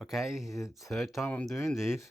Okay, this is the third time I'm doing this.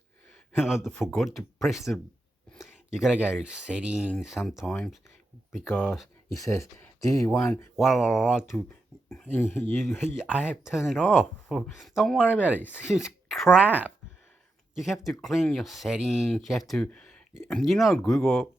I forgot to press the. You gotta go to settings sometimes because it says, "Do you want to?" I have turned it off. Don't worry about it. It's crap. You have to clean your settings. You have to, Google.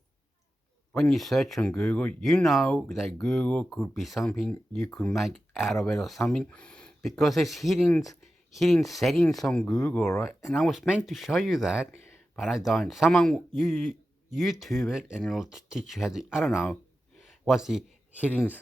When you search on Google, you know that Google could be something you could make out of it or something because there's hidden settings on Google, right? And I was meant to show you that, but I don't. You YouTube it and it'll teach you how to. I don't know what's the hidden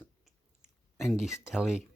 in this telly.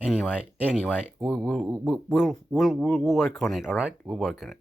Anyway, we'll work on it. All right, we'll work on it.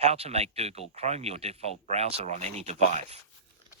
How to make Google Chrome your default browser on any device.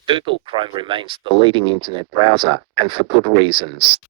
Google Chrome remains the leading internet browser, and for good reasons.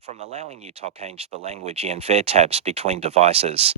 From allowing you to change the language and fair tabs between devices.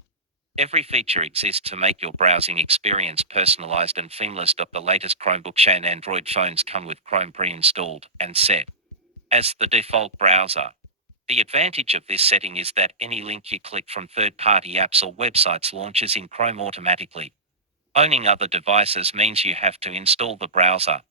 Every feature exists to make your browsing experience personalized and seamless. The latest Chromebooks and Android phones come with Chrome pre-installed and set as the default browser. The advantage of this setting is that any link you click from third-party apps or websites launches in Chrome automatically. Owning other devices means you have to install the browser.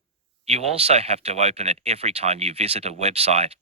You also have to open it every time you visit a website.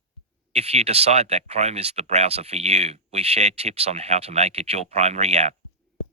If you decide that Chrome is the browser for you, we share tips on how to make it your primary app.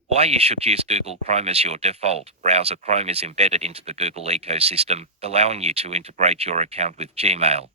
Why you should use Google Chrome as your default browser. Chrome is embedded into the Google ecosystem, allowing you to integrate your account with Gmail,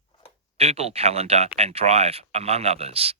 Google Calendar, and Drive, among others.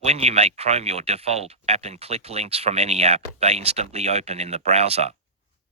When you make Chrome your default app and click links from any app, they instantly open in the browser.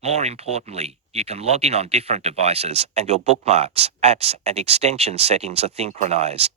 More importantly, you can log in on different devices and your bookmarks, apps, and extension settings are synchronized.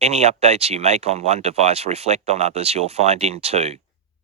Any updates you make on one device reflect on others you'll find in two.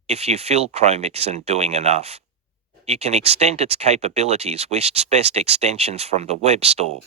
If you feel Chrome isn't doing enough, you can extend its capabilities with best extensions from the web store.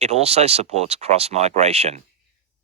It also supports cross-migration,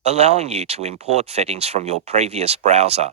allowing you to import settings from your previous browser.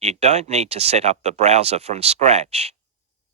You don't need to set up the browser from scratch.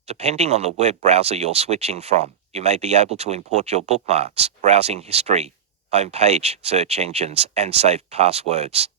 Depending on the web browser you're switching from, you may be able to import your bookmarks, browsing history, homepage, search engines, and saved passwords.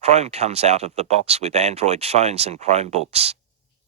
Chrome comes out of the box with Android phones and Chromebooks.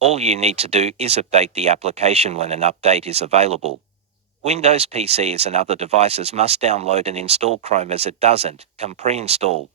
All you need to do is update the application when an update is available. Windows PCs and other devices must download and install Chrome as it doesn't come pre-installed.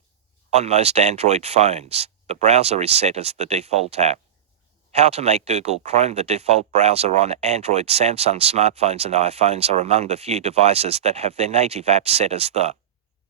On most Android phones, the browser is set as the default app. How to make Google Chrome the default browser on Android. Samsung smartphones and iPhones are among the few devices that have their native apps set as the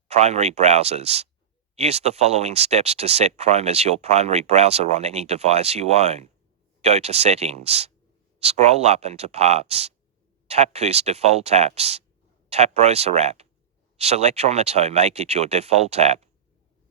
primary browsers. Use the following steps to set Chrome as your primary browser on any device you own. Go to Settings. Scroll up into Parts. Tap Choose Default Apps. Tap Browser App. Select Chromato, make it your default app.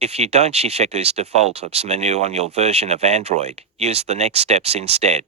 If you don't check use default apps menu on your version of Android, use the next steps instead.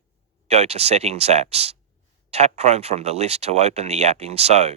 Go to Settings Apps. Tap Chrome from the list to open the app in So.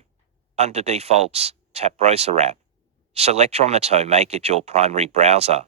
Under Defaults, tap Browser App. Select Chromato, make it your primary browser.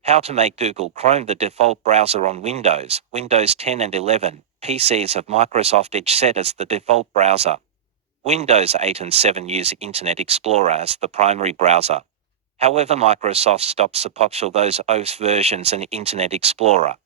How to make Google Chrome the default browser on Windows. Windows 10 and 11 PCs have Microsoft Edge set as the default browser. Windows 8 and 7 use Internet Explorer as the primary browser. However, Microsoft stops support for those OS versions and Internet Explorer.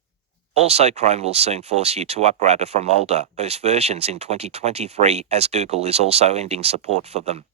Also, Chrome will soon force you to upgrade from older OS versions in 2023, as Google is also ending support for them.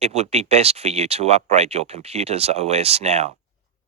It would be best for you to upgrade your computer's OS now.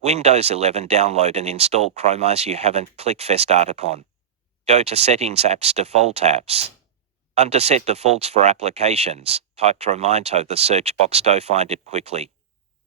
Windows 11 download and install Chrome as you haven't. Click First icon. Go to Settings Apps Default Apps. Under Set Defaults for Applications, type Chrome into the search box to find it quickly.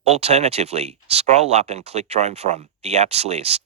Alternatively, scroll up and click Chrome from the apps list.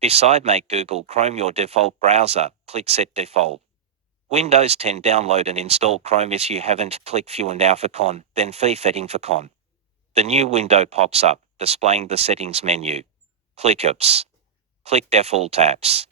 Beside Make Google Chrome your default browser, click Set Default. Windows 10 download and install Chrome if you haven't. Click View and Alphacon, then Setting for Con. The new window pops up, displaying the settings menu. Click Apps. Click Default Apps.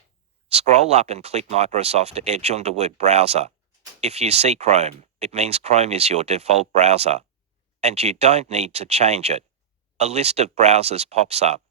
Scroll up and click Microsoft Edge on the web browser. If you see Chrome, it means Chrome is your default browser, and you don't need to change it. A list of browsers pops up.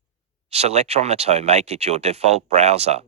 Select Chrome to make it your default browser.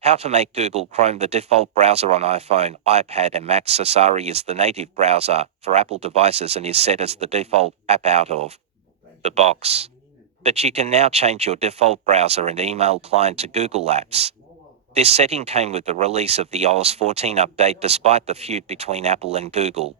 How to make Google Chrome the default browser on iPhone, iPad and Mac. Safari is the native browser for Apple devices and is set as the default app out of the box. But you can now change your default browser and email client to Google Apps. This setting came with the release of the iOS 14 update. Despite the feud between Apple and Google,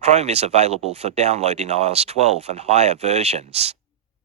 Chrome is available for download in iOS 12 and higher versions.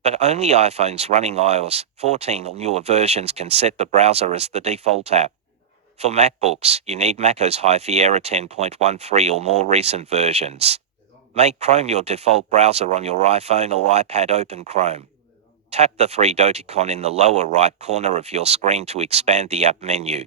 But only iPhones running iOS 14 or newer versions can set the browser as the default app. For MacBooks, you need macOS High Sierra 10.13 or more recent versions. Make Chrome your default browser on your iPhone or iPad. Open Chrome. Tap the three dot icon in the lower right corner of your screen to expand the app menu.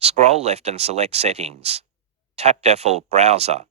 Scroll left and select Settings. Tap Default Browser.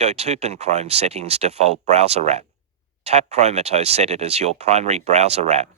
Go to Open Chrome Settings Default Browser App. Tap Chrome to set it as your primary browser app.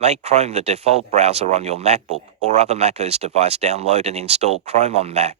Make Chrome the default browser on your MacBook or other macOS device. Download and install Chrome on Mac.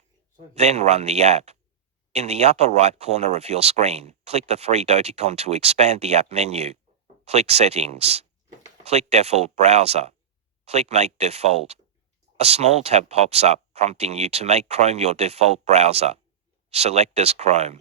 Then run the app. In the upper right corner of your screen, click the three dot icon to expand the app menu. Click Settings. Click Default Browser. Click Make Default. A small tab pops up, prompting you to make Chrome your default browser. Select as Chrome.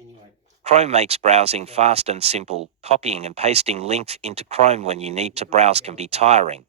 Chrome makes browsing fast and simple. Copying and pasting links into Chrome when you need to browse can be tiring.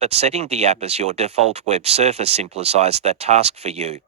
But setting the app as your default web surface simplifies that task for you.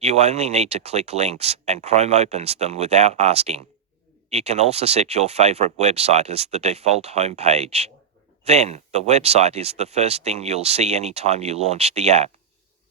You only need to click links, and Chrome opens them without asking. You can also set your favorite website as the default homepage. Then, the website is the first thing you'll see anytime you launch the app.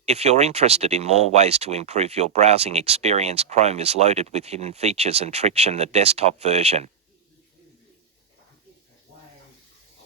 If you're interested in more ways to improve your browsing experience, Chrome is loaded with hidden features and tricks in the desktop version.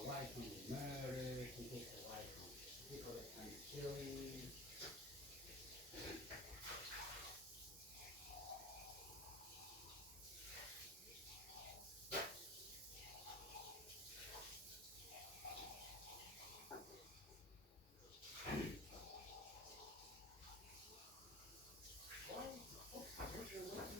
Away from the murders, he gets away from people that come to kill him.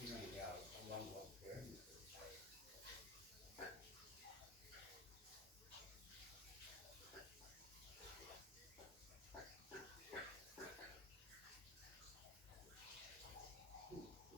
You're gonna go a long journey.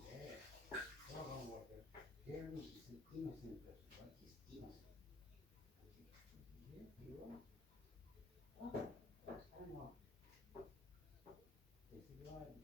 Yeah. Well, don't worry. Jeremy is an innocent person, right? He's innocent. Yeah, you are. What? I don't know. This is right.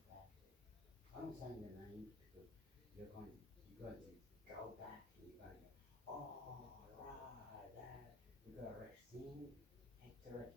I'm saying the name because you're going to go back and you're going to go, oh, right, that, we got to arrest him, Hector, that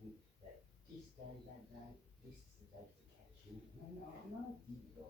this day, that day, this is the day to catch him. No, no, I'm not a diva.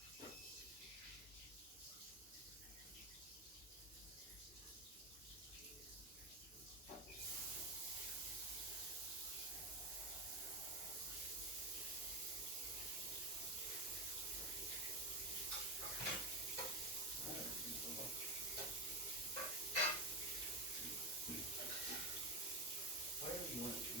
Whatever you want to do,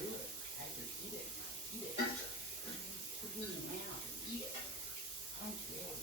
do it. Take it, eat it, eat it. Put it in your mouth and eat it. I don't care.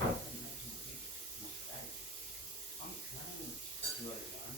I'm making a big mistake. I'm trying to learn.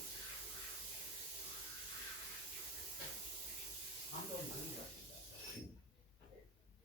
I'm going to do that.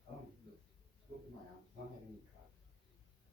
Oh, look at my arms. Don't have any cuts.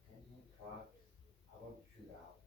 Okay, no cuts. I won't shoot out.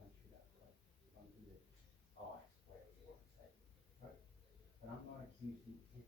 Don't shoot out. Right? Don't do the ice, whatever you want to say. Right. But I'm not accusing you.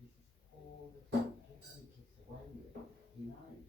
This is all the time. Everybody gets away with it. You know.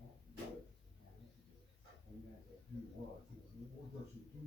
How it works. Now, listen to this. I'm going to say, do what? What does it do?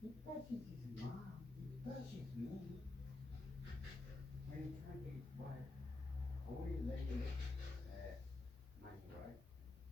He touches his mom. He touches me. When he can't get his wife, only lady money, right?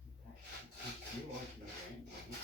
He still owes me rent money.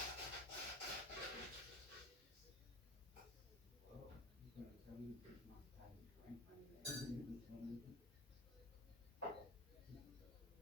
Well, he's gonna tell me this must pay his rent money now. He's gonna tell me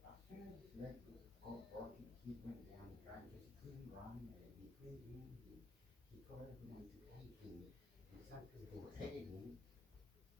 as soon as his leg got broken, he went down the drain because he couldn't run and he couldn't do anything. He got everyone to pay him, and some people hated him,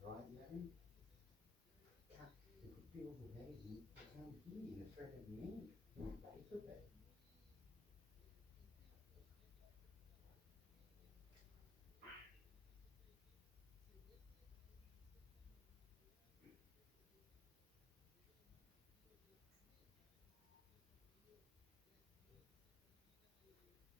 right, Larry? The people who hated him came here and threatened me. And they took it.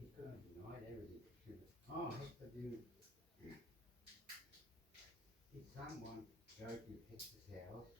He's gonna deny everything. Oh, hector dude, did someone go to Hector's house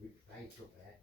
with facial back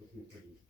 looking for his?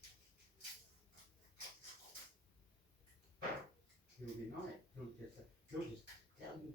He'll deny it. He'll just tell you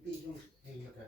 big on and you go,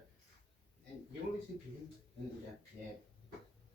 and you'll listen to him and you go, yeah,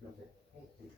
you'll say, hey, this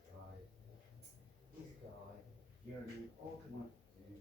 guy, Jeremy, all he wants to do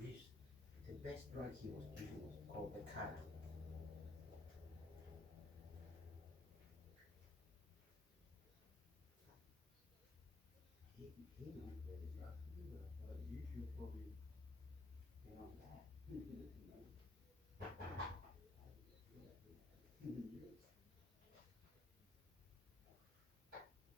is the best drug he was given was called the cutter. He knows where the drug is. You should probably get on that.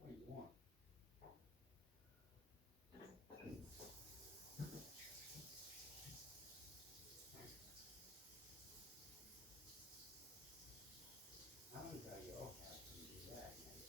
What you want? I don't go to your house and do that, mate.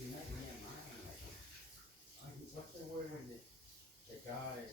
You know me and mine, what's the word when the guy,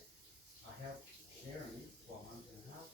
I helped Jeremy for a month and a half,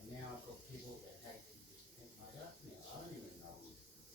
and now I've got people that hate my guts now. I don't even know.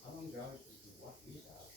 I don't go to what he does.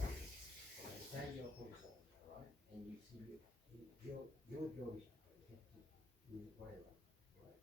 Okay, say you're a police officer, right? And you see your job is whatever, right?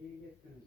You're just gonna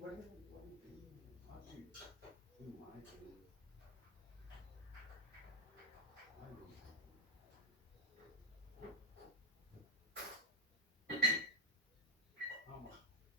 whatever what you do. I do my thing. I do.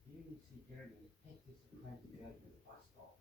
You need to see Jeremy. Take this and plan to go to the bus stop.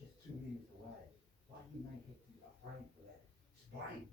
It's just 2 minutes away. Why do you make Hector afraid for that? Explain.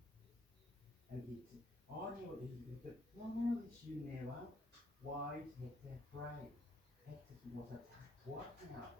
And he said, oh no, no, it's you never. Why is Hector afraid? Hector was attacked twice now.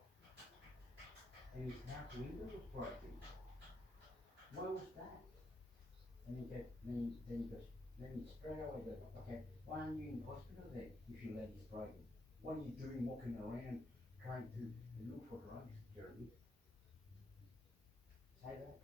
And his house window was broken. Why was that? And then he straight away goes, okay, why aren't you in hospital then if your leg is broken? What are you doing walking around trying to look for drugs, Jeremy? Say that.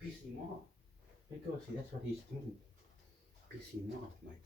Piss him off. Because that's what he's doing. Piss him off, mate.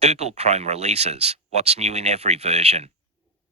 Google Chrome releases what's new in every version.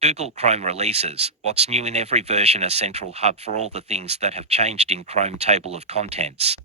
Google Chrome releases what's new in every version, a central hub for all the things that have changed in Chrome table of contents.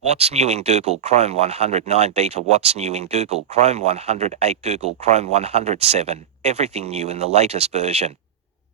What's new in Google Chrome 109 beta? What's new in Google Chrome 108? Google Chrome 107, everything new in the latest version.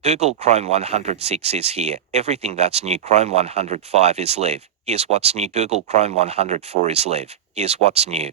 Google Chrome 106 is here. Everything that's new. Chrome 105 is live. Here's what's new. Google Chrome 104 is live. Here's what's new.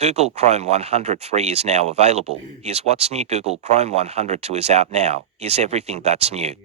Google Chrome 103 is now available. Here's what's new. Google Chrome 102 is out now. Here's everything that's new.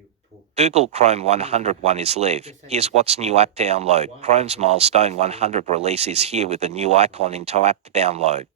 Google Chrome 101 is live. Here's what's new. App download. Chrome's milestone 100 release is here with a new icon into app download.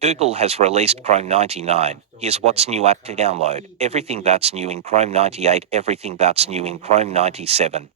Google has released Chrome 99. Here's what's new. App to download. Everything that's new in Chrome 98. Everything that's new in Chrome 97.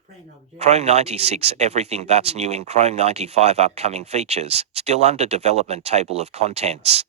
Chrome 96. Everything that's new in Chrome 95. Upcoming features. Still under development. Table of contents.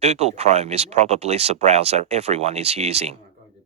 Google Chrome is probably the browser everyone is using.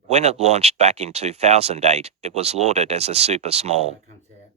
When it launched back in 2008, it was lauded as a super small,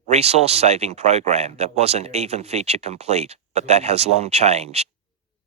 resource-saving program that wasn't even feature complete, but that has long changed.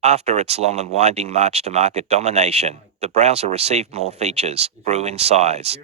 After its long and winding march to market domination, the browser received more features, grew in size,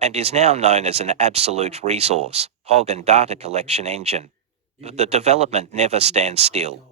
and is now known as an absolute resource, hog and data collection engine. But the development never stands still.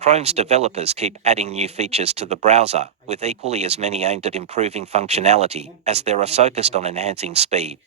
Chrome's developers keep adding new features to the browser, with equally as many aimed at improving functionality, as there are focused on enhancing speed,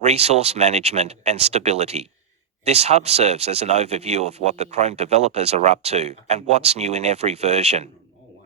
resource management, and stability. This hub serves as an overview of what the Chrome developers are up to, and what's new in every version.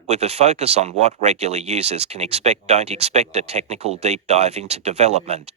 With a focus on what regular users can expect. Don't expect a technical deep dive into development.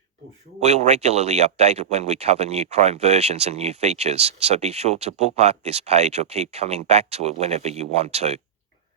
We'll regularly update it when we cover new Chrome versions and new features, so be sure to bookmark this page or keep coming back to it whenever you want to.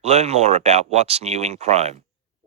Learn more about what's new in Chrome.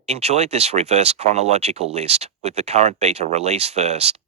Enjoy this reverse chronological list, with the current beta release first,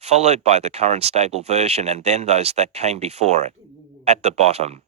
followed by the current stable version and then those that came before it. At the bottom,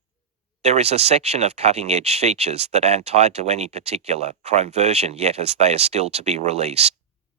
there is a section of cutting-edge features that aren't tied to any particular Chrome version yet, as they are still to be released.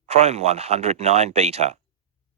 Chrome 109 Beta.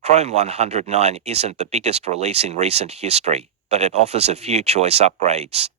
Chrome 109 isn't the biggest release in recent history, but it offers a few choice upgrades.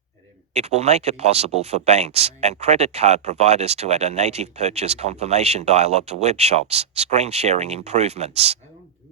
It will make it possible for banks and credit card providers to add a native purchase confirmation dialog to web shops, screen sharing improvements,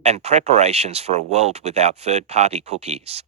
and preparations for a world without third-party cookies.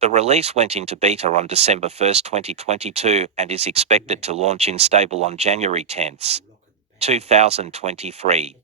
The release went into beta on December 1, 2022, and is expected to launch in stable on January 10, 2023.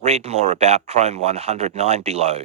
Read more about Chrome 109 below.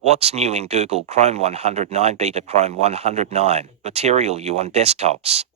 What's new in Google Chrome 109 Beta? Chrome 109, Material U on desktops.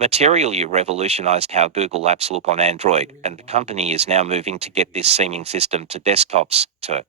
Material U revolutionized how Google apps look on Android, and the company is now moving to get this seaming system to desktops, too.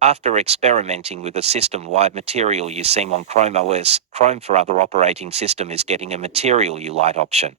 After experimenting with a system-wide Material U seam on Chrome OS, Chrome for other operating system is getting a Material U Lite option,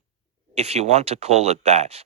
if you want to call it that.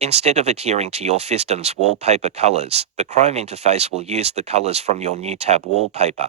Instead of adhering to your system's wallpaper colors, the Chrome interface will use the colors from your new tab wallpaper.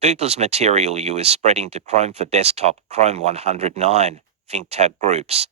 Google's Material U is spreading to Chrome for desktop. Chrome 109, Think tab groups.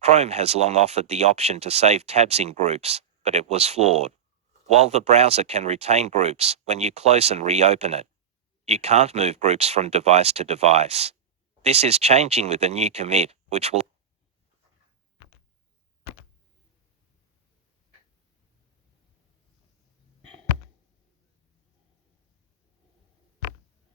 Chrome has long offered the option to save tabs in groups, but it was flawed. While the browser can retain groups, when you close and reopen it, you can't move groups from device to device. This is changing with a new commit, which will.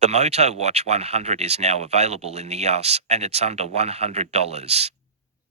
The Moto Watch 100 is now available in the US, and it's under $100.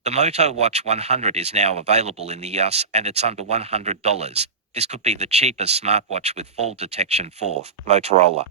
The Moto Watch 100 is now available in the US, and it's under $100. This could be the cheapest smartwatch with fall detection for Motorola.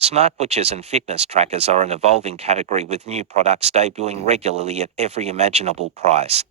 Smartwatches and fitness trackers are an evolving category, with new products debuting regularly at every imaginable price.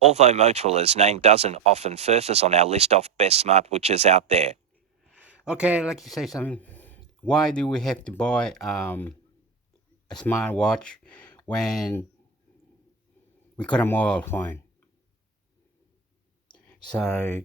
Although Motorola's name doesn't often surface on our list of best smartwatches out there. Okay, I'd like to say something. Why do we have to buy a smartwatch when we got a mobile phone? So,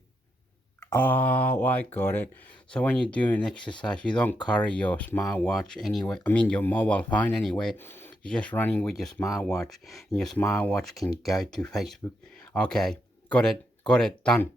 oh, I got it. So when you're doing exercise, you don't carry your smartwatch anyway. I mean, your mobile phone anyway. You're just running with your smartwatch, and your smartwatch can go to Facebook. Okay, got it, done.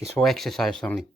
It's for exercise only.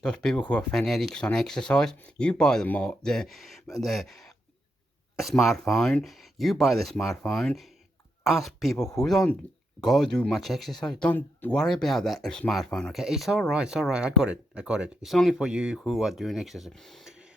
Those people who are fanatics on exercise, you buy the smartphone. You buy the smartphone. Ask people who don't go do much exercise. Don't worry about that smartphone. Okay, it's all right. It's all right. I got it. It's only for you who are doing exercise.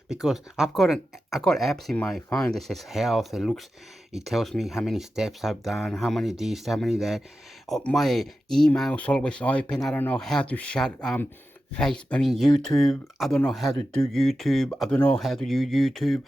because I got apps in my phone that says health. It tells me how many steps I've done, how many this, how many that. My email's always open. I don't know how to shut YouTube. I don't know how to do YouTube. I don't know how to use YouTube.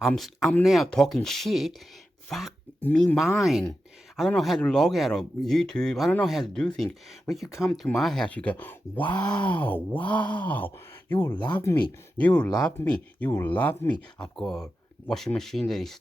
I'm now talking shit. Fuck me, mine. I don't know how to log out of YouTube. I don't know how to do things. When you come to my house, you go, wow, wow. You will love me. You will love me. You will love me. I've got a washing machine that is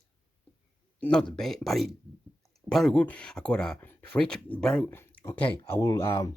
not bad, but it very good. I got a fridge. Very okay. I will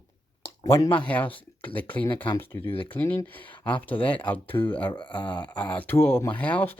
when my house the cleaner comes to do the cleaning. After that, I'll do a tour of my house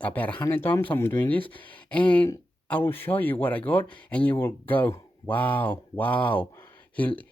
about 100 times. I'm doing this, and I will show you what I got, and you will go, wow, wow. He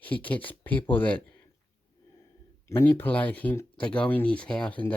he gets people that manipulate him. They go in his house and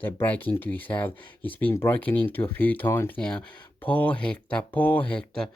they break into his house. He's been broken into a few times now. Poor Hector, poor Hector,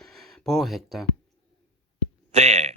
poor Hector. There.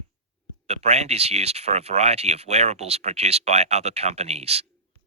The brand is used for a variety of wearables produced by other companies.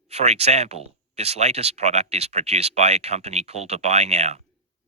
For example, this latest product is produced by a company called Buy Now.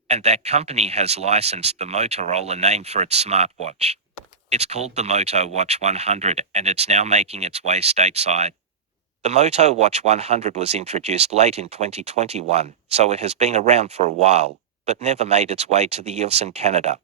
And that company has licensed the Motorola name for its smartwatch. It's called the Moto Watch 100 and it's now making its way stateside. The Moto Watch 100 was introduced late in 2021, so it has been around for a while, but never made its way to the US and Canada.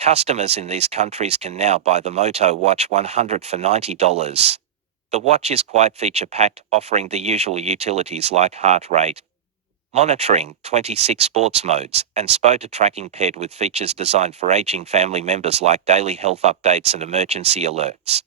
Customers in these countries can now buy the Moto Watch 100 for $90. The watch is quite feature-packed, offering the usual utilities like heart rate monitoring, 26 sports modes, and SPOTA tracking paired with features designed for aging family members like daily health updates and emergency alerts.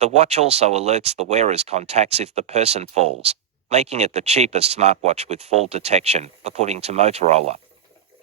The watch also alerts the wearer's contacts if the person falls, making it the cheapest smartwatch with fall detection, according to Motorola.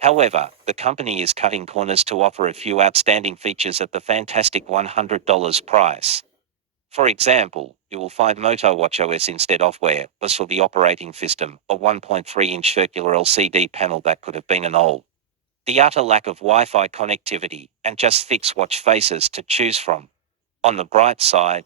However, the company is cutting corners to offer a few outstanding features at the fantastic $100 price. For example, you will find Moto WatchOS instead of Wear OS for the operating system, a 1.3-inch circular LCD panel that could have been an OLED. The utter lack of Wi-Fi connectivity, and just 6 watch faces to choose from. On the bright side,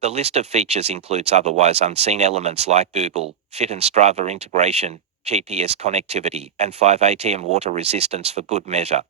the list of features includes otherwise unseen elements like Google Fit and Strava integration, GPS connectivity, and 5 ATM water resistance for good measure.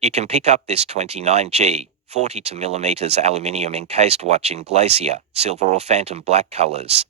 You can pick up this 29G, 42mm aluminium encased watch in glacier, silver or phantom black colors.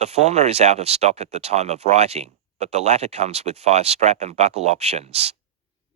The former is out of stock at the time of writing, but the latter comes with 5 strap and buckle options.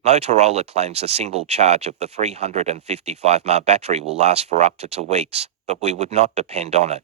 Motorola claims a single charge of the 355 mAh battery will last for up to 2 weeks, but we would not depend on it.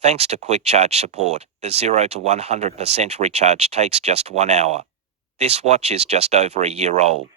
Thanks to quick charge support, the 0 to 100% recharge takes just 1 hour. This watch is just over a year old.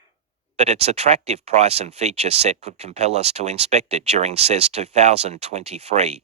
But its attractive price and feature set could compel us to inspect it during CES 2023.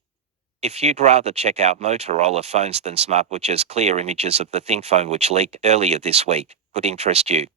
If you'd rather check out Motorola phones than smartwatches, clear images of the ThinkPhone which leaked earlier this week could interest you.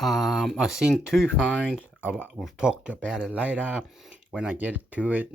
I've seen two phones. We'll talk about it later when I get to it.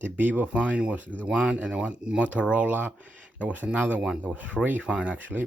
The Vivo phone was the one, and the one Motorola. There was another one. There was three phone actually.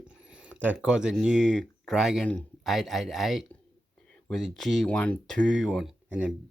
They've got the new Dragon 888 with the G12 on, and then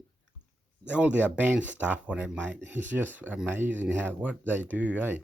all the advanced stuff on it, mate. It's just amazing how what they do, eh?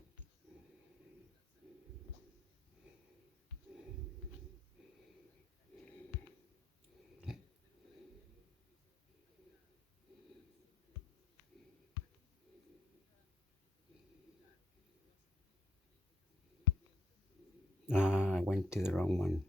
Ah, I went to the wrong one.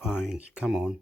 Phones, come on,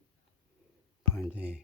phone there.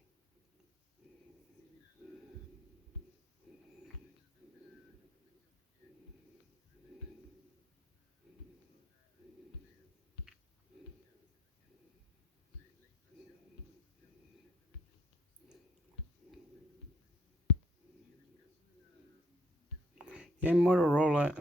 Yeah, Motorola,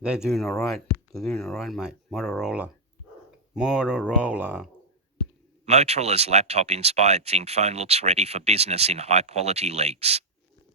they're doing all right. They're doing all right, mate. Motorola. Motorola's laptop-inspired ThinkPhone looks ready for business in high-quality leaks.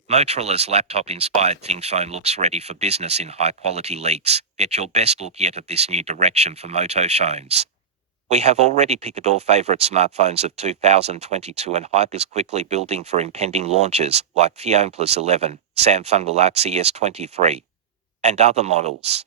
Motorola's laptop-inspired ThinkPhone looks ready for business in high-quality leaks. Get your best look yet at this new direction for Moto phones. We have already picked our favorite smartphones of 2022 and hype is quickly building for impending launches like OnePlus 11, Samsung Galaxy S23, and other models.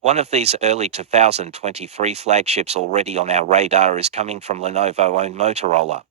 One of these early 2023 flagships already on our radar is coming from Lenovo-owned Motorola.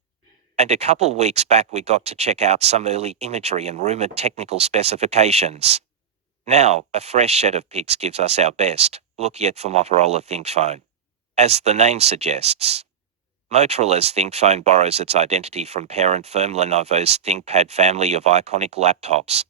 And a couple weeks back we got to check out some early imagery and rumored technical specifications. Now, a fresh set of pics gives us our best look yet for Motorola ThinkPhone. As the name suggests, Motorola's ThinkPhone borrows its identity from parent firm Lenovo's ThinkPad family of iconic laptops.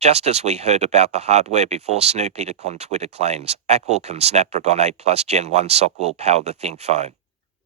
Just as we heard about the hardware before, Snoop Dogg on Twitter claims a Qualcomm Snapdragon 8 Plus Gen 1 SoC will power the ThinkPhone,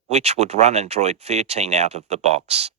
which would run Android 13 out of the box.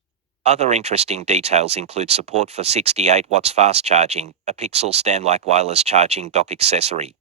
Other interesting details include support for 68 watts fast charging, a Pixel stand-like wireless charging dock accessory,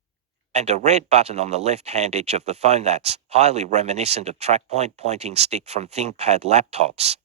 and a red button on the left-hand edge of the phone that's highly reminiscent of trackpoint pointing stick from ThinkPad laptops.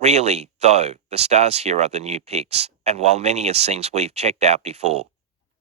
Really, though, the stars here are the new pics, and while many are scenes we've checked out before,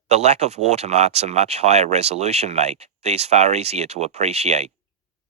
the lack of watermarks and much higher resolution make these far easier to appreciate.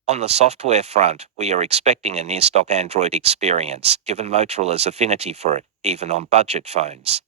On the software front, we are expecting a near-stock Android experience, given Motorola's affinity for it, even on budget phones.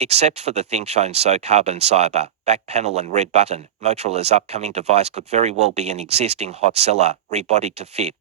Except for the ThinkPhone So Carbon Cyber, back panel and red button, Motorola's upcoming device could very well be an existing hot seller, rebodied to fit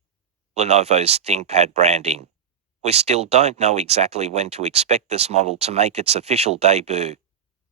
Lenovo's ThinkPad branding. We still don't know exactly when to expect this model to make its official debut,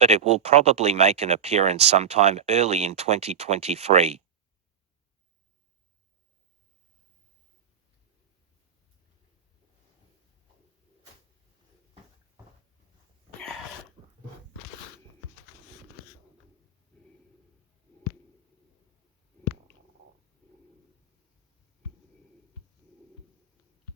but it will probably make an appearance sometime early in 2023.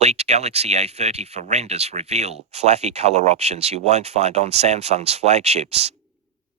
Leaked Galaxy A30 for renders reveal fluffy color options you won't find on Samsung's flagships.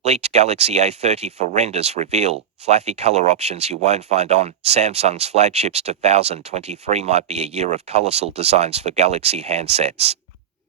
Leaked Galaxy A30 for renders reveal fluffy color options you won't find on Samsung's flagships. 2023 might be a year of colorful designs for Galaxy handsets.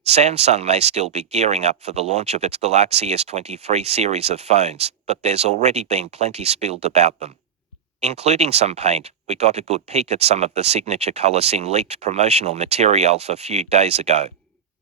Samsung may still be gearing up for the launch of its Galaxy S23 series of phones, but there's already been plenty spilled about them. Including some paint, we got a good peek at some of the signature colors in leaked promotional material a few days ago.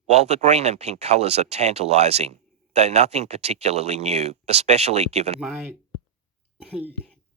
While the green and pink colors are tantalizing, they're nothing particularly new, especially given My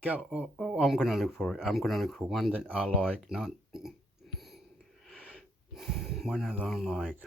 go. I'm gonna look for it. I'm gonna look for one that I like, not one I don't like.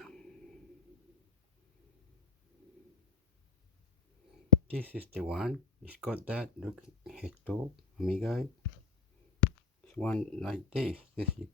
This is the one. It's got that. Look, hector, amigo. It's one like this. This is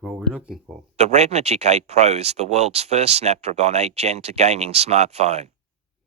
what we're looking for. the Red Magic 8 Pro is the world's first Snapdragon 8 Gen 2 gaming smartphone.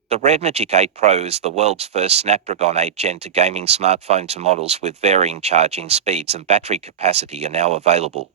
The Red Magic 8 Pro is the world's first Snapdragon 8 Gen 2 gaming smartphone. To models with varying charging speeds and battery capacity are now available.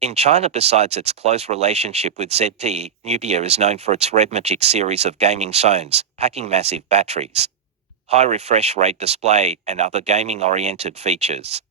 In China, besides its close relationship with ZTE, Nubia is known for its Red Magic series of gaming phones, packing massive batteries, high refresh rate display, and other gaming-oriented features.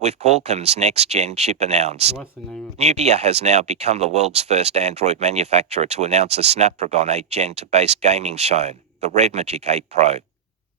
With Qualcomm's next-gen chip announced, What's the name of Nubia has now become the world's first Android manufacturer to announce a Snapdragon 8 Gen 2-based gaming phone, the Red Magic 8 Pro.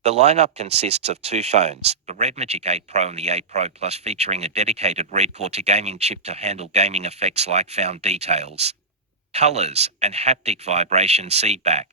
The lineup consists of two phones, the Red Magic 8 Pro and the 8 Pro Plus, featuring a dedicated Red Core 2 gaming chip to handle gaming effects like found details, colors, and haptic vibration feedback.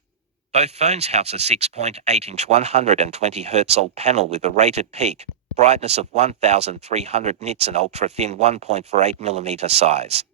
Both phones house a 6.8-inch 120Hz OLED panel with a rated peak brightness of 1300 nits and ultra-thin 1.48mm size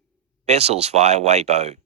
bezels via Weibo.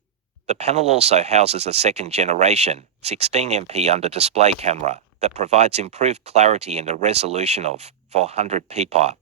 The panel also houses a second-generation 16MP under-display camera that provides improved clarity and a resolution of 400 ppi.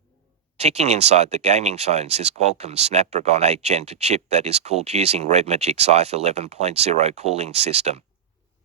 Ticking inside the gaming phones is Qualcomm's Snapdragon 8 Gen 2 chip that is cooled using Red Magic's IF 11.0 cooling system.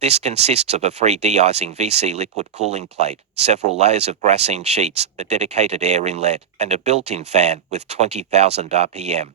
This consists of a 3D icing VC liquid cooling plate, several layers of graphene sheets, a dedicated air inlet, and a built-in fan with 20,000 RPM.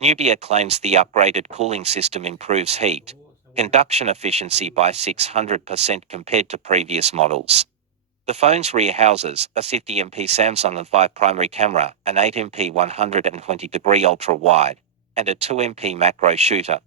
Nubia claims the upgraded cooling system improves heat conduction efficiency by 600% compared to previous models. The phone's rear houses a 50MP Samsung and 5 primary camera, an 8MP 120-degree ultra-wide, and a 2MP macro shooter.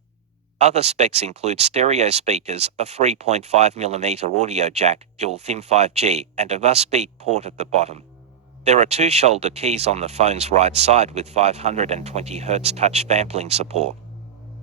Other specs include stereo speakers, a 3.5mm audio jack, dual SIM 5G, and a USB port at the bottom. There are two shoulder keys on the phone's right side with 520Hz touch sampling support.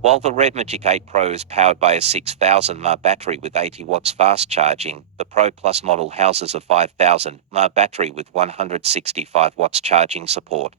While the Redmagic 8 Pro is powered by a 6000 mAh battery with 80 watts fast charging, the Pro Plus model houses a 5000 mAh battery with 165 watts charging support.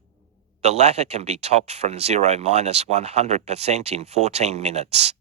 The latter can be topped from 0–100% in 14 minutes.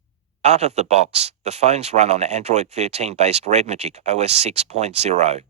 Out of the box, the phones run on Android 13-based Redmagic OS 6.0.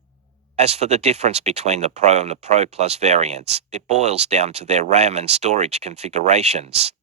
As for the difference between the Pro and the Pro Plus variants, it boils down to their RAM and storage configurations.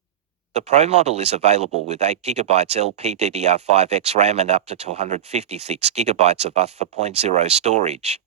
The Pro model is available with 8GB LPDDR5X RAM and up to 256GB of UF4.0 storage,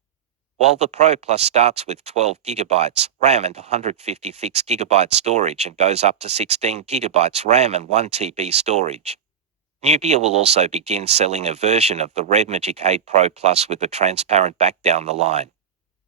while the Pro Plus starts with 12GB RAM and 156GB storage and goes up to 16GB RAM and 1TB storage. Nubia will also begin selling a version of the Redmagic 8 Pro Plus with a transparent back down the line.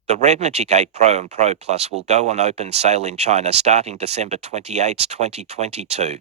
The Redmagic 8 Pro and Pro Plus will go on open sale in China starting December 28, 2022.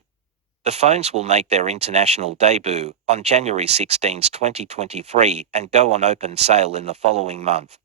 The phones will make their international debut on January 16, 2023 and go on open sale in the following month.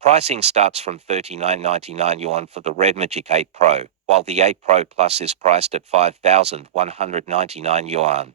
Pricing starts from 39.99 yuan for the Redmagic 8 Pro, while the 8 Pro Plus is priced at 5,199 yuan.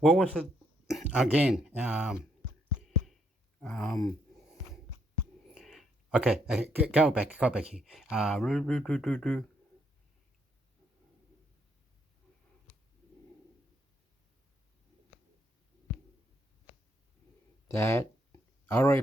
What was it again? Okay, go back here. That already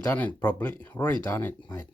done it, probably already done it, mate.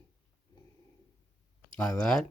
Like that.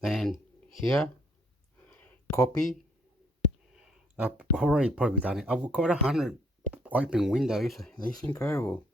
Then here, copy. I've already probably done it. I've got 100 open windows. It's incredible.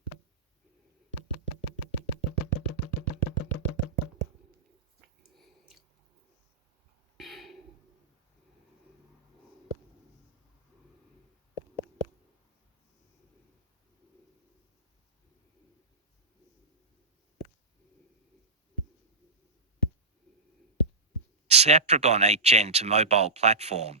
Snapdragon 8 Gen 2 mobile platform.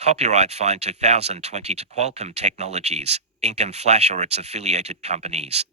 Copyright Find 2020 to Qualcomm Technologies, Inc. and Flash or its affiliated companies.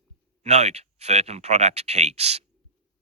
Note, certain product keys.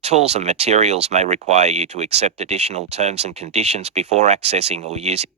Tools and materials may require you to accept additional terms and conditions before accessing or using.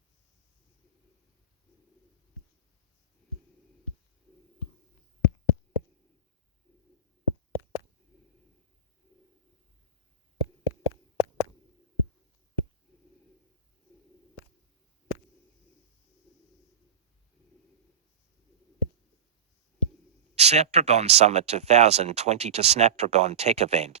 Snapdragon Summit 2020 to Snapdragon Tech Event.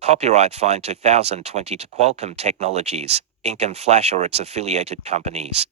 Copyright Find 2020 to Qualcomm Technologies, Inc. and Flash or its affiliated companies.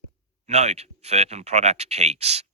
Note, certain product keys.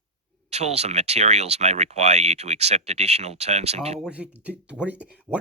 Tools and materials may require you to accept additional terms and Oh, what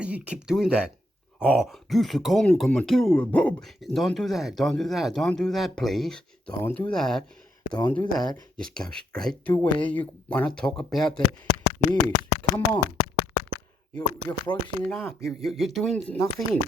do you keep doing that? Oh, use the common material. Don't do that. Don't do that. Don't do that, please. Don't do that. Don't do that. Just go straight to where you want to talk about the news. Come on. You're frozen it up. You're doing nothing.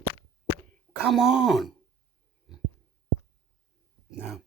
Come on. No,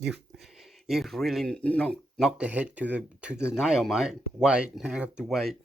you've really knocked the head to the nail, mate. Wait, I have to wait.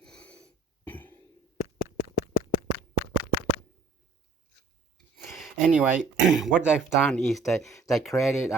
Anyway, what they've done is they created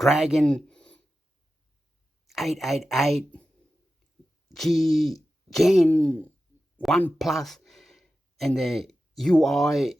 Dragon 888 G Gen 1 Plus and the UI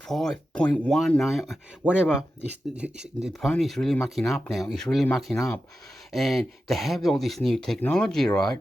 5.1 now, whatever. The phone is really mucking up now. It's really mucking up. And they have all this new technology, right?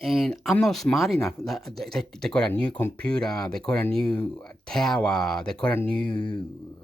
And I'm not smart enough. They got a new computer, they got a new tower, they got a new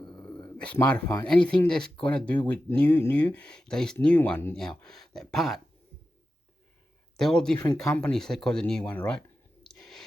smartphone. Anything that's gonna do with new, there's new one now. That part. They're all different companies. They call the new one, right?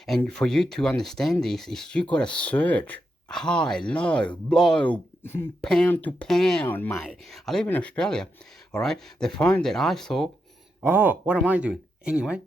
And for you to understand this, is you got to search high, low, low, pound to pound, mate. I live in Australia, all right? The phone that I saw, oh, what am I doing? Anyway,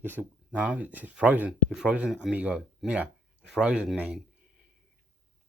he said, no, it's frozen. It's frozen, amigo. Mira, it's frozen, man.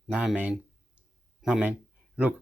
No, man. No, man. Look,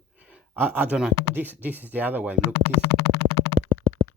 I don't know. This is the other way. Look, this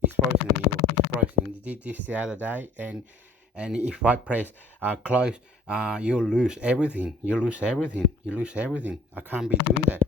is frozen, amigo. It's frozen. Did this the other day, and if I press close, you'll lose everything. You lose everything. You lose everything. I can't be doing that.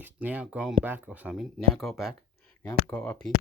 It's now going back or something. Now go back. Now go up here.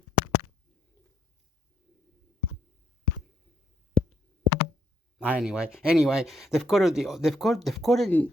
Anyway, they've got it in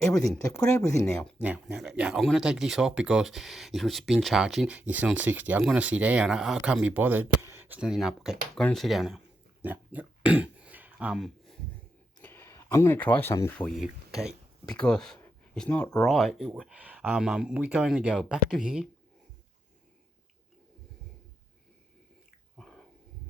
everything. They've got everything now. Yeah, I'm gonna take this off because it's been charging. It's on 60. I'm gonna sit down. I can't be bothered standing up. Okay, go and sit down now. Now, I'm gonna try something for you. Okay, because it's not right. We're going to go back to here.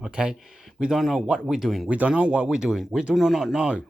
Okay, we don't know what we're doing. We don't know what we're doing. We do not know.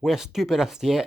We're stupid as they're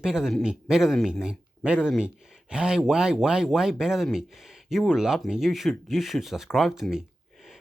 better than me, man, better than me. Hey, way better than me. You will love me. You should subscribe to me,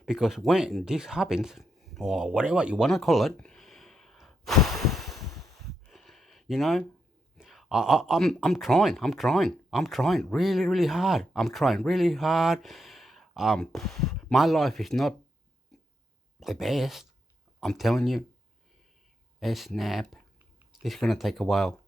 because when this happens, or whatever you want to call it, you know, I'm trying really hard. I'm trying really hard. My life is not the best. I'm telling you. Snap. This is gonna take a while.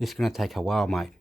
Mate.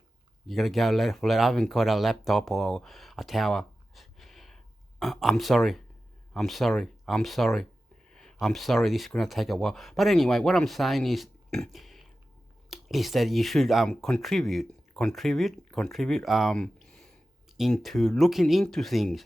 You gotta go let. I haven't got a laptop or a tower. I'm sorry. This is gonna take a while. But anyway, what I'm saying is that you should contribute into looking into things.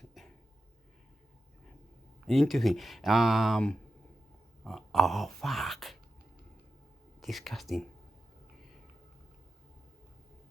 Oh fuck. Disgusting.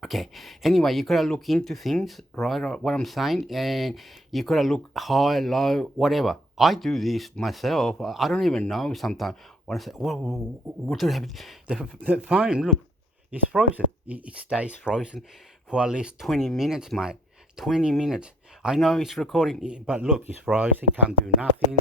Okay. Anyway, you gotta look into things, right? What I'm saying, and you gotta look high, low, whatever. I do this myself. I don't even know sometimes. When I say, what do I have? The phone, look, it's frozen. It stays frozen for at least 20 minutes, mate. 20 minutes. I know it's recording, but look, it's frozen. Can't do nothing.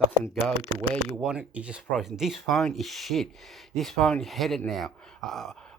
Doesn't go to where you want it. It's just frozen. This phone is shit. This phone is headed now.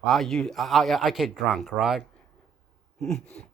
I get drunk, right?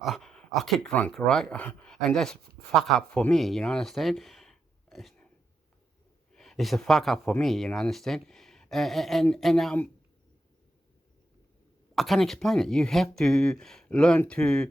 I get drunk, right? And that's fuck up for me, you know, understand? It's a fuck up for me, you know, understand? And I can't explain it. You have to learn to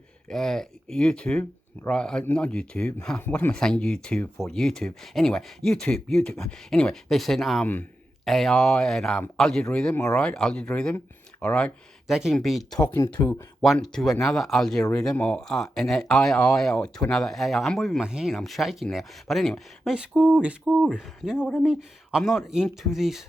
YouTube, right? Not YouTube. What am I saying? YouTube for YouTube. Anyway, YouTube. Anyway, they said AI and algorithm. All right, algorithm. All right. They can be talking to another algorithm or an AI or to another AI. I'm moving my hand. I'm shaking now. But anyway, it's good. It's good. You know what I mean? I'm not into this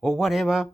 or whatever.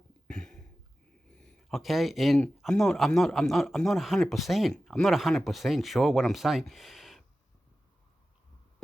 Okay, and I'm not 100%. I'm not 100% sure what I'm saying.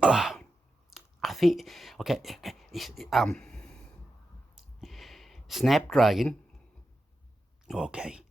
I think okay, it's, Snapdragon. Okay,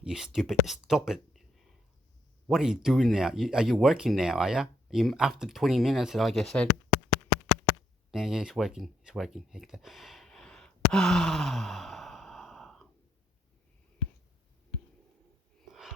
you stupid, stop it. What are you doing now? Are you working now? Are you? After 20 minutes, like I said. Yeah, it's working. Hector.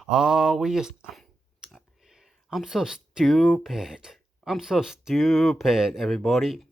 Oh, I'm so stupid. Everybody.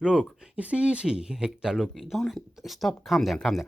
Look, it's easy, Hector. Look, don't stop. Calm down.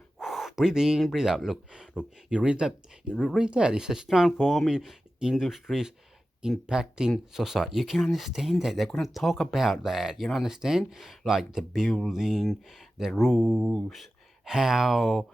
Breathe in, breathe out. Look. You read that. It says transforming industries impacting society. You can understand that. They're going to talk about that. You know, understand? Like the building, the rules, how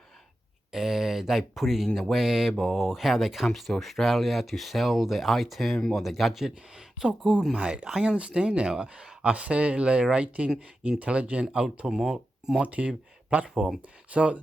they put it in the web, or how they comes to Australia to sell the item or the gadget. It's all good, mate. I understand now. Accelerating intelligent automotive platform. So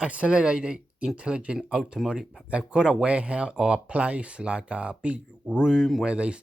accelerated intelligent automotive. They've got a warehouse or a place like a big room where they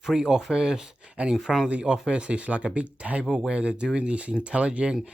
free office, and in front of the office is like a big table where they're doing this intelligent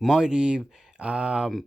motive, um,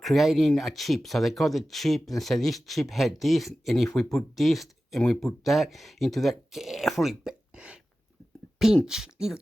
creating a chip. So they got the chip and said this chip had this, and if we put this and we put that into that carefully pinch little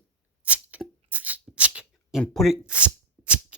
and put it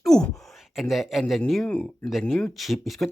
ooh, and the new chip is got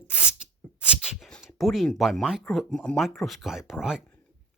put in by microscope, right?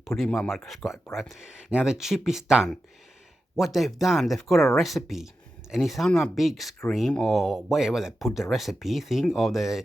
Put in by microscope, right? Now the chip is done. What they've done, they've got a recipe, and it's on a big screen or wherever they put the recipe thing or no,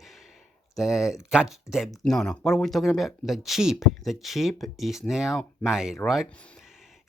what are we talking about? The chip is now made, right?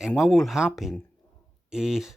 And what will happen is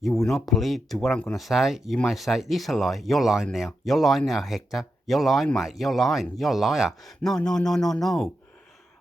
you will not believe to what I'm going to say. You might say, this is a lie. You're lying now. You're lying now, Hector. You're lying, mate. You're lying. You're a liar. No, no, no, no, no.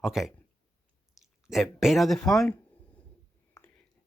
Okay. The better the phone,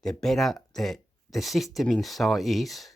the better the system inside is,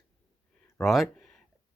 right?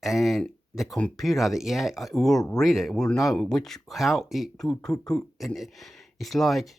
And the computer, the AI will read it, will know how it, and it's like,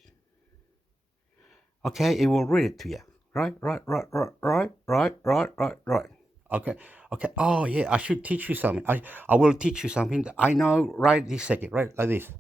okay, it will read it to you. Right, right, right, right, right, right, right, right, right. Okay, okay. Oh yeah, I should teach you something. I will teach you something that I know right this second, right, like this.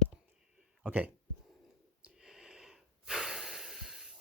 Okay.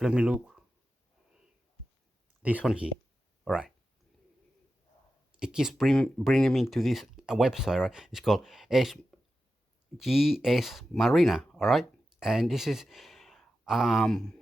Let me look. This one here. All right. It keeps bringing me to this website, right? It's called SGS Marina, all right? And this is um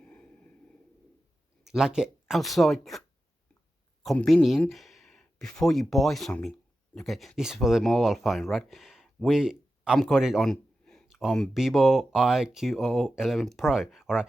like an outside convenient before you buy something. Okay, this is for the mobile phone, right? I'm got it on Vivo IQO 11 Pro. All right,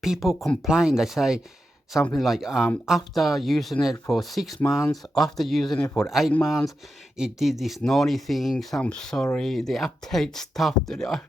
people complain. They say something like, after using it for 6 months, after using it for 8 months, it did this naughty thing. So I'm sorry, the update stuff that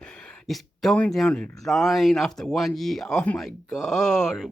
it's going down the drain after 1 year. Oh my god,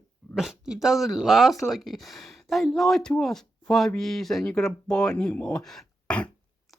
it doesn't last like they lied to us. 5 years and you're gonna buy a new more.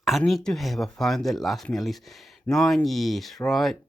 I need to have a phone that lasts me at least 9 years, right?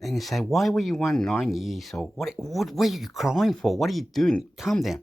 And you say, why were you 9 years? Or what are you crying for? What are you doing? Calm down.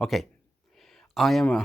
Okay, I am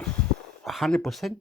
100%.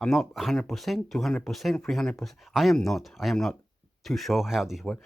I'm not 100%, 200%, 300%. I am not. I am not too sure how this works.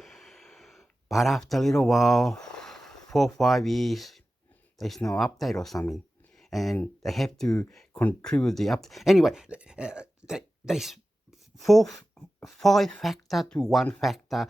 But after a little while, 4 or 5 years, there's no update or something. And they have to contribute the update. Anyway, there's five factor to one factor,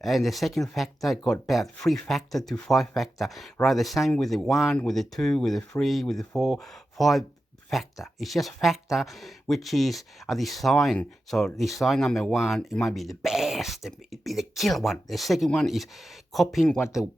and the second factor got about 3 factor to 5 factor, right? The same with the 1, with the 2, with the 3, with the 4, 5 factor. It's just factor, which is a design. So design number 1, it might be the best, it be the killer one. The second one is copying what the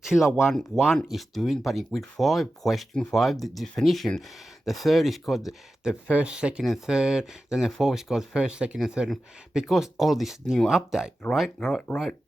killer one is doing, but with 5 question, 5 definition. The third is called the first, second, and third. Then the fourth is called first, second, and third. Because all this new update, right?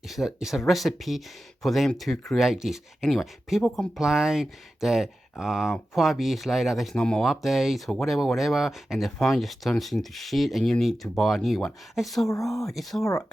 It's a recipe for them to create this. Anyway, people complain that 5 years later there's no more updates or whatever, and the phone just turns into shit, and you need to buy a new one. It's all right. It's all right.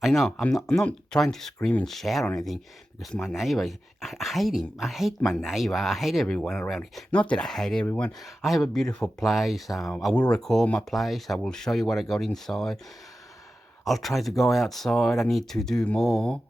I know. I'm not trying to scream and shout or anything, because my neighbor, I hate him. I hate my neighbor. I hate everyone around here. Not that I hate everyone. I have a beautiful place. I will record my place. I will show you what I got inside. I'll try to go outside. I need to do more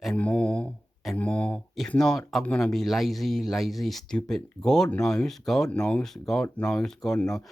and more and more. If not, I'm going to be lazy, stupid. God knows, God knows, God knows, God knows.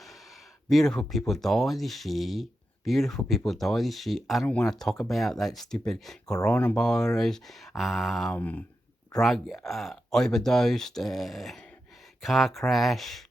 Beautiful people die this year. Beautiful people die this year. I don't want to talk about that stupid coronavirus, drug overdosed, car crash,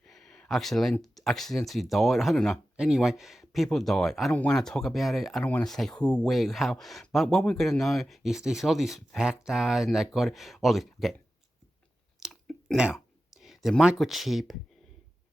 accidentally died. I don't know. Anyway, people died. I don't want to talk about it. I don't want to say who, where, how. But what we're going to know is there's all this factor and they got all this. Okay. Now, the microchip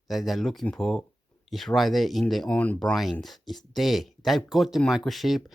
that they're looking for is right there in their own brains. It's there. They've got the microchip.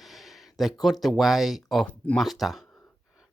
They've got the way of master,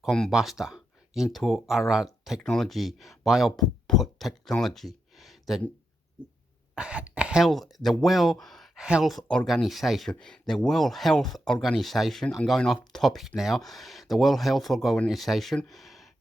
combuster into our technology, biotechnology, the health, the well Health Organization. The World Health Organization, I'm going off topic now. The World Health Organization,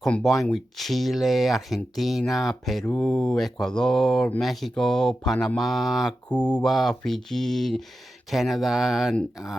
combined with Chile, Argentina, Peru, Ecuador, Mexico, Panama, Cuba, Fiji, Canada,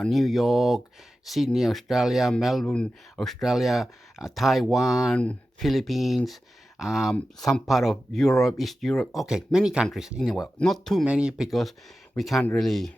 New York, Sydney, Australia, Melbourne, Australia, Taiwan, Philippines, some part of Europe, East Europe. Okay, many countries in the world. Not too many because we can't really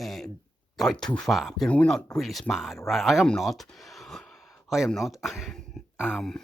uh, go too far because we're not really smart, right? I am not. I am not. Um,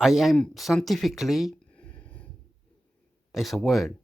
I am scientifically, there's a word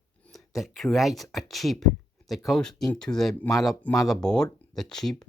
that creates a chip that goes into the motherboard. The chip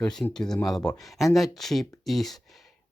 goes into the motherboard, and that chip is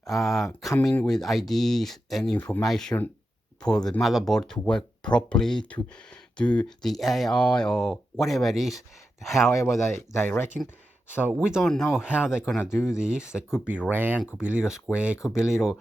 coming with ideas and information for the motherboard to work properly, to do the AI or whatever it is, however they reckon. So we don't know how they're gonna do this. They could be round, could be little square, could be little.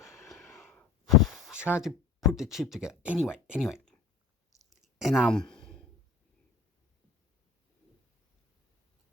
Try to put the chip together. Anyway, and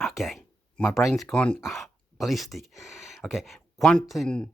okay, my brain's gone ballistic. Okay, quantum.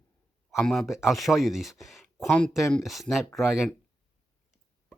I'll show you this. Quantum Snapdragon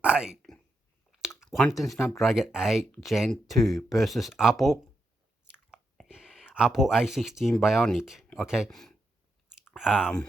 8. Quantum Snapdragon 8 Gen 2 versus Apple A16 Bionic. Okay. Um,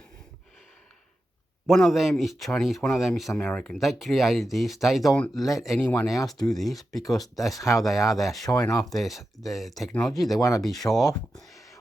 one of them is Chinese, one of them is American. They created this. They don't let anyone else do this because that's how they are. They're showing off the technology. They want to be show off.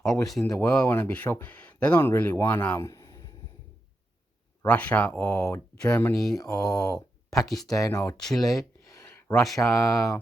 Always in the world want to be show. They don't really want Russia or Germany or Pakistan or Chile. Russia,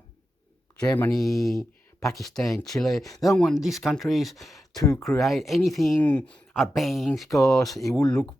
Germany, Pakistan, Chile. They don't want these countries to create anything advanced because it will look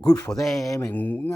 good for them and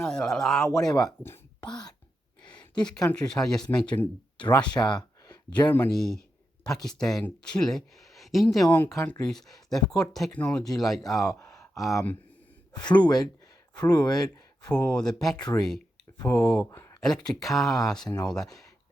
whatever. But these countries I just mentioned, Russia, Germany, Pakistan, Chile, in their own countries, they've got technology like um, fluid for the battery, for electric cars and all that.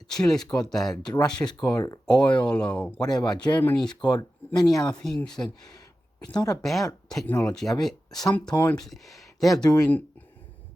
Chile's got that, Russia's got oil or whatever, Germany's got many other things. And it's not about technology. I mean, sometimes they're doing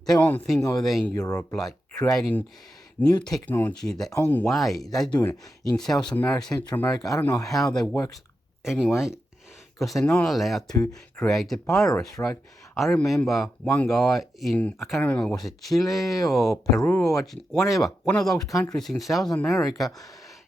their own thing over there in Europe, like creating new technology their own way. They're doing it in South America, Central America. I don't know how that works anyway, because they're not allowed to create the virus, right? I remember one guy in, I can't remember, was it Chile or Peru or whatever, one of those countries in South America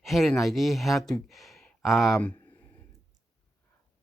had an idea um,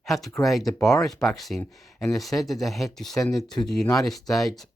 how to create the virus vaccine. And they said that they had to send it to the United States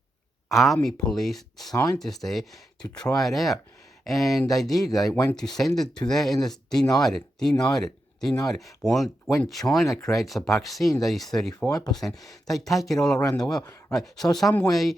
Army police scientists there to try it out. And they did. They went to send it to there and they denied it. Well, when China creates a vaccine that is 35%, they take it all around the world, right? So some way,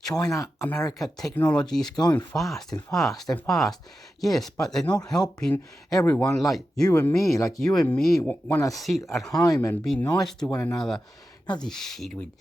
China, America technology is going fast and fast and fast. Yes, but they're not helping everyone like you and me. Like you and me want to sit at home and be nice to one another. Not this shit with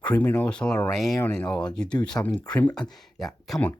criminals all around and or you do something criminal. Yeah, come on.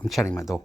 I'm shutting my door.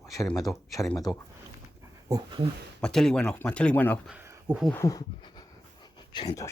Oh, my telly went off. Shutting door.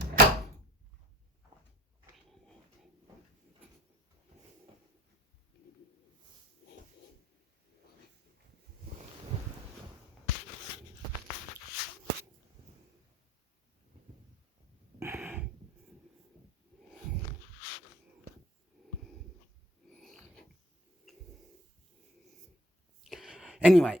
Anyway,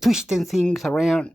twisting things around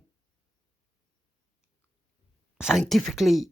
scientifically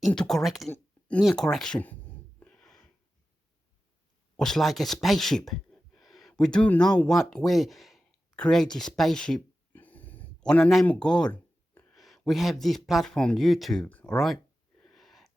into correcting near correction was like a spaceship. We do know what we create a spaceship on the name of God. We have this platform, YouTube, all right?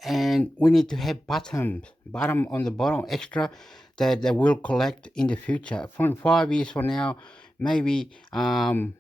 And we need to have bottom on the bottom extra that will collect in the future. From 5 years from now, maybe um,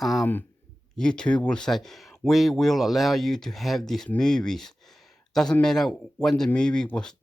YouTube will say, we will allow you to have these movies. Doesn't matter when the movie was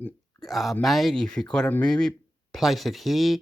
made. If you got a movie, place it here.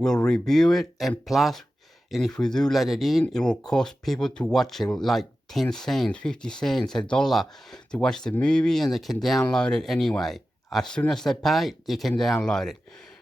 We'll review it, and plus, and if we do let it in, it will cost people to watch it, like 10 cents, 50 cents, a dollar to watch the movie, and they can download it anyway. As soon as they pay, they can download it,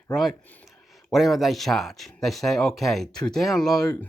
right? Whatever they charge. They say, okay, to download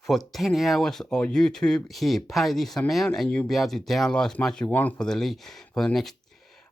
for 10 hours or YouTube, here, pay this amount, and you'll be able to download as much you want for for the next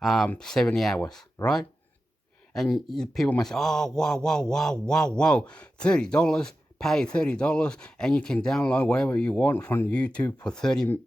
70 hours, right? And people might say, oh, wow, wow, wow, wow, wow, $30, pay $30, and you can download whatever you want from YouTube for 30.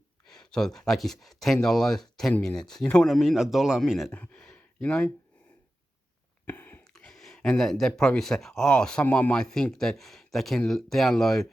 So like it's $10, 10 minutes. You know what I mean? $1 a minute, you know? And they probably say, oh, someone might think that they can download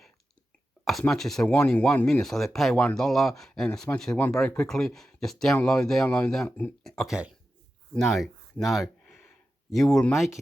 as much as they want in 1 minute. So they pay $1 and as much as they want very quickly, just download. Okay, no. You will make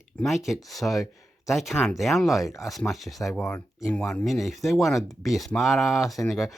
it so they can't download as much as they want in 1 minute. If they want to be a smart ass and they go,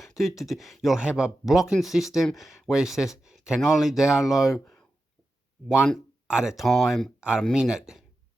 you'll have a blocking system where it says can only download one at a time at a minute,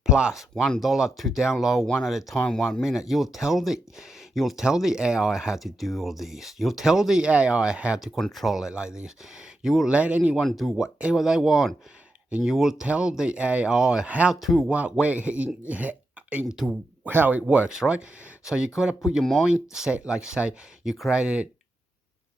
plus $1 to download one at a time 1 minute. You'll tell the AI how to do all this. You'll tell the AI how to control it like this. You will let anyone do whatever they want, and you will tell the AI how to into how it works, right? So you gotta put your mindset, like say you created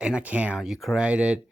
an account, you created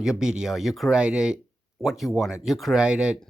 your video, you created what you wanted, you created,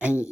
and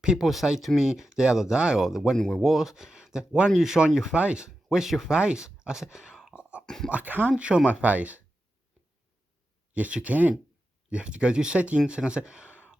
people say to me the other day or when we was that why don't you show your face? Where's your face? I said I can't show my face. Yes, you can. You have to go to settings, and I said,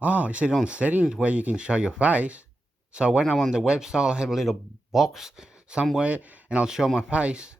oh, is it on settings where you can show your face? So when I'm on the website, I'll have a little box somewhere, and I'll show my face.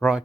Right.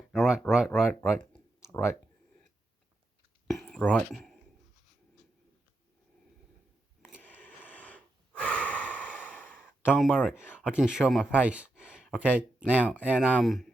Don't worry, I can show my face. Okay, now, and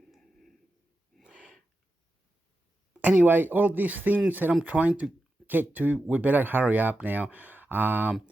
anyway, all these things that I'm trying to get to, we better hurry up now.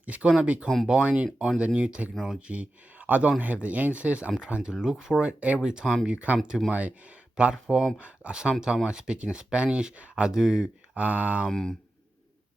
It's gonna be combining on the new technology. I don't have the answers. I'm trying to look for it. Every time you come to my platform, sometimes I speak in Spanish. I do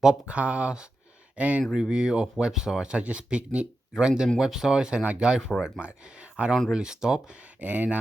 podcasts and review of websites. I just pick random websites and I go for it, mate. I don't really stop. And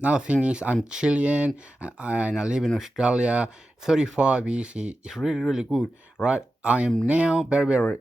another thing is I'm Chilean and I live in Australia. 35 years is really, really good, right? I am now very, very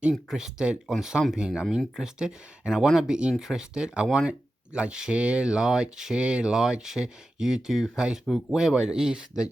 interested on something. I'm interested and I want to be interested. I want to like share, share YouTube, Facebook, wherever it is that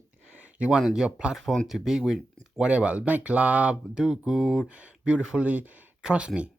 you want your platform to be with, whatever. Make love, do good, beautifully. Trust me.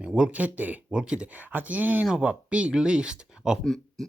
We'll get there. We'll get there. At the end of a big list of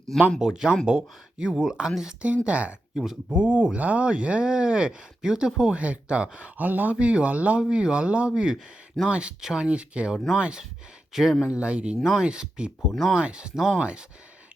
mumbo jumbo, you will understand that. You will say, oh, yeah, beautiful Hector. I love you. I love you. I love you. Nice Chinese girl. Nice German lady. Nice people. Nice.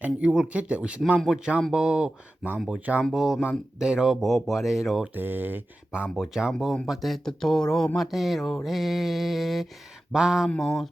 And you will get that with mambo jumbo, mandero, bobarero, de, mambo jumbo, batete, toro, madero, de. Vamos,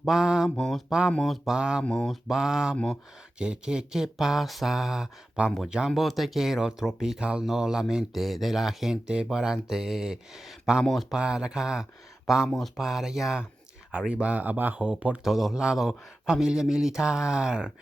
¿qué pasa? Mambo jumbo, te quiero, tropical, no la mente de la gente barante. Vamos para acá, vamos para allá. Arriba, abajo, por todos lados. Familia militar,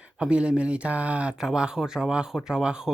trabajo,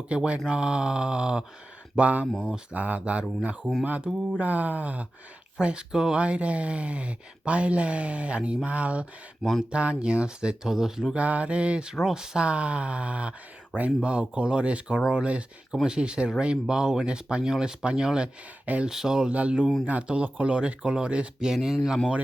qué bueno. Vamos a dar una jumadura. Fresco aire, baile, animal, montañas de todos lugares, rosa, rainbow, colores, ¿cómo se dice rainbow en español? El sol, la luna, todos colores, vienen el amor,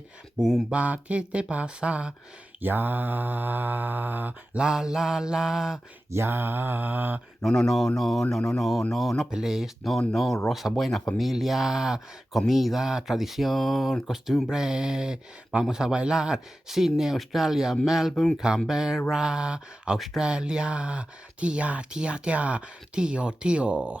bumba, ¿qué te pasa? Ya, la, ya. No, no, no, no, no, no, no, no, no pelees. No, no, Rosa buena familia. Comida, tradición, costumbre. Vamos a bailar. Sydney, Australia, Melbourne, Canberra, Australia. Tía, tía, tía. Tío, tío.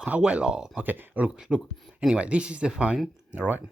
Abuelo. Okay, look. Anyway, this is the phone, all right?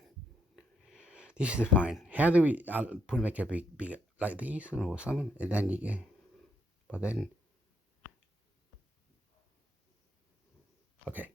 This is the phone. How do we put make it big like this or something? And then you get, but then, okay.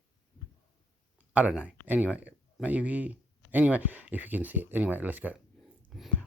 I don't know. Anyway, maybe. Anyway, if you can see it. Anyway, let's go.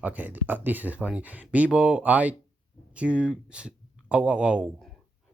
Okay, this is funny. Vivo IQ 000.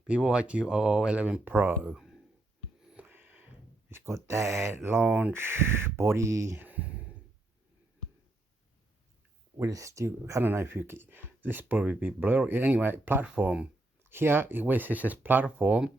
Vivo IQ 0011 Pro. It's got that launch body. With still, I don't know if you can, this probably be blurry. Anyway, platform. Here, where it says platform,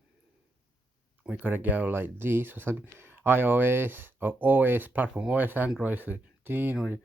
we gotta go like this or something. iOS or OS platform, OS, Android 13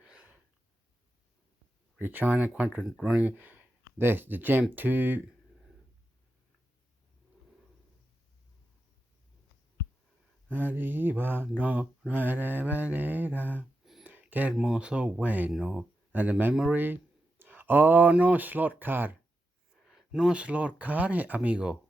or China quantum running. There's the Gem 2. Arriba, no, qué hermoso, bueno. And the memory. Oh, no slot card. No slot card, amigo.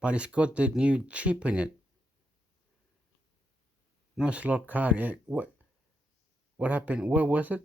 But it's got the new chip in it. No slot card. Yeah. What happened? Where was it?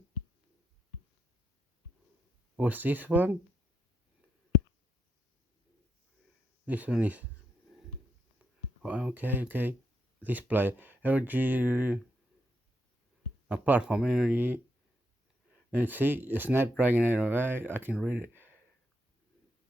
Was this one? This one is okay. Display LG platform energy. And see Snapdragon 808. I can read it.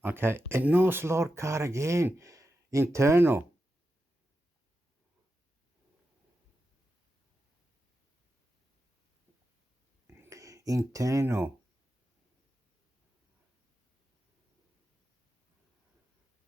Okay, and no slot card again. Internal. Internal.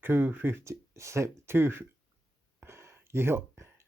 250.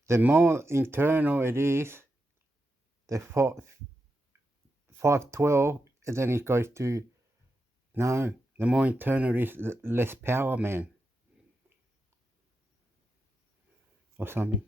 The more internal it is, the 512, and then it goes to no. The more internal it is, the less power, man, or something.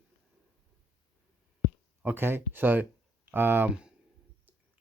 Okay, so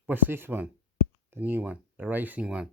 what's this one? The new one, the racing one.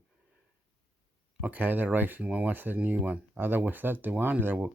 Okay, the racing one. What's the new one? Was that the one?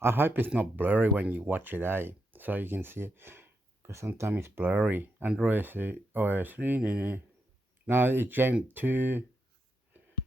I hope it's not blurry when you watch it, so you can see it. Because sometimes it's blurry. Android OS 3. No, it's Gen 2.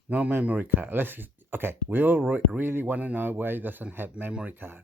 No memory card. Okay, we all really want to know why it doesn't have memory card.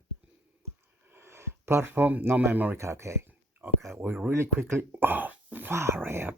Platform, no memory card. Okay, we really quickly. Oh, far out.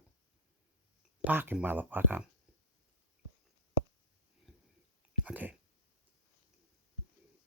Fucking motherfucker. Okay.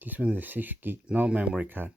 This one is 6 gig, no memory card.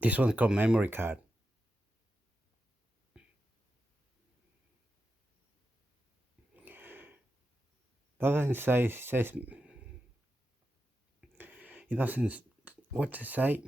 This one's called memory card. Doesn't say, it says, it doesn't, what to say?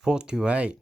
Four to eight.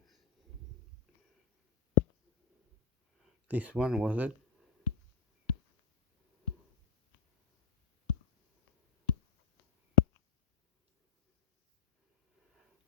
This one was it?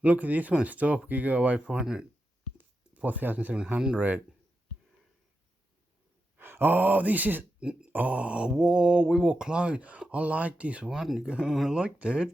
Look at this one, stop gigabyte 4,700. Oh, this is. Oh, whoa, we were close. I like this one. I like that.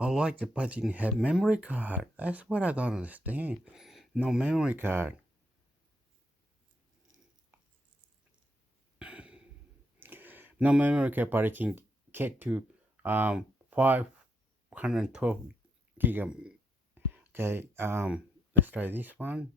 I like it, but it didn't have memory card. That's what I don't understand. No memory card. No memory card, but it can get to 512 gigabytes. Okay, let's try this one.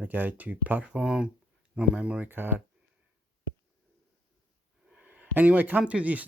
Okay, to platform, no memory card. Anyway, come to this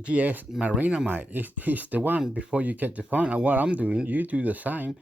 GS Marina, mate. It's the one before you get the phone. And what I'm doing, you do the same.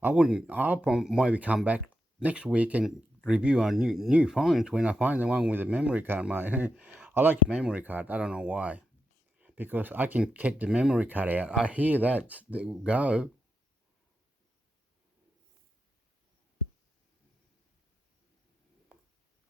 I'll maybe come back next week and review on new phones when I find the one with the memory card, mate. I like memory card. I don't know why. Because I can get the memory card out. I hear that go.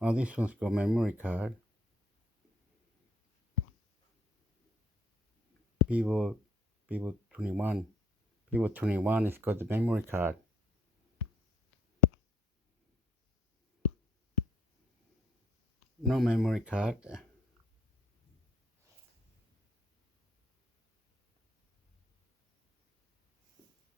Oh, this one's got memory card. Vivo 21. Vivo 21 has got the memory card. No memory card.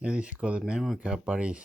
Yeah, this has got the memory card, but it's,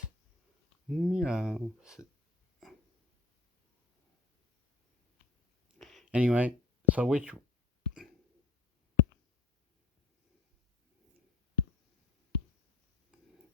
anyway, so which,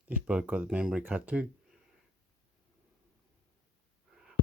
this boy got the memory card too.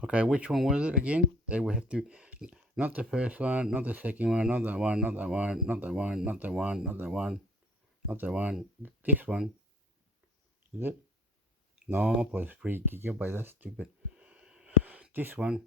Okay, which one was it again? They will have to, not the first one, not the second one, not that one, not that one, not that one, not that one, not that one, not that one. This one, is it? No, pues 3 GB, that's stupid. This one.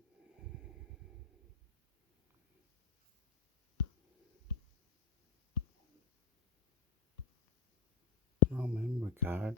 No memory card.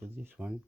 So this one.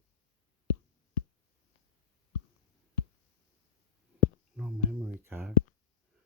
No memory card.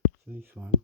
So this one.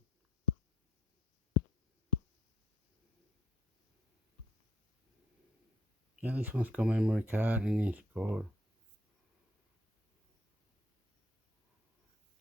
Yeah, this one's got memory card and it's got.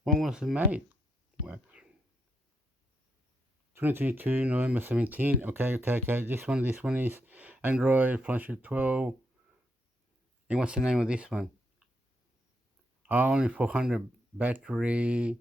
When was it made? Well, 2022, November 17. Okay. This one is Android Flash 12. And what's the name of this one? Only 400 battery.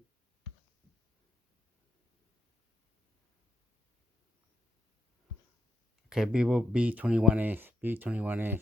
Okay, Vivo B21s. B21s.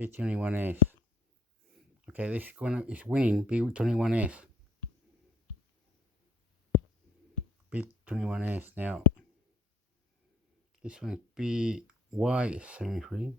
B21s. Okay, this is it's winning. B21s. B21s now. This one is BY73.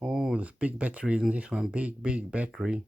Oh, there's big battery in this one. Big battery.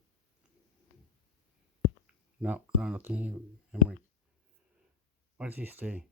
No, nothing here. Memory. What's this say?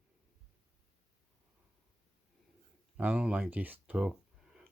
I don't like this 12.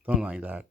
Don't like that.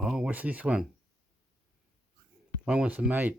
Oh, what's this one? When was it made?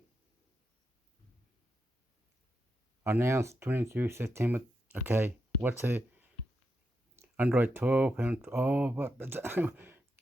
Announced 22 September. Okay, what's a Android 12? And oh, but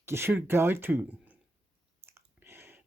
you should go to.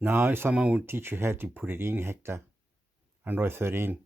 No, someone will teach you how to put it in, Hector. Android 13.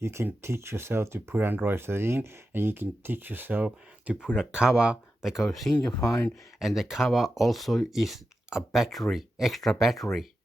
You can teach yourself to put Android 13, and you can teach yourself to put a cover that goes in your phone, and the cover also is a battery, extra battery.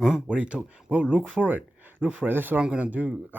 Huh? What are you talking? Well, look for it. Look for it. That's what I'm gonna do.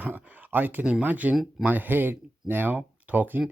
I can imagine my head now talking.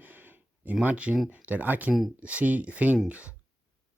Imagine that I can see things.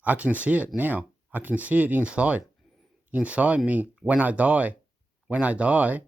I can see it now. I can see it inside me. When I die, when I die,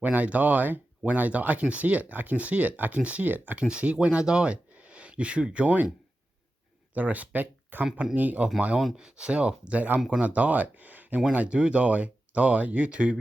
when I die, when I die, I can see it. I can see it. I can see it. I can see it when I die. You should join the respect company of my own self that I'm gonna die. And when I do die, YouTube.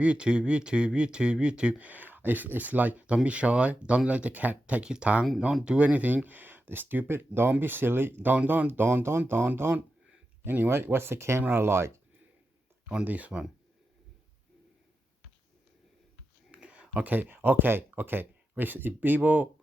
It's like, don't be shy. Don't let the cat take your tongue. Don't do anything stupid. Don't be silly. Don't. Anyway, what's the camera like on this one? Okay. It's Vivo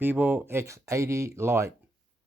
X80 Lite.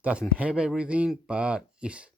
Doesn't have everything, but it's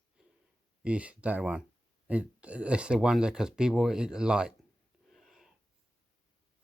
that one. It's the one that, because Vivo Lite.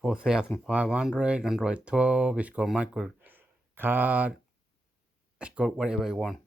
4,500, Android 12, it's got micro card, it's got whatever you want.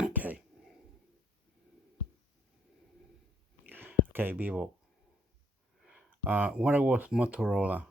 Okay, Vivo. What was Motorola?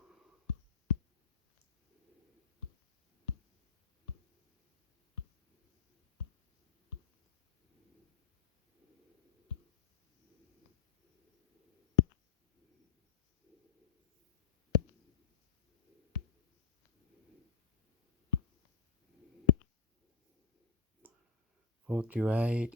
48.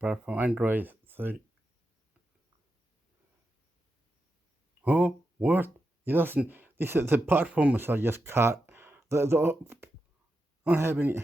Platform Android 30. Oh, what? It doesn't. This is the platforms are just cut. The don't have any.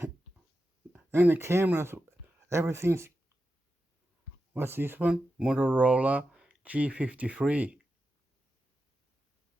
And the cameras, everything's. What's this one? Motorola G53.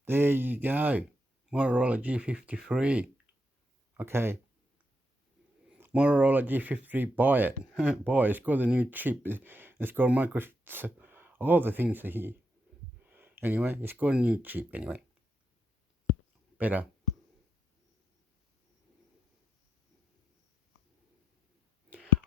There you go. Motorola G53. Okay. Motorola G53. Buy it. Buy it. It's got a new chip. It's got Microsoft. All the things are here. Anyway, it's got a new chip. Anyway, better.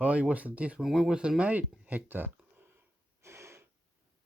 Oh, it was this one. When was it made, Hector?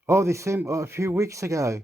Oh, December, a few weeks ago.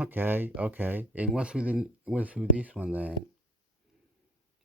Okay, okay. And what's with this one then?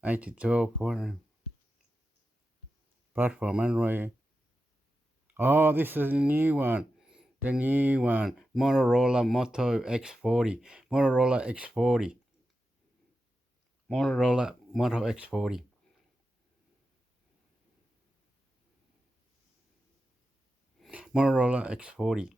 8 to 12 platform Android. Oh, this is the new one. The new one. Motorola Moto X40. Motorola X40. Motorola Moto X40. Motorola X40.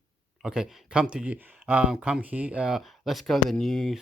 Okay, come to you. Come here. Let's go to the news.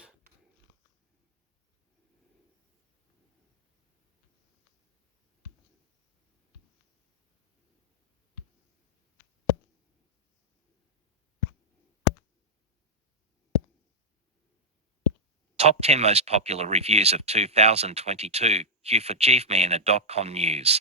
Top 10 most popular reviews of 2022, Q for GFMeana.com news.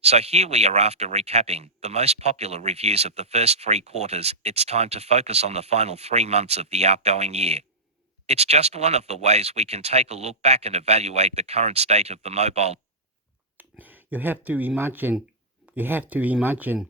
So here we are after recapping the most popular reviews of the first 3 quarters. It's time to focus on the final 3 months of the outgoing year. It's just one of the ways we can take a look back and evaluate the current state of the mobile. You have to imagine. You have to imagine.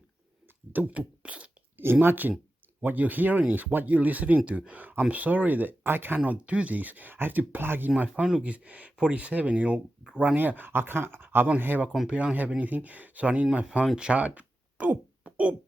Imagine what you're hearing is what you're listening to. I'm sorry that I cannot do this. I have to plug in my phone. Look, it's 47. It'll run out. I can't. I don't have a computer. I don't have anything. So I need my phone charged. Oh, oh.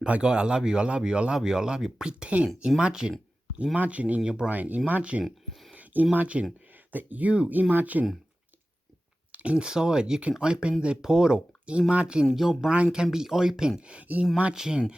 My God, I love you. I love you. I love you. I love you. Pretend. Imagine. Imagine in your brain. Imagine. Imagine that you imagine inside you can open the portal. Imagine your brain can be open. Imagine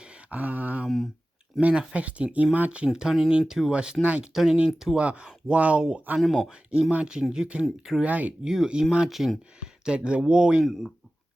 manifesting. Imagine turning into a snake, turning into a wild animal. Imagine you can create. You imagine that the war in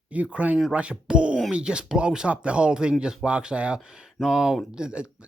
Ukraine and Russia, boom, it just blows up. The whole thing just walks out. No,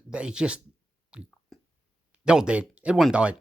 they just, they're all dead. Everyone died.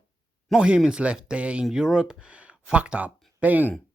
No humans left there in Europe. Fucked up. Bang.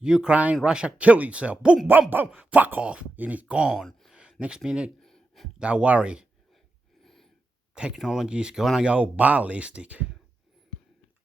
Ukraine, Russia killed itself. Boom, boom, boom. Fuck off. And it's gone. Next minute, don't worry. Technology is gonna go ballistic.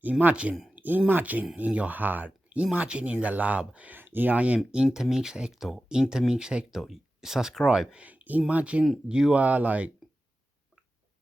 Imagine in your heart. Imagine in the lab. I am intermix hector. Intermix hector. Subscribe. Imagine you are like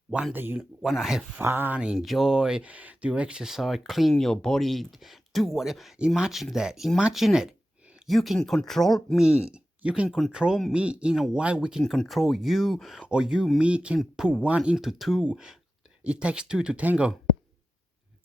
one day you want to have fun, enjoy, do exercise, clean your body, do whatever. Imagine that. Imagine it. You can control me. You can control me in a way we can control you, or you, me can put one into two. It takes two to tango.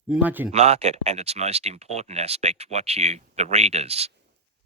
Imagine. Market and its most important aspect, what you, the readers,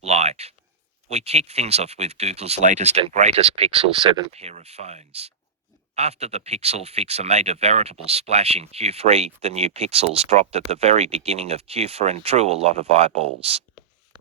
like. We kick things off with Google's latest and greatest Pixel 7 pair of phones. After the Pixel fixer made a veritable splash in Q3, the new Pixels dropped at the very beginning of Q4 and drew a lot of eyeballs.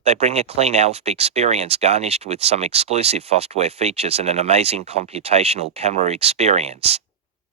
They bring a clean ALF experience garnished with some exclusive software features and an amazing computational camera experience.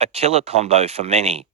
A killer combo for many.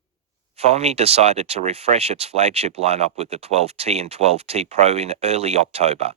Xiaomi decided to refresh its flagship lineup with the 12T and 12T Pro in early October.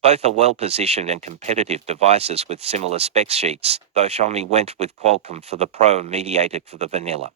Both are well-positioned and competitive devices with similar spec sheets, though Xiaomi went with Qualcomm for the Pro and MediaTek for the Vanilla.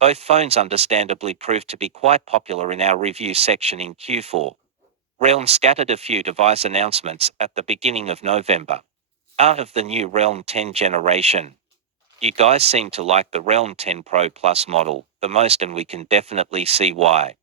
Both phones understandably proved to be quite popular in our review section in Q4. Realm scattered a few device announcements at the beginning of November. Out of the new Realm 10 generation, you guys seem to like the Realm 10 Pro Plus model the most, and we can definitely see why.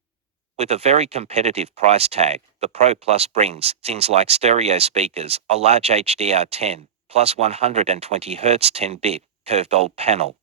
With a very competitive price tag, the Pro Plus brings things like stereo speakers, a large HDR10, plus 120Hz 10-bit, curved OLED panel,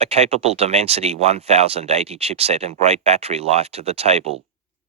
a capable Dimensity 1080 chipset and great battery life to the table.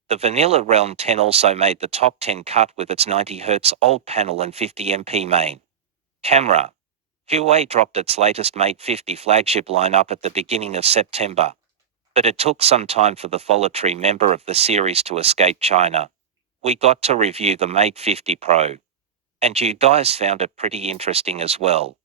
The Vanilla Realm 10 also made the top 10 cut with its 90Hz old panel and 50MP main camera. Huawei dropped its latest Mate 50 flagship lineup at the beginning of September, but it took some time for the solitary member of the series to escape China. We got to review the Mate 50 Pro, and you guys found it pretty interesting as well.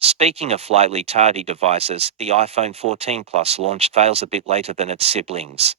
Speaking of slightly tardy devices, the iPhone 14 Plus launch fails a bit later than its siblings,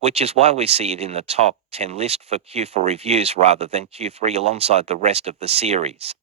which is why we see it in the top 10 list for Q4 reviews rather than Q3 alongside the rest of the series.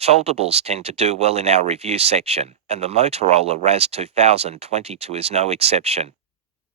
Foldables tend to do well in our review section, and the Motorola Razr 2022 is no exception.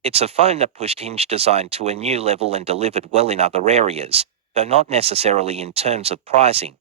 It's a phone that pushed hinge design to a new level and delivered well in other areas, though not necessarily in terms of pricing.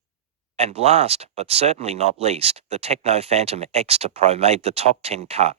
And last, but certainly not least, the Techno Phantom Extra Pro made the top 10 cut.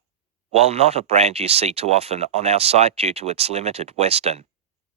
While not a brand you see too often on our site due to its limited Western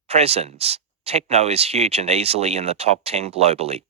presence, Techno is huge and easily in the top 10 globally.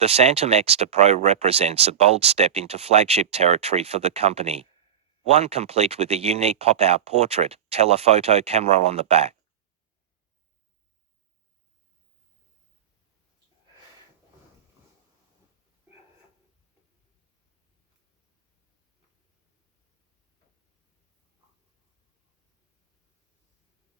The Phantom Extra Pro represents a bold step into flagship territory for the company, one complete with a unique pop-out portrait telephoto camera on the back.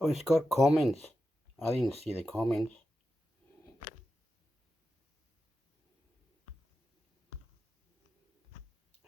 Oh, it's got comments. I didn't see the comments.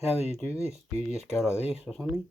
How do you do this? Do you just go to this or something?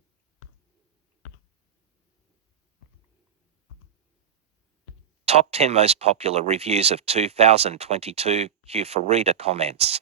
Top 10 most popular reviews of 2022, Q for reader comments.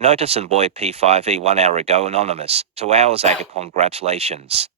Notice and boy P5E 1 hour ago anonymous, 2 hours ago congratulations.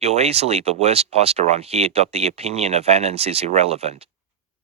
You're easily the worst poster on here. The opinion of Anons is irrelevant.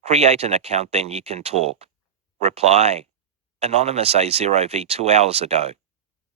Create an account then you can talk. Reply. Anonymous A0V 2 hours ago.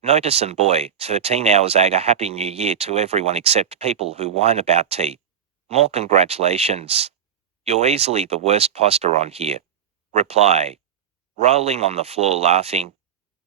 Notice and boy, 13 hours ago Happy New Year to everyone except people who whine about tea. More congratulations. You're easily the worst poster on here. Reply. Rolling on the floor laughing.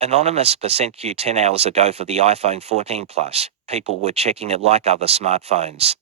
Anonymous %Q 10 hours ago for the iPhone 14 Plus, people were checking it like other smartphones.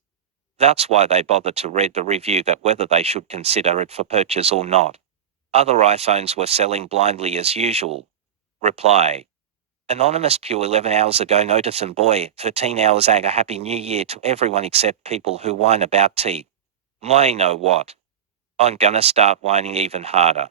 That's why they bothered to read the review that whether they should consider it for purchase or not. Other iPhones were selling blindly as usual. Reply. Anonymous Q 11 hours ago notice and boy, 13 hours ago Happy New Year to everyone except people who whine about tea. I know what. I'm gonna start whining even harder.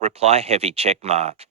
Reply heavy check mark.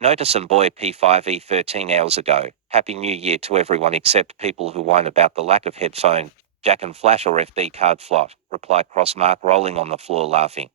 Notice and boy P5E 13 hours ago, Happy New Year to everyone except people who whine about the lack of headphone, jack and flash or FD card slot. Reply cross mark rolling on the floor laughing.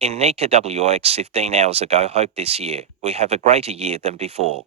In Nika WX 15 hours ago hope this year, we have a greater year than before.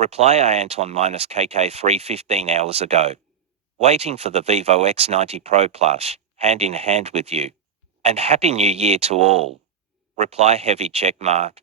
Reply I Anton minus KK3 15 hours ago. Waiting for the Vivo X90 Pro Plus, hand in hand with you. And Happy New Year to all. Reply heavy check mark.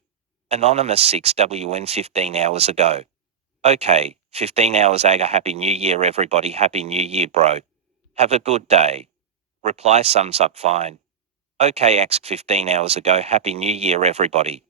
Anonymous 6WN 15 hours ago. Okay, 15 hours ago Happy New Year everybody Happy New Year bro. Have a good day. Reply sums up fine. Okay Ax 15 hours ago Happy New Year everybody.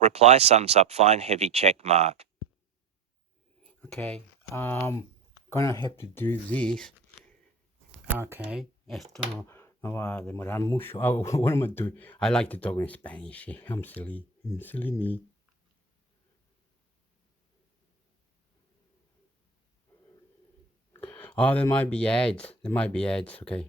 Reply sums up fine heavy check mark. Okay. Gonna have to do this. Okay. Esto no va a demorar mucho. Oh, what am I doing? I like to talk in Spanish. I'm silly. I'm silly me. Oh, there might be ads. There might be ads. Okay.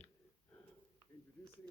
Introducing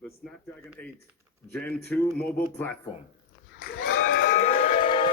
the Snapdragon 8 Gen 2 mobile platform.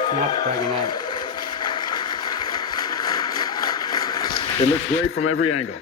Snapdragon 8. It looks great from every angle.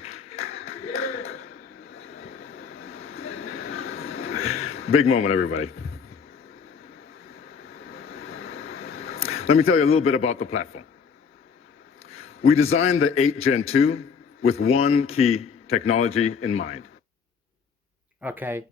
Big moment, everybody. Let me tell you a little bit about the platform. We designed the 8 Gen 2 with one key technology in mind. Okay.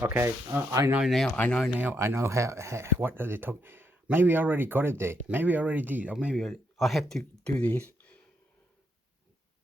Okay. I know now. I know now. I know how what do they talk. Maybe I already got it there. Maybe I already did. Or maybe I have to do this.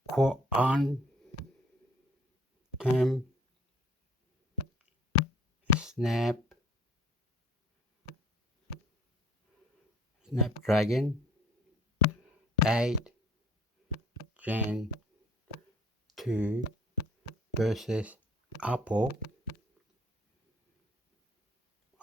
Quantum snap Snapdragon 8 Gen 2 versus Apple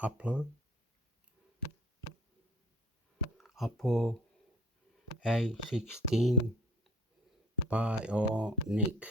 Apple Apple A16 Bionic.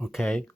Okay,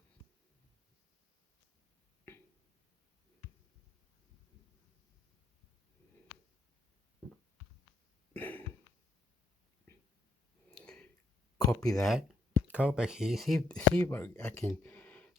copy that. Go back here. See if I can,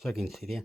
so I can see there.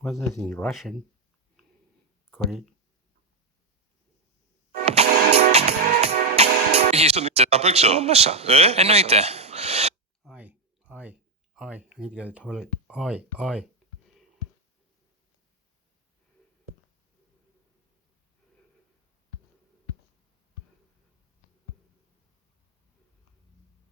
What's this in Russian? Got it. Απ' έξω. Μέσα. Εννοείται. I need to go to the toilet. I.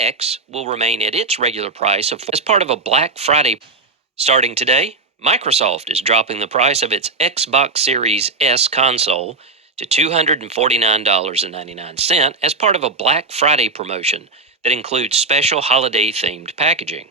X will remain at its regular price as part of a Black Friday. Starting today, Microsoft is dropping the price of its Xbox Series S console to $249.99 as part of a Black Friday promotion that includes special holiday-themed packaging.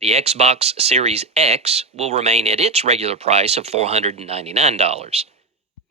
The Xbox Series X will remain at its regular price of $499.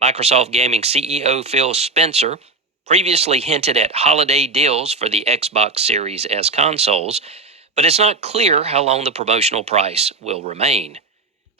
Microsoft Gaming CEO Phil Spencer previously hinted at holiday deals for the Xbox Series S consoles, but it's not clear how long the promotional price will remain.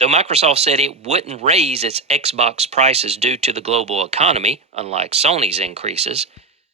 Though Microsoft said it wouldn't raise its Xbox prices due to the global economy, unlike Sony's increases,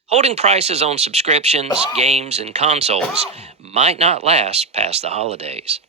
holding prices on subscriptions, games, and consoles might not last past the holidays.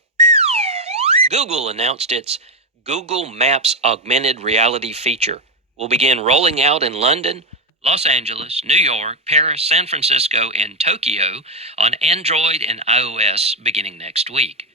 Google announced its Google Maps augmented reality feature will begin rolling out in London, Los Angeles, New York, Paris, San Francisco, and Tokyo on Android and iOS beginning next week.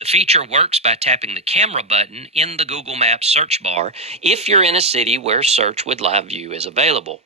The feature works by tapping the camera button in the Google Maps search bar if you're in a city where search with live view is available.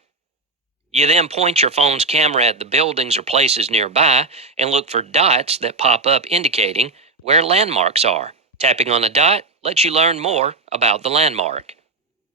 You then point your phone's camera at the buildings or places nearby and look for dots that pop up indicating where landmarks are. Tapping on a dot lets you learn more about the landmark.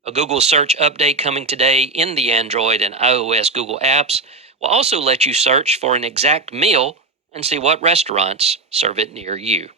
A Google search update coming today in the Android and iOS Google apps will also let you search for an exact meal and see what restaurants serve it near you.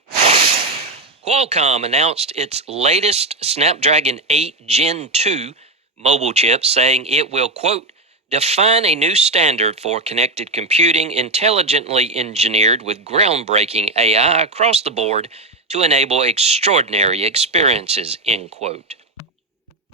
Qualcomm announced its latest Snapdragon 8 Gen 2 mobile chip, saying it will, quote, define a new standard for connected computing intelligently engineered with groundbreaking AI across the board to enable extraordinary experiences, end quote.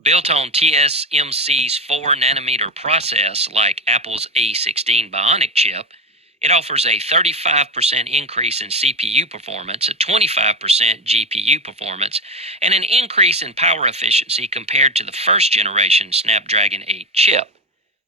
Built on TSMC's 4-nanometer process like Apple's A16 Bionic chip, it offers a 35% increase in CPU performance, a 25% GPU performance, and an increase in power efficiency compared to the first-generation Snapdragon 8 chip.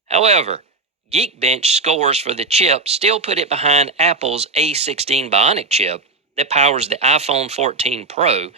However, Geekbench scores for the chip still put it behind Apple's A16 Bionic chip that powers the iPhone 14 Pro,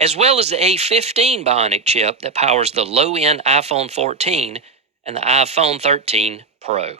as well as the A15 Bionic chip that powers the low-end iPhone 14 and the iPhone 13 Pro.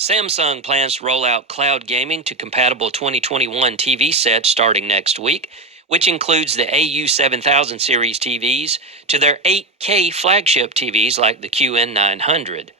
Samsung plans to roll out cloud gaming to compatible 2021 TV sets starting next week, which includes the AU7000 series TVs to their 8K flagship TVs like the QN900.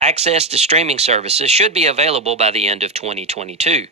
Access to streaming services should be available by the end of 2022.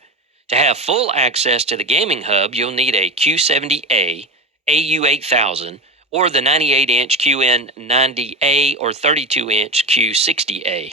To have full access to the gaming hub, you'll need a Q70A, AU8000, or the 98-inch QN90A or 32-inch Q60A.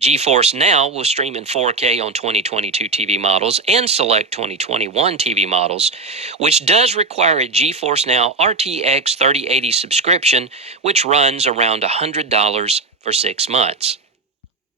GeForce Now will stream in 4K on 2022 TV models and select 2021 TV models, which does require a GeForce Now RTX 3080 subscription, which runs around $100 for 6 months.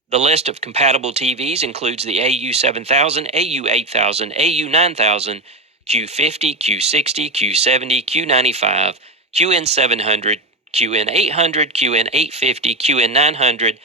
The list of compatible TVs includes the AU7000, AU8000, AU9000, Q50, Q60, Q70, Q95, QN700, QN800, QN850, QN900,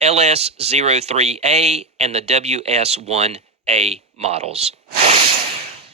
LS03A, and the WS1A models.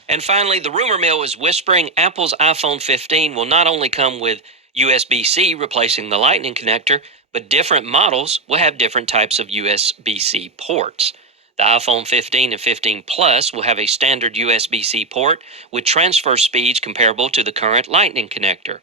And finally, the rumor mill is whispering Apple's iPhone 15 will not only come with USB-C replacing the Lightning connector, but different models will have different types of USB-C ports. The iPhone 15 and 15 Plus will have a standard USB-C port with transfer speeds comparable to the current Lightning connector.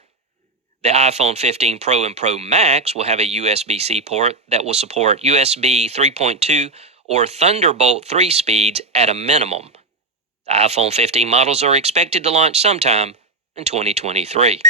The iPhone 15 Pro and Pro Max will have a USB-C port that will support USB 3.2 or Thunderbolt 3 speeds at a minimum. The iPhone 15 models are expected to launch sometime in 2023.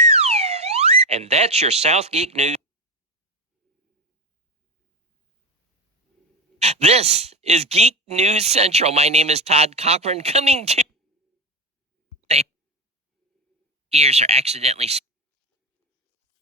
And that's your South Geek News. This is Geek News Central. My name is Todd Cochran, coming to ears are accidentally.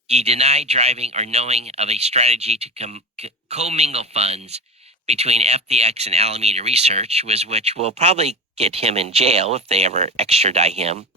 He denied driving or knowing of a strategy to commingle funds between FTX and Alameda Research, which will probably get him in jail if they ever extradite him.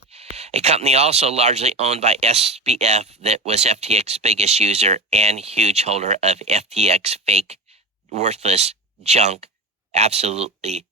A company also largely owned by SBF that was FTX's biggest user and huge holder of FTX fake, worthless junk, absolutely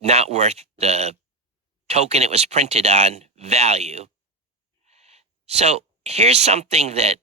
not worth the token it was printed on value. So here's something that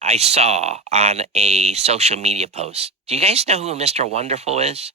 I saw on a social media post. Do you guys know who Mr. Wonderful is?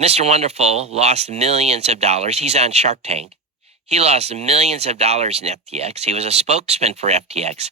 Mr. Wonderful lost millions of dollars. He's on Shark Tank. He lost millions of dollars in FTX. He was a spokesman for FTX.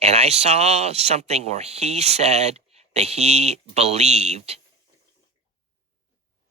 And I saw something where he said that he believed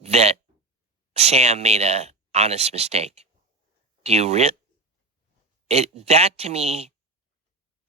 that Sam made an honest mistake. Do you that to me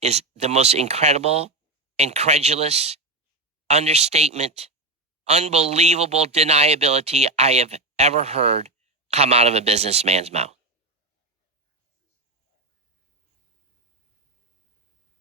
is the most incredible, incredulous, understatement, unbelievable deniability I have ever heard come out of a businessman's mouth.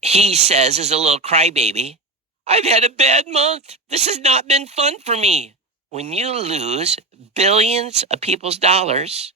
He says, as a little crybaby, I've had a bad month. This has not been fun for me. When you lose billions of people's dollars,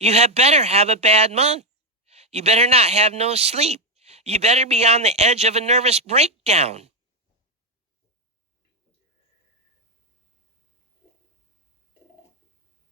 you had better have a bad month. You better not have no sleep. You better be on the edge of a nervous breakdown.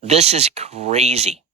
This is crazy.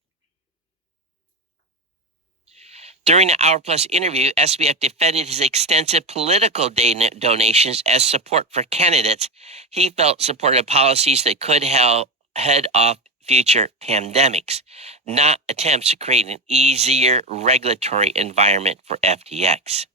During the Hour Plus interview, SBF defended his extensive political donations as support for candidates he felt supported policies that could help head off future pandemics, not attempts to create an easier regulatory environment for FTX.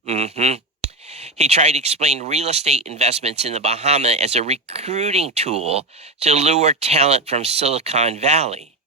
He tried to explain real estate investments in the Bahamas as a recruiting tool to lure talent from Silicon Valley.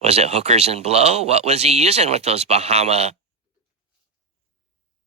Was it hookers and blow? What was he using with those Bahama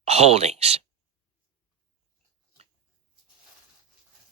holdings?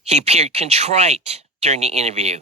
He appeared contrite during the interview.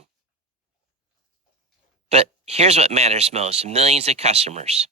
But here's what matters most. Millions of customers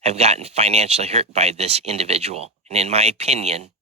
have gotten financially hurt by this individual. And in my opinion,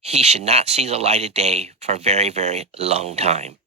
he should not see the light of day for a very, very long time.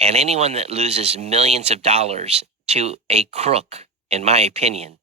And anyone that loses millions of dollars to a crook, in my opinion,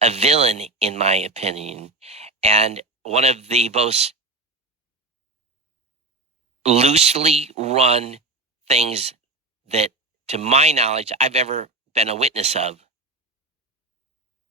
a villain, in my opinion, and one of the most loosely run things that, to my knowledge, I've ever been a witness of,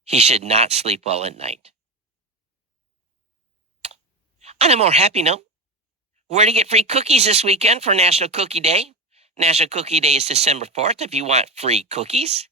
he should not sleep well at night. On a more happy note, where to get free cookies this weekend for National Cookie Day? National Cookie Day is December 4th if you want free cookies.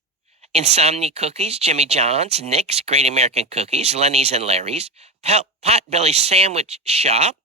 Insomnia Cookies, Jimmy John's, Nick's, Great American Cookies, Lenny's and Larry's, Potbelly Sandwich Shop,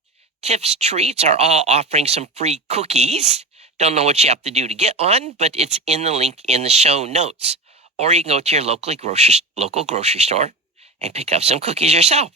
Tiff's Treats are all offering some free cookies. Don't know what you have to do to get one, but it's in the link in the show notes. Or you can go to your local grocery store and pick up some cookies yourself.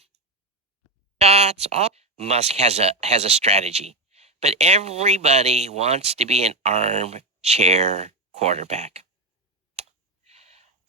That's all. Musk has a strategy, but everybody wants to be an armchair quarterback.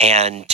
And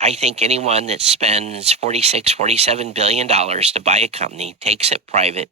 I think anyone that spends $47 billion to buy a company, takes it private,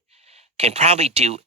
can probably do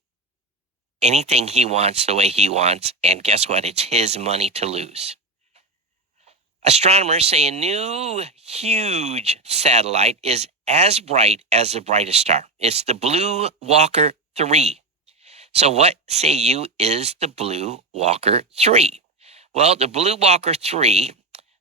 anything he wants the way he wants, and guess what? It's his money to lose. Astronomers say a new huge satellite is as bright as the brightest star. It's the Blue Walker 3. So what, say you, is the Blue Walker 3? Well, the Blue Walker 3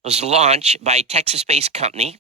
was launched by a Texas-based company.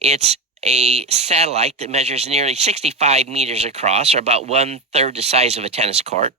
It's a satellite that measures nearly 65 meters across, or about 1/3 the size of a tennis court.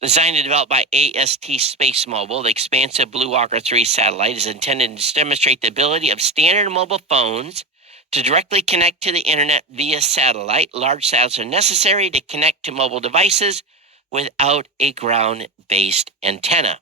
Designed and developed by AST Space Mobile, the expansive Blue Walker 3 satellite is intended to demonstrate the ability of standard mobile phones to directly connect to the internet via satellite. Large satellites are necessary to connect to mobile devices without a ground-based antenna.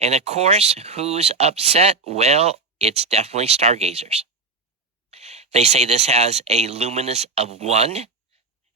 And of course, who's upset? Well, it's definitely stargazers. They say this has a luminance of 1,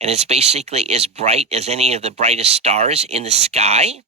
and it's basically as bright as any of the brightest stars in the sky.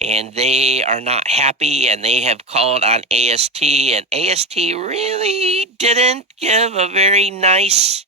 And they are not happy, and they have called on AST, and AST really didn't give a very nice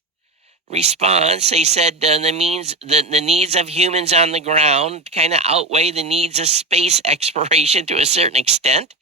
response. They said the needs of humans on the ground kind of outweigh the needs of space exploration to a certain extent.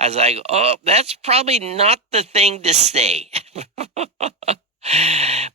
I was like, oh, that's probably not the thing to say.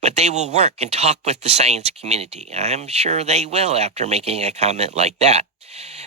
But they will work and talk with the science community. I'm sure they will after making a comment like that.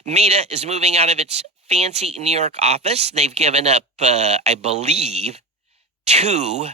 Meta is moving out of its fancy New York office. They've given up, I believe, 2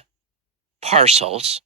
parcels.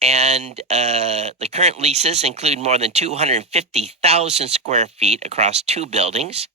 And the current leases include more than 250,000 square feet across 2 buildings.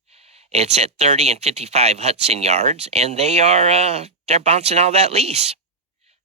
It's at 30 and 55 Hudson Yards, and they're bouncing out that lease.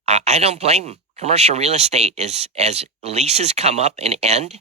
I don't blame them. Commercial real estate is, as leases come up and end,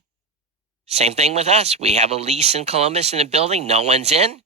same thing with us. We have a lease in Columbus in a building. No one's in.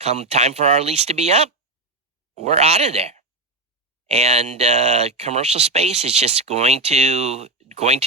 Come time for our lease to be up, we're out of there. And commercial space is just going to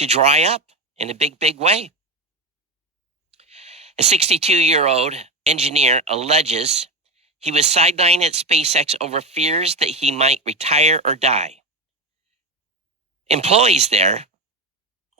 dry up in a big, big way. A 62-year-old engineer alleges he was sidelined at SpaceX over fears that he might retire or die. Employees there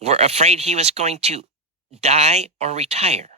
were afraid he was going to die or retire.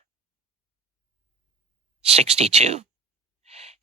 62.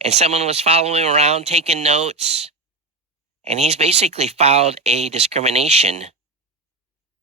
And someone was following him around, taking notes. And he's basically filed a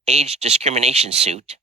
age discrimination suit.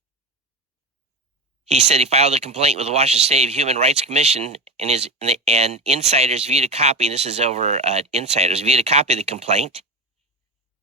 He said he filed a complaint with the Washington State Human Rights Commission, and Insiders viewed a copy. This is over Insiders viewed a copy of the complaint.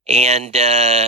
And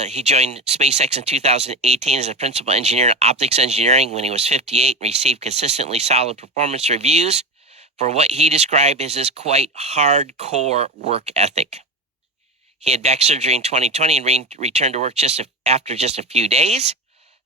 he joined SpaceX in 2018 as a principal engineer in optics engineering when he was 58 and received consistently solid performance reviews for what he described as his quite hardcore work ethic. He had back surgery in 2020 and returned to work after just a few days.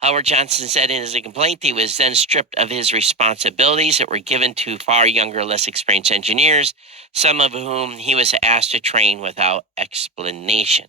Howard Johnson said in his complaint he was then stripped of his responsibilities that were given to far younger, less experienced engineers, some of whom he was asked to train without explanation.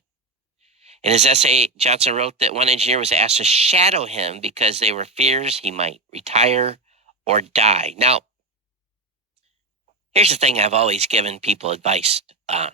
In his essay, Johnson wrote that one engineer was asked to shadow him because they were fears he might retire or die. Now, here's the thing I've always given people advice on.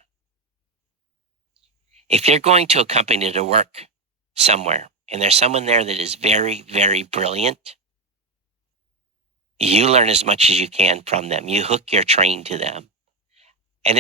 If you're going to a company to work somewhere and there's someone there that is very, very brilliant, you learn as much as you can from them. You hook your train to them. And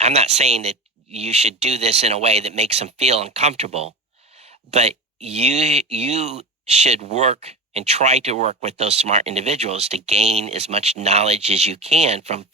I'm not saying that you should do this in a way that makes them feel uncomfortable, but you should work and try to work with those smart individuals to gain as much knowledge as you can from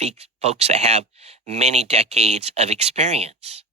folks that have many decades of experience.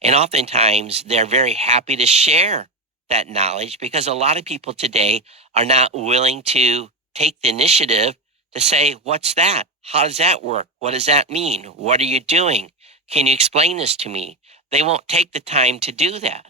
And oftentimes they're very happy to share that knowledge because a lot of people today are not willing to take the initiative to say, what's that? How does that work? What does that mean? What are you doing? Can you explain this to me? They won't take the time to do that.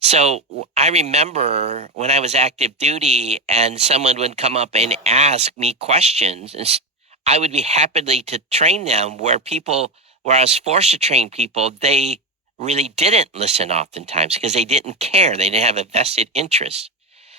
So I remember when I was active duty and someone would come up and ask me questions, and I would be happy to train them where I was forced to train people, they really didn't listen oftentimes because they didn't care. They didn't have a vested interest.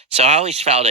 So I always felt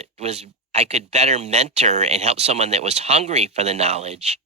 I could better mentor and help someone that was hungry for the knowledge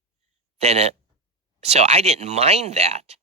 so I didn't mind that,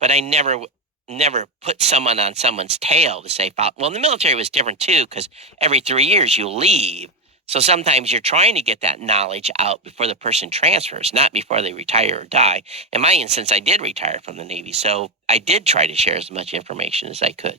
but I never put someone on someone's tail to say, well, in the military was different too, because every 3 years you leave. So sometimes you're trying to get that knowledge out before the person transfers, not before they retire or die. In my instance, I did retire from the Navy, so I did try to share as much information as I could.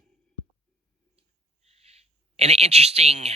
An interesting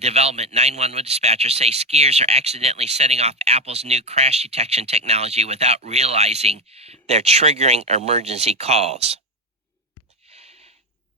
development, 911 dispatchers say skiers are accidentally setting off Apple's new crash detection technology without realizing they're triggering emergency calls.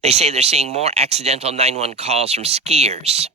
They say they're seeing more accidental 911 calls from skiers.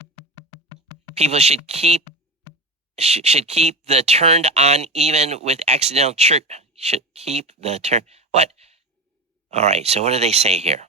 People should keep the turned on even with accidental should keep the turn. What? All right, so what do they say here?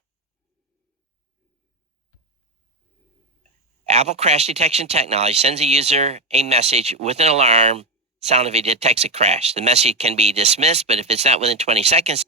Apple crash detection technology sends a user a message with an alarm sound if it detects a crash. The message can be dismissed, but if it's not within 20 seconds.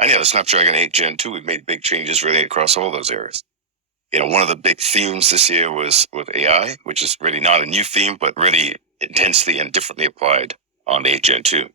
And yeah, the Snapdragon 8 Gen 2, we've made big changes really across all those areas. One of the big themes this year was with AI, which is really not a new theme, but really intensely and differently applied on the 8 Gen 2.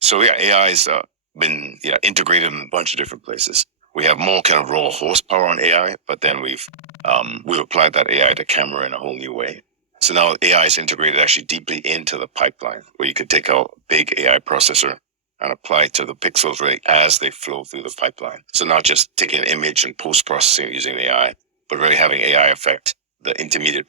So yeah, AI's been integrated in a bunch of different places. We have more kind of raw horsepower on AI, but then we've applied that AI to camera in a whole new way. So now AI is integrated actually deeply into the pipeline, where you could take a big AI processor and apply it to the pixels right as they flow through the pipeline. So not just taking an image and post-processing using AI, but really having AI affect the intermediate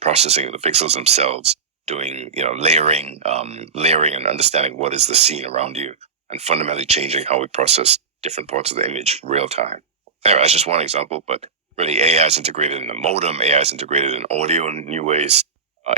processing of the pixels themselves, doing layering and understanding what is the scene around you, and fundamentally changing how we process different parts of the image real time. Anyway, that's just one example, but really AI is integrated in the modem, AI is integrated in audio in new ways,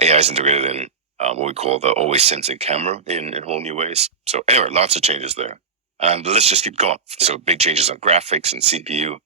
AI is integrated in what we call the always sensing camera in whole new ways. So anyway, lots of changes there. And let's just keep going. So big changes on graphics and CPU.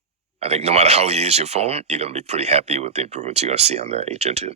I think no matter how you use your phone, you're going to be pretty happy with the improvements you're going to see on the 8 Gen 2.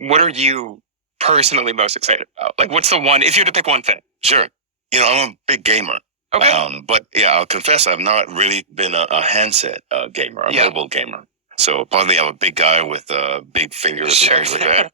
What are you personally most excited about? Like, what's the one, if you had to pick one thing? Sure. I'm a big gamer. Okay. But yeah, I'll confess I've not really been a handset gamer, a mobile gamer. So partly I'm a big guy with big fingers and things like that.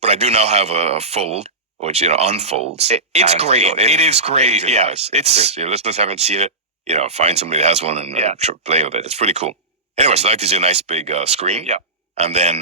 But I do now have a Fold, which unfolds. It's great. It is great. Yeah. If your listeners haven't seen it, find somebody that has one and play with it. It's pretty cool. Anyway, so that gives you a nice big screen. Yeah. And then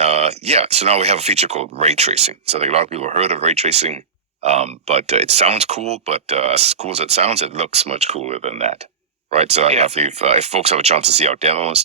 so now we have a feature called ray tracing. So I think a lot of people have heard of ray tracing. But it sounds cool, but as cool as it sounds, it looks much cooler than that, right? So if folks have a chance to see our demos,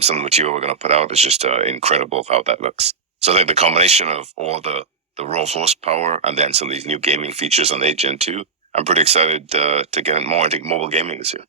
some of which we're going to put out, is just incredible how that looks. So I think the combination of all the raw horsepower and then some of these new gaming features on the 8 Gen 2, I'm pretty excited to get more into mobile gaming this year.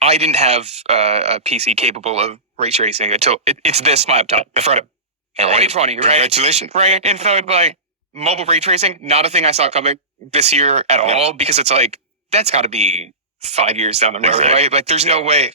I didn't have a PC capable of ray tracing until it's this laptop in front of me. 2020, right? Congratulations. Right, and so like, mobile ray tracing, not a thing I saw coming this year at all, because it's like, that's got to be 5 years down the road, right? Like, there's no way.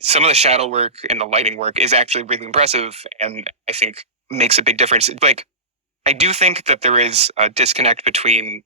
Some of the shadow work and the lighting work is actually really impressive, and I think makes a big difference. Like, I do think that there is a disconnect between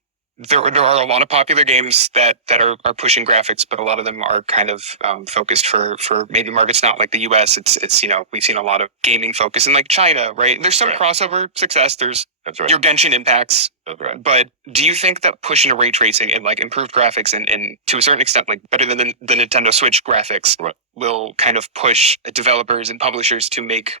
there are a lot of popular games that are pushing graphics, but a lot of them are kind of focused for maybe markets not like the US. It's we've seen a lot of gaming focus in like China, right? There's some crossover success. There's your Genshin impacts. But do you think that pushing a ray tracing and like improved graphics and to a certain extent like better than the Nintendo Switch graphics will kind of push developers and publishers to make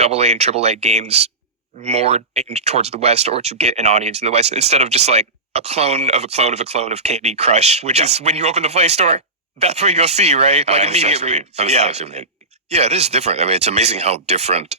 AA and AAA games more aimed towards the West, or to get an audience in the West, instead of just like a clone of a clone of a clone of Candy Crush, which is when you open the Play Store, that's what you'll see, right? Like immediately. Yeah, it is different. I mean, it's amazing how different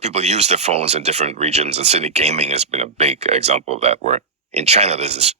people use their phones in different regions, and Sydney gaming has been a big example of that, where in China there's this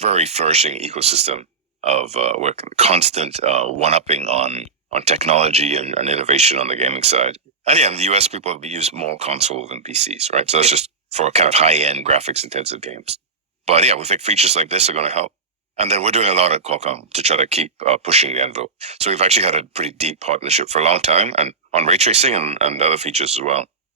very flourishing ecosystem of where constant one-upping on technology and innovation on the gaming side. And yeah, in the US, people have used more consoles than PCs, right? So that's just for kind of high-end graphics-intensive games. But yeah, we think features like this are going to help. And then we're doing a lot at Qualcomm to try to keep pushing the envelope. So we've actually had a pretty deep partnership for a long time, and on ray tracing and other features as well,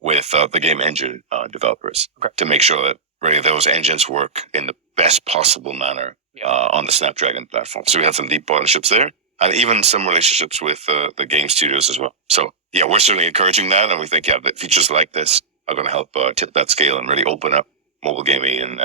with the game engine developers to make sure that really those engines work in the best possible manner on the Snapdragon platform. So we have some deep partnerships there, and even some relationships with the game studios as well. So yeah, we're certainly encouraging that, and we think that features like this are going to help tip that scale and really open up mobile gaming. And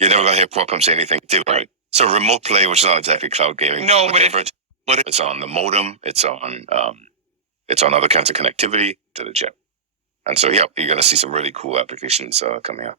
you're never going to hear Qualcomm say anything different. Right? So remote play, which is not exactly cloud gaming, no, but it's on the modem, it's on It's on other kinds of connectivity to the chip. And so, yeah, you're going to see some really cool applications coming up.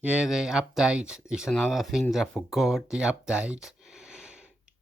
Yeah, the updates is another thing that I forgot. The updates,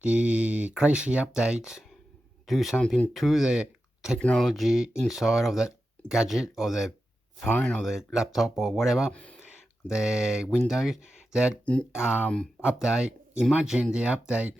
the crazy updates, do something to the technology inside of the gadget or the phone or the laptop or whatever, the Windows. That update, imagine the update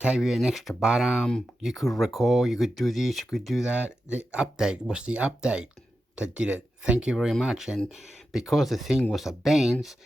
gave you an extra button, you could record, you could do this, you could do that. The update was the update that did it. Thank you very much. And because the thing was advanced,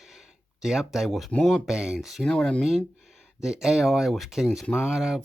the update was more advanced. You know what I mean? The AI was getting smarter,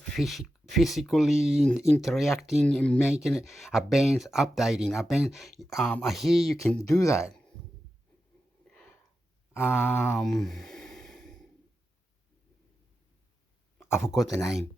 physically interacting and making it advanced, updating, advanced. I hear you can do that. I forgot the name.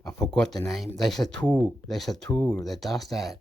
There's a tool that does that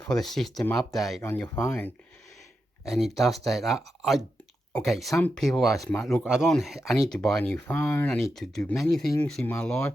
for the system update on your phone, and it does that. Okay, some people are smart. Look, I need to buy a new phone. I need to do many things in my life,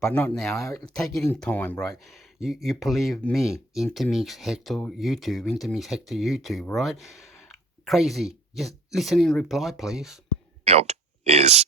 but not now. I take it in time, right? You believe me? Intermix, hector, YouTube, right? Crazy. Just listen and reply, please. Note is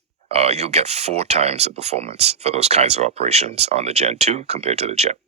you'll get 4 times the performance for those kinds of operations on the Gen 2 compared to the chip.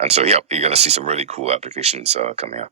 And so, yeah, you're going to see some really cool applications coming up.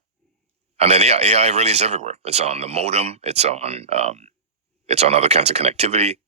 And then, yeah, AI really is everywhere. It's on the modem. It's on other kinds of connectivity.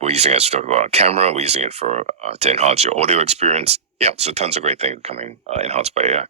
We're using it to go on camera. We're using it for to enhance your audio experience. Yeah, so tons of great things coming enhanced by AI.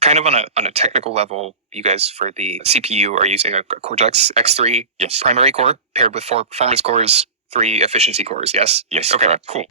Kind of on a technical level, you guys for the CPU are using a Cortex X3 primary core paired with 4 performance cores, 3 efficiency cores. Yes. Yes. Okay. Correct. Cool.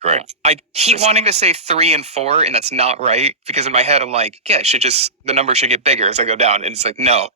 Correct. I keep wanting to say 3 and 4, and that's not right because in my head I'm like, yeah, the number should get bigger as I go down, and it's like, no.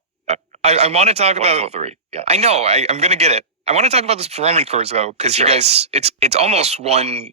I want to talk about 3. Yeah. I know. I'm gonna get it. I want to talk about those performance cores though, because you guys, it's almost 1,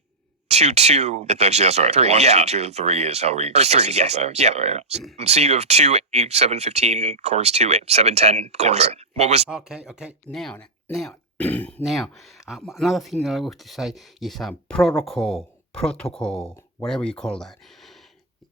2, 2. That's right. 3. 1, yeah. 2, 2, 3 is how we. Or 3. Yes. Yeah. So you have 2 715 cores, 2 710 cores. Right. What was? Okay. Now, now, another thing that I want to say is protocol, whatever you call that.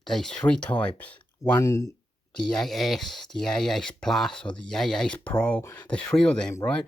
There's 3 types. One, the AS Plus, or the AS Pro. There's 3 of them, right?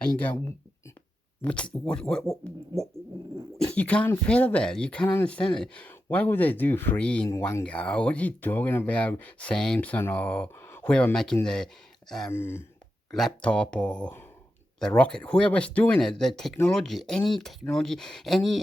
And you go, what you can't fail that. You can't understand it. Why would they do 3 in one go? What are you talking about? Samsung or whoever making the laptop or the rocket, whoever's doing it, the technology, any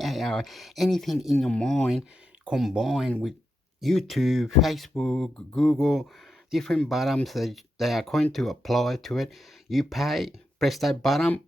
AI, anything in your mind combined with YouTube, Facebook, Google, different buttons that they are going to apply to it. You pay, press that button,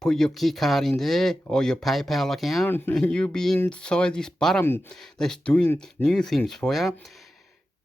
put your key card in there or your PayPal account, and you'll be inside this button that's doing new things for you.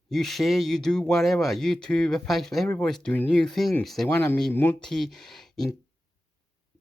You share, you do whatever. YouTube, Facebook, everybody's doing new things. They want to be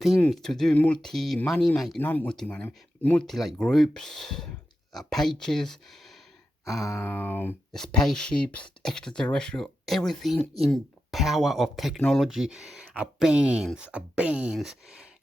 things to do, multi-money, not multi-money, multi-like groups, pages, spaceships, extraterrestrial, everything in power of technology advance.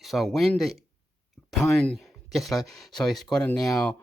So when the phone gets like, so it's got to now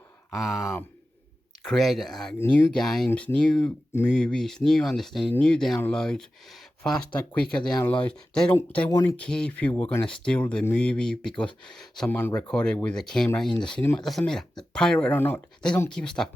create new games, new movies, new understanding, new downloads, faster, quicker downloads. They won't care if you were going to steal the movie because someone recorded with a camera in the cinema. It doesn't matter, pirate or not. They don't give a stuff.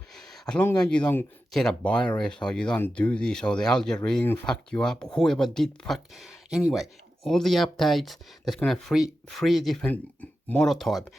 As long as you don't get a virus or you don't do this or the algorithm fucked you up, whoever did fuck. Anyway, all the updates, there's going to three different model type.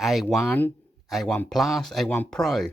A1, A1 Plus, A1 Pro.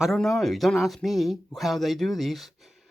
I don't know. Don't ask me how they do this.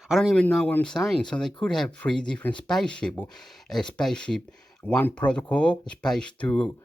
I don't even know what I'm saying. So they could have 3 different spaceship. A spaceship 1 protocol, space 2,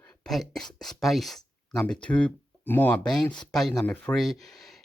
space number 2 more advanced, space number 3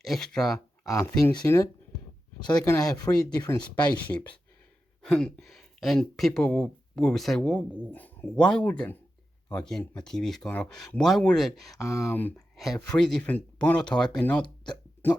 extra things in it. So they're going to have 3 different spaceships. And people will say, well, why would it? Oh, again, my TV's going off. Why would it have 3 different monotype and not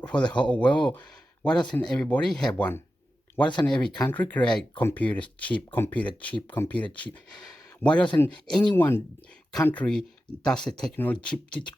for the whole world? Why doesn't everybody have one? Why doesn't every country create computer chip? Why doesn't any one country does the technology chip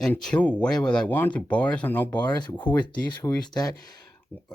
and kill whatever they want, virus or no virus? Who is this? Who is that?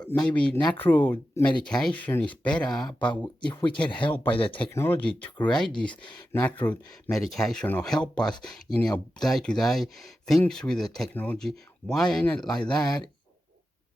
maybe natural medication is better, but if we get help by the technology to create this natural medication or help us in our day-to-day things with the technology, why ain't it like that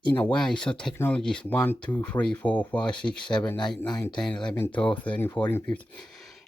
in a way? So technology is 1, 2, 3, 4, 5, 6, 7, 8, 9, 10, 11, 12, 13, 14, 15.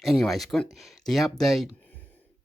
Anyway, the update,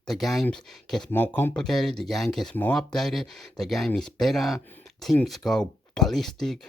the games gets more complicated, the game gets more updated, the game is better, things go ballistic,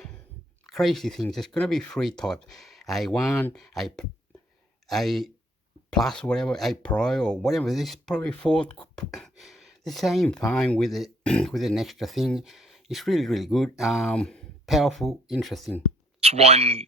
crazy things. There's going to be 3 types: A1, A plus, whatever, A Pro or whatever. There's probably 4. The same fine with it with an extra thing. It's really, really good. Powerful, interesting. It's 1,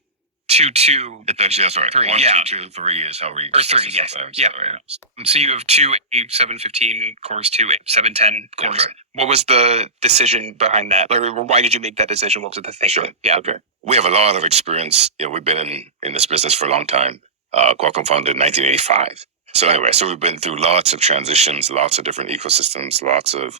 2, 2. It's actually, that's right. 3, 1, yeah. 2, 2, 3 is how we. Or 3, yes. Sometimes, Yeah. so, So you have 2 715 cores, 2 710 cores. That's right. What was the decision behind that? Or why did you make that decision? What was the thinking? Sure. Yeah. Okay. We have a lot of experience. We've been in this business for a long time. Qualcomm founded in 1985. So anyway, we've been through lots of transitions, lots of different ecosystems, lots of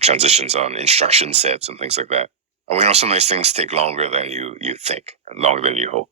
transitions on instruction sets and things like that. And we know some of these things take longer than you think, and longer than you hope.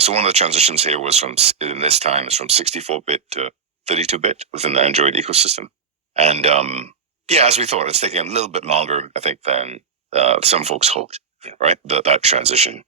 So one of the transitions here was from 64-bit to 32-bit within the Android ecosystem. And as we thought, it's taking a little bit longer, I think, than some folks hoped, right? That transition.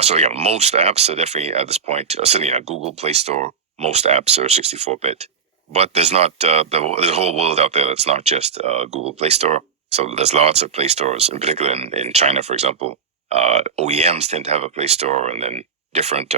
So most apps are definitely at this point, sitting in a Google Play Store, most apps are 64-bit. But there's not there's a whole world out there that's not just Google Play Store. So there's lots of Play Stores, in particular in China, for example. OEMs tend to have a Play Store, and then different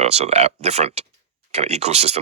different kind of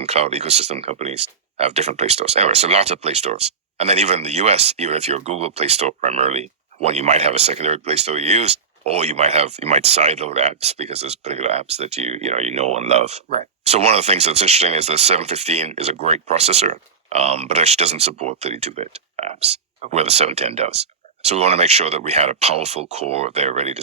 cloud ecosystem companies have different Play Stores. Anyway, so lots of Play Stores. And then even in the US, even if you're a Google Play Store primarily, you might have a secondary Play Store you use, or you might sideload apps because there's particular apps that you know and love. Right. So one of the things that's interesting is the 715 is a great processor, but actually doesn't support 32-bit apps, where the 710 does. So we want to make sure that we had a powerful core there ready to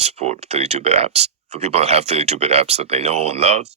support 32-bit apps for people that have 32-bit apps that they know and love,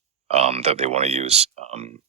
that they want to use, on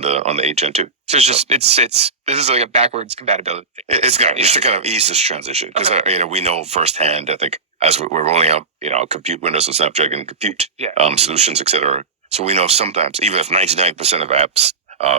the 8 Gen 2. So it's just this is like a backwards compatibility thing. It's got just to kind of ease this transition because we know firsthand. I think as we're rolling out compute Windows and Snapdragon compute solutions, etc. So we know sometimes even if 99% of apps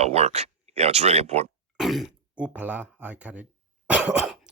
work, it's really important. Oopala, I cut it.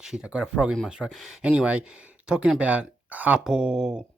Shit, I got a frog in my throat. Anyway, talking about Apple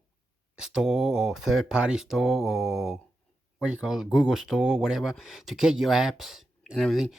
Store or third-party store or what you call it, Google Store, whatever, to get your apps and everything,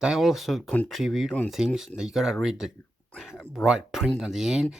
they also contribute on things that you got to read the right print at the end.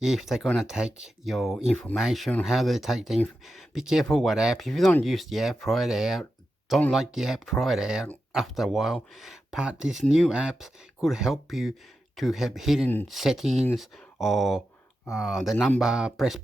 If they're going to take your information, how they take the be careful what app. If you don't use the app, try it out. Don't like the app, try it out after a while. But these new apps could help you to have hidden settings or the number, press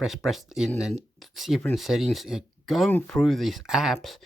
in the different settings. Going through these apps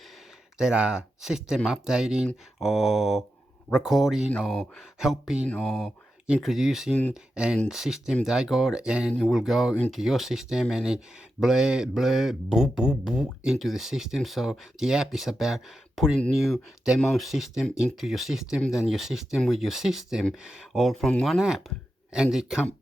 that are system updating or recording or helping or introducing and system they got, and it will go into your system and it blur boo into the system. So the app is about putting new demo system into your system, then your system with your system, all from one app, and they come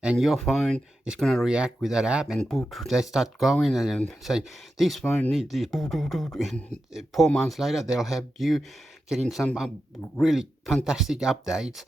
and your phone is going to react with that app, and they start going and then say this phone needs this, and 4 months later they'll have you getting some really fantastic updates.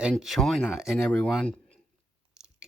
And China and everyone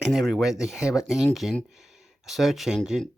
and everywhere, they have an engine, a search engine,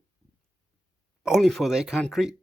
only for their country.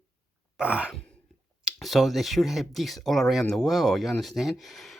So they should have this all around the world, you understand?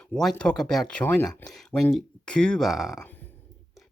Why talk about China when Cuba,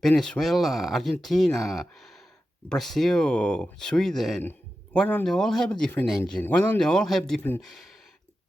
Venezuela, Argentina, Brazil, Sweden, why don't they all have a different engine? Why don't they all have different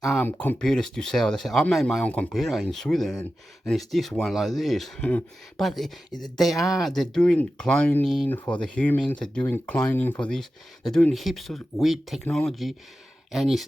computers to sell? They say, I made my own computer in Sweden and it's this one like this. But they're doing cloning for the humans, they're doing cloning for this, they're doing heaps of weird technology, and it's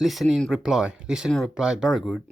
listening reply, very good.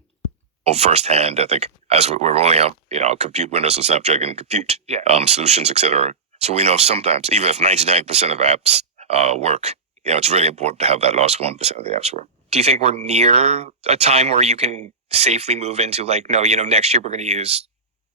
Well, firsthand, I think, as we're rolling out, compute Windows and Snapdragon compute solutions, etc. So we know sometimes, even if 99% of apps work, it's really important to have that last 1% of the apps work. Do you think we're near a time where you can safely move into next year we're going to use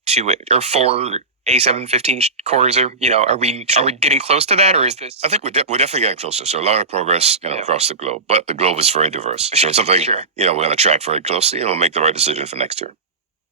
4 A715 cores are, are we getting close to that, or is this? I think we're definitely getting closer. So a lot of progress, across the globe, but the globe is very diverse. So Sure, it's something, sure. we're going to track very closely, and we'll make the right decision for next year.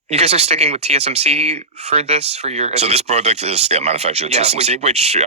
You guys are sticking with TSMC for your. So this product is manufactured at TSMC. Which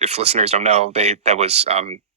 if listeners don't know, that was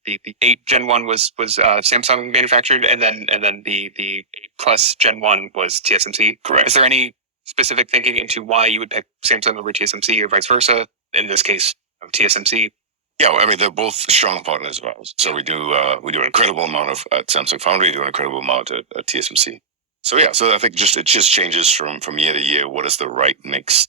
the 8 Gen 1 was Samsung manufactured, and then the 8 Plus Gen 1 was TSMC. Correct. Is there any specific thinking into why you would pick Samsung over TSMC or vice versa? In this case, TSMC. Yeah, I mean, they're both strong partners of ours. So we do an incredible amount at Samsung Foundry, do an incredible amount at TSMC. So yeah, so I think it just changes from year to year. What is the right mix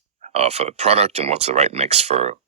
for the product, and what's the right mix for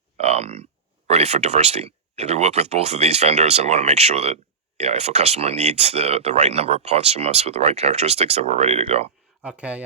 ready for diversity? We work with both of these vendors, and we want to make sure that if a customer needs the right number of parts from us with the right characteristics, that we're ready to go. Okay.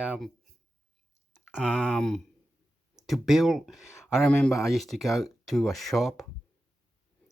To build, I remember I used to go to a shop.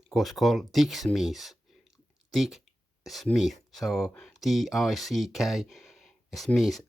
It was called Dick Smith. So DICK Smith, SMITH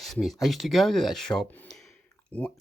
Smith. I used to go to that shop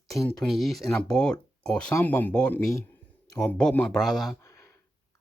10, 20 years, and someone bought me, or bought my brother,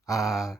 AM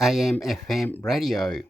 FM radio.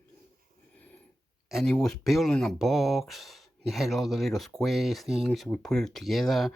And it was built in a box. It had all the little square things. We put it together,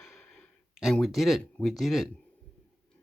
and we did it.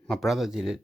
My brother did it.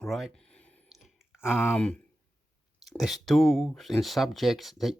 Right? There's tools and subjects that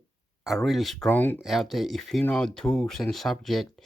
are really strong out there. If you know tools and subject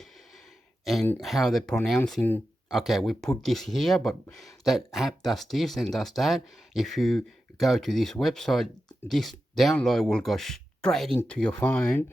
and how they're pronouncing, okay, we put this here, but that app does this and does that. If you go to this website, this download will go straight into your phone,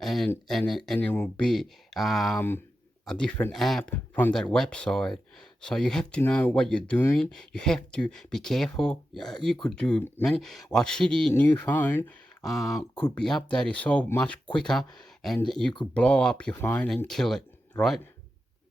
and it will be a different app from that website. So you have to know what you're doing. You have to be careful. You could do many. While shitty new phone could be updated so much quicker, and you could blow up your phone and kill it, right?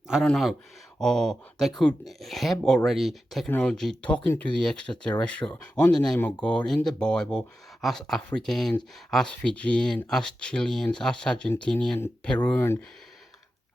I don't know. Or they could have already technology talking to the extraterrestrial on the name of God in the Bible. Us Africans, us Fijian, us Chileans, us Argentinian, Peruvian,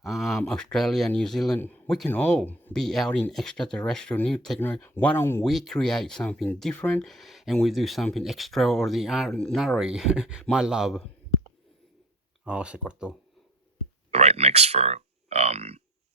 Australia, New Zealand, we can all be out in extraterrestrial new technology. Why don't we create something different, and we do something extraordinary? My love. Oh, se cortó. The right mix for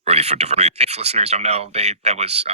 ready for diversity. If listeners don't know, that was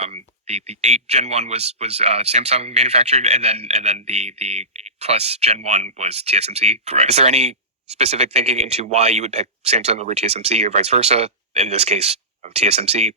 the 8 Gen 1 was Samsung manufactured, and then the 8 Plus Gen 1 was TSMC. Correct. Is there any specific thinking into why you would pick Samsung over TSMC or vice versa? In this case, TSMC.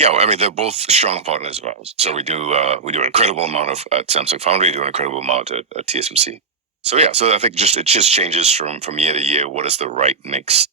Yeah, I mean, they're both strong partners of ours. So we do an incredible amount at Samsung Foundry, do an incredible amount at TSMC. So yeah, so I think it just changes from year to year. What is the right mix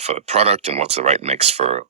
for the product, and what's the right mix for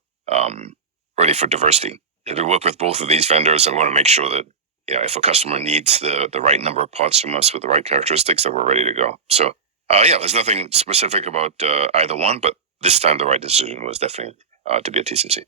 ready for diversity? We work with both of these vendors, and we want to make sure that if a customer needs the right number of parts from us with the right characteristics, that we're ready to go. So there's nothing specific about either one, but this time the right decision was definitely to be at TSMC.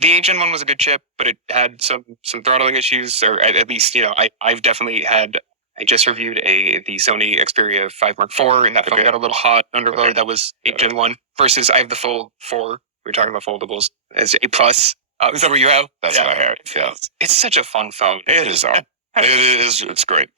The 8 Gen 1 was a good chip, but it had some throttling issues, or at least, I've definitely had. I just reviewed the Sony Xperia 5 Mark IV, and that phone got a little hot under load. Okay. That was 8 Gen 1 versus I have the full 4. We were talking about foldables. It's 8 Plus. Is that what you have? That's what I have. Yeah. It's such a fun phone. It is. It is. It's great.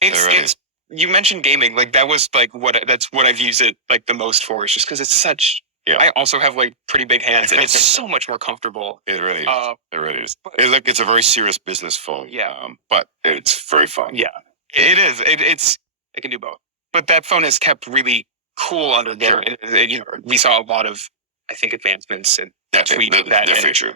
You mentioned gaming. Like that was like that's what I've used it like the most for. It's just because it's such. Yeah. I also have like pretty big hands, and it's so much more comfortable. It really is. It really is. It's a very serious business phone. Yeah. But it's very fun. Yeah. It is. It can do both. But that phone is kept really cool under there. Sure. We saw a lot of, I think, advancements in that.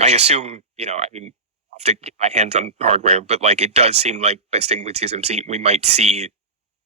I assume, I mean, I'll have to get my hands on hardware, but like it does seem like by sticking with TSMC, we might see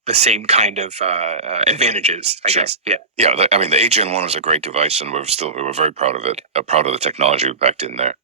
the same kind of advantages, I guess. Yeah. Yeah. I mean, the 8 Gen 1 was a great device, and we were very proud of it, proud of the technology we backed in there.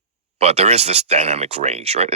But there is this dynamic range, right?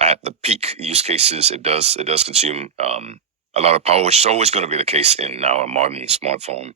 At the peak use cases, it does consume a lot of power, which is always going to be the case in now a modern smartphone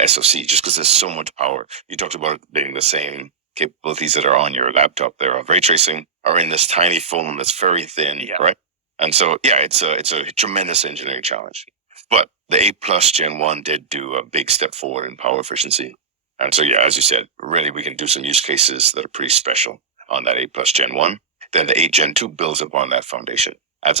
SoC, just because there's so much power. You talked about it being the same capabilities that are on your laptop there. Ray tracing are in this tiny phone that's very thin, right? And so, yeah, it's a tremendous engineering challenge. But the 8 Plus Gen 1 did do a big step forward in power efficiency. And so, yeah, as you said, really we can do some use cases that are pretty special on that 8 Plus Gen 1. Then the 8 Gen 2 builds upon that foundation, adds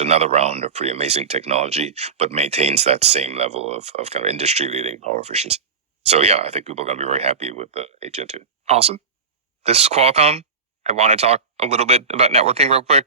another round of pretty amazing technology, but maintains that same level of kind of industry-leading power efficiency. So, yeah, I think people are going to be very happy with the 8 Gen 2. Awesome. This is Qualcomm. I want to talk a little bit about networking real quick.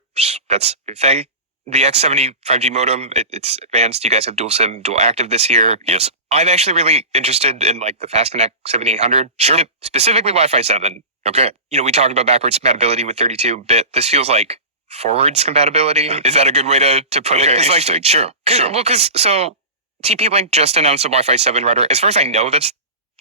That's the thing. The X70 5G modem, it's advanced. You guys have dual SIM, dual active this year. Yes. I'm actually really interested in like the Fast Connect 7800. Sure. Specifically Wi-Fi 7. Okay. You know, we talked about backwards compatibility with 32-bit. This feels like forwards compatibility. Is that a good way to put it? It's like, sure. Well, because so TP-Link just announced a Wi-Fi 7 router. As far as I know, that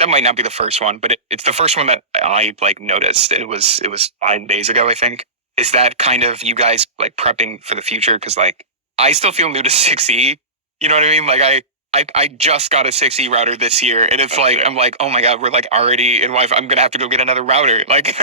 might not be the first one, but it's the first one that I like noticed. It was 5 days ago, I think. Is that kind of you guys like prepping for the future? Because like I still feel new to 6E. You know what I mean? Like I just got a 6E router this year, and it's like I'm like, oh my god, we're like already in Wi-Fi. I'm gonna have to go get another router. Like,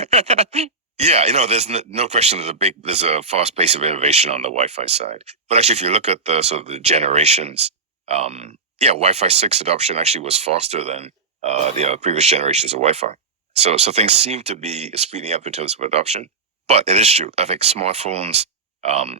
yeah, there's no question. There's a fast pace of innovation on the Wi-Fi side. But actually, if you look at the sort of the generations, Wi-Fi 6 adoption actually was faster than the previous generations of Wi-Fi. So things seem to be speeding up in terms of adoption. But it is true. I think smartphones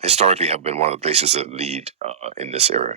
historically have been one of the places that lead in this area.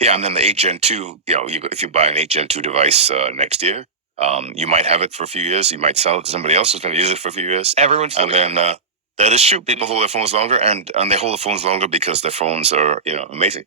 Yeah, and then the 8 Gen 2, if you buy an 8 Gen 2 device next year, you might have it for a few years. You might sell it to somebody else who's going to use it for a few years. And then that is true. People hold their phones longer, and they hold the phones longer because their phones are, amazing,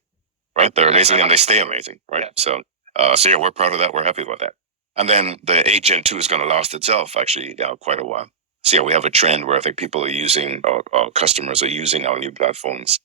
right? They're amazing and they stay amazing, right? Yeah. So we're proud of that. We're happy about that. And then the 8 Gen 2 is going to last itself, actually, quite a while. So we have a trend where I think people are using, our customers are using our new platforms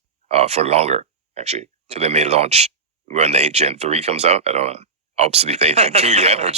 for longer, actually. So they may launch when the 8 Gen 3 comes out. I don't know. Obviously, the 8 Gen 2 yet, we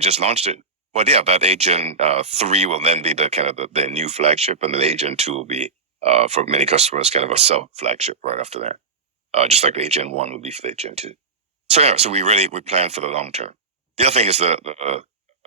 just launched it. But yeah, that 8 Gen 3 will then be the kind of the new flagship, and the 8 Gen 2 will be, for many customers, kind of a sub-flagship right after that. Just like the 8 Gen 1 would be for the 8 Gen 2. So we plan for the long term. The other thing is the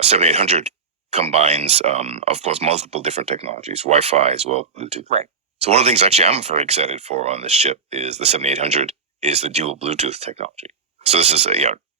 7800 combines, of course, multiple different technologies, Wi-Fi as well, Bluetooth. Right. So one of the things actually I'm very excited for on this chip is the 7800 is the dual Bluetooth technology. So this is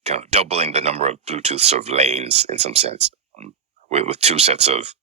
kind of doubling the number of Bluetooth sort of lanes in some sense, with 2 sets of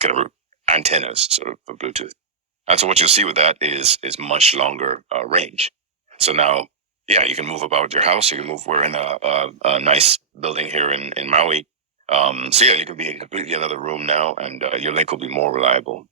kind of antennas sort of for Bluetooth. And so what you'll see with that is much longer range. So now, you can move about your house. You can move. We're in a nice building here in Maui. You can be in completely another room now, and your link will be more reliable.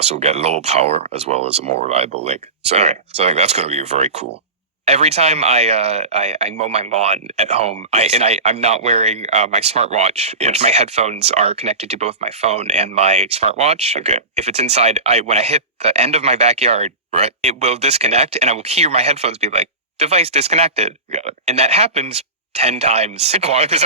So we'll get low power as well as a more reliable link. So anyway, I think that's going to be very cool. Every time I mow my lawn at home, I'm not wearing my smartwatch, which my headphones are connected to both my phone and my smartwatch. Okay. If it's inside, when I hit the end of my backyard, right, it will disconnect, and I will hear my headphones be like, "Device disconnected." Got it. And that happens 10 times because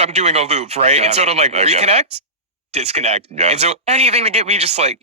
I'm doing a loop, right? And so it'll reconnect, disconnect. And so anything to get me just like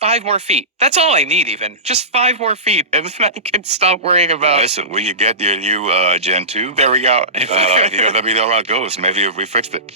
5 more feet. That's all I need, even just 5 more feet, and then I can stop worrying about. Listen, when you get your new Gen 2, there we go. let me know how it goes. Maybe we fixed it.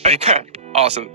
Awesome.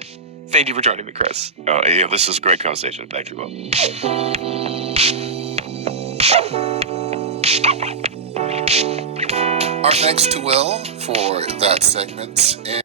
Thank you for joining me, Chris. This is a great conversation. Thank you both. Our thanks to Will for that segment. And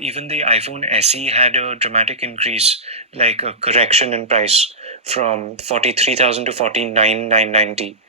even the iPhone SE had a dramatic increase, like a correction in price from 43,000 to 49,990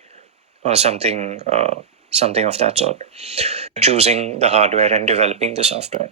or something of that sort, choosing the hardware and developing the software.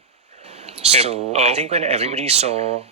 So I think when everybody saw,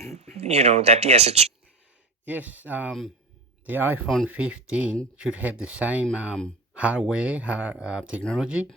that yes, it's... Yes, the iPhone 15 should have the same hardware technology,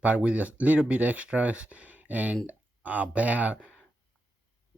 but with a little bit extras and about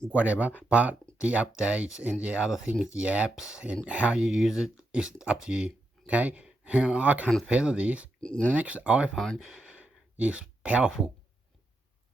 whatever. But the updates and the other things, the apps and how you use it is up to you. Okay, I can't feather this. The next iPhone is powerful,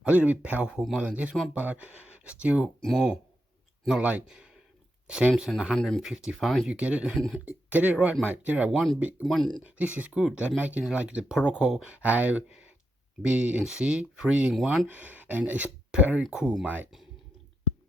a little bit powerful more than this one, but still more. Not like Samsung 150 phones. You get it, get it right, mate. Get it one. This is good. They're making it like the protocol A, B, and C, 3 in 1, and it's very cool, mate.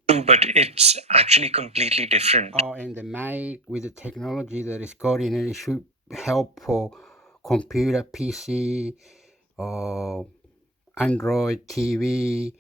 True, but it's actually completely different. Oh, and the mic with the technology that is got in it, it should help for computer, PC, or Android TV.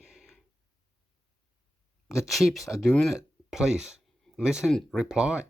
The chips are doing it. Please listen, reply.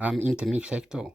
I'm intermix hector.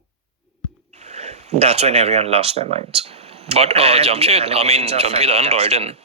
That's when everyone lost their minds. But And the Jamshed, animations are Jamshed and fantastic. Royden,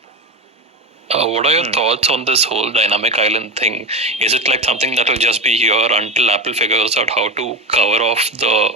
what are your thoughts on this whole dynamic island thing? Is it like something that will just be here until Apple figures out how to cover off the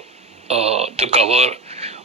cover,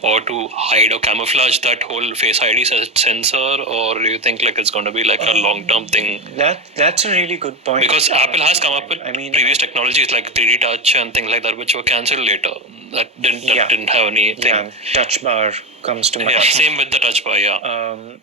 or to hide or camouflage that whole Face ID sensor, or do you think like it's going to be like a long-term thing? That's a really good point. Because Apple has come up with previous technologies like 3D touch and things like that, which were cancelled later. That didn't have anything. Yeah, touch bar comes to mind. Yeah, same with the touch bar. Yeah.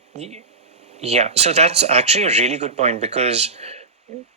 Yeah, so that's actually a really good point, because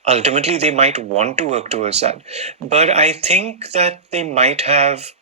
ultimately they might want to work towards that. But I think that they might have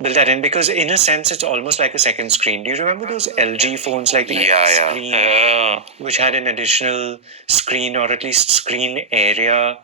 built that in, because in a sense it's almost like a second screen. Do you remember those LG phones like the screen, which had an additional screen, or at least screen area?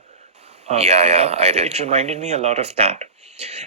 I did. It reminded me a lot of that.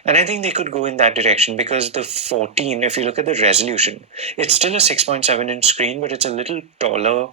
And I think they could go in that direction, because the 14, if you look at the resolution, it's still a 6.7 inch screen, but it's a little taller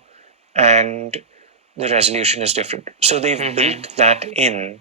and the resolution is different. So they've built that in.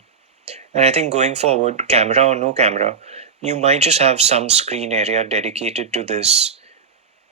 And I think going forward, camera or no camera, you might just have some screen area dedicated to this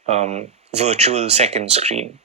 virtual second screen.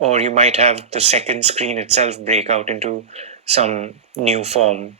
Or you might have the second screen itself break out into some new form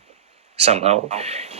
somehow.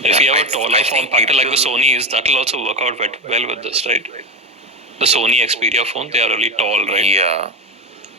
If you have a taller form factor like the Sony's, that will also work out well with this, right? The Sony Xperia phone, they are really tall, right?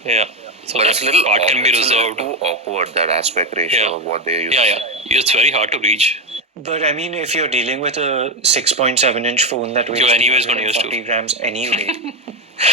Yeah. So but that it's a little part can be reserved. Too awkward, that aspect ratio of what they use. Yeah. It's very hard to reach. But I mean, if you're dealing with a 6.7 inch phone that weighs You're anyways going to use 40 grams anyway,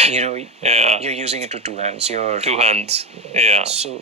you're using it with two hands. Two hands. Yeah. So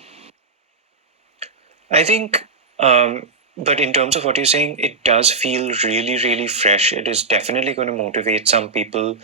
I think, but in terms of what you're saying, it does feel really, really fresh. It is definitely going to motivate some people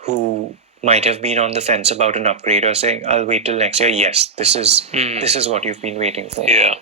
who might have been on the fence about an upgrade, or saying, I'll wait till next year. Yes, this is what you've been waiting for. Yeah.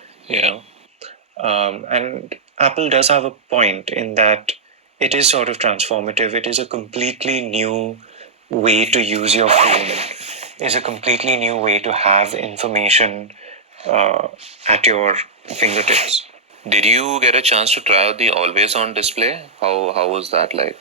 And Apple does have a point in that it is sort of transformative. It is a completely new way to use your phone. It's a completely new way to have information at your fingertips. Did you get a chance to try out the always-on display? How was that like?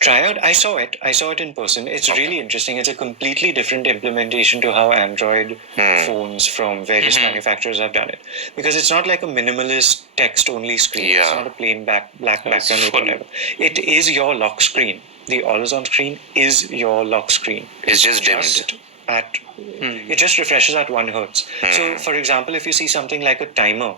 Try out? I saw it in person. It's really interesting. It's a completely different implementation to how Android phones from various manufacturers have done it. Because it's not like a minimalist text-only screen. It's not a plain black background or whatever. It is your lock screen. The always-on screen is your lock screen. It's just dimmed. It just refreshes at 1 hertz. So, for example, if you see something like a timer,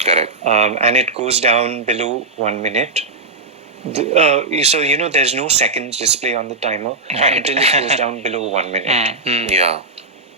correct, and it goes down below 1 minute, so there's no seconds display on the timer until it goes down below 1 minute.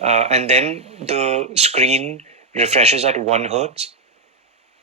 And then the screen refreshes at 1 hertz,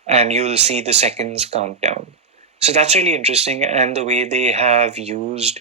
and you'll see the seconds count down. So that's really interesting, and the way they have used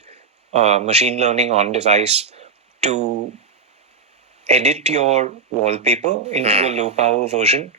machine learning on device to edit your wallpaper into a low power version,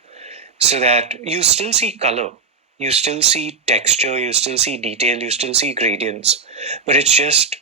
so that you still see color, you still see texture, you still see detail, you still see gradients, but it's just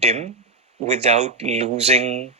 dim without losing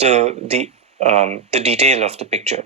the detail of I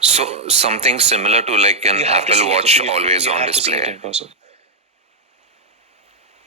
So something similar to like an Apple Watch always on display.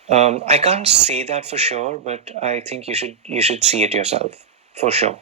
I can't say that for sure, but I think you should see it yourself for sure.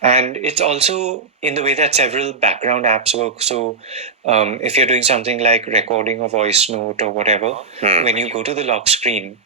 And it's also in the way that several background apps work. So if you're doing something like recording a voice note or whatever, when you go to the lock screen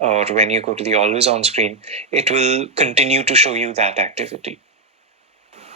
or when you go to the always on screen, it will continue to show you that activity.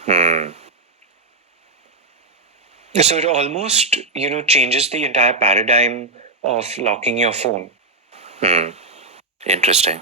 So it almost, changes the entire paradigm of locking your phone. Interesting.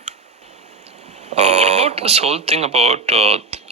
What about this whole thing about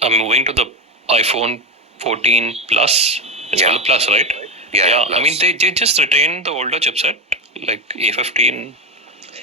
moving to the iPhone 14 Plus? It's called the Plus, right? Yeah. I mean, they just retain the older chipset, like A15.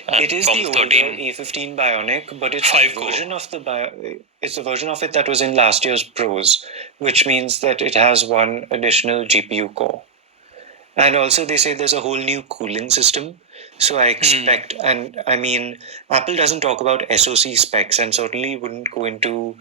It is from the older 13. A15 Bionic, but it's a 5-core. version of it's a version of it that was in last year's Pros, which means that it has one additional GPU core. And also they say there's a whole new cooling system. So I expect, and I mean, Apple doesn't talk about SoC specs and certainly wouldn't go into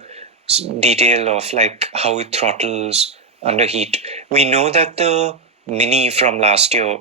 detail of like how it throttles under heat. We know that the Mini from last year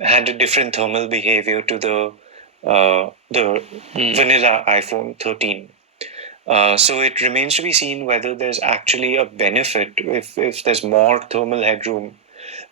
had a different thermal behavior to the vanilla iPhone 13. So it remains to be seen whether there's actually a benefit if there's more thermal headroom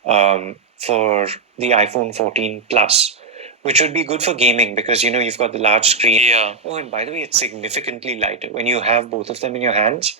for the iPhone 14 Plus, which would be good for gaming because you've got the large screen. Yeah. Oh, and by the way, it's significantly lighter when you have both of them in your hands.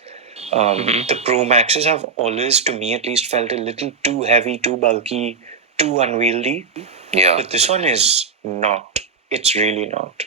The Pro Maxes have always, to me at least, felt a little too heavy, too bulky, too unwieldy. Yeah. But this one is not. It's really not.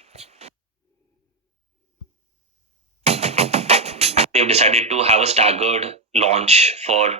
They've decided to have a staggered launch for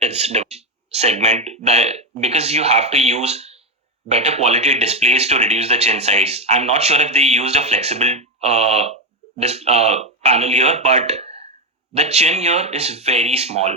its segment because you have to use better quality displays to reduce the chin size. I'm not sure if they used a flexible panel here, but the chin here is very small.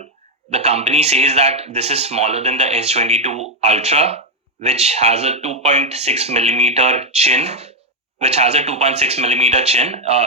The company says that this is smaller than the S22 Ultra, which has a 2.6 millimeter chin.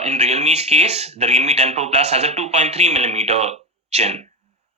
In Realme's case, the Realme 10 Pro Plus has a 2.3 millimeter chin.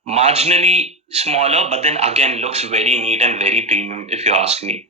Marginally smaller, but then again looks very neat and very premium, if you ask me.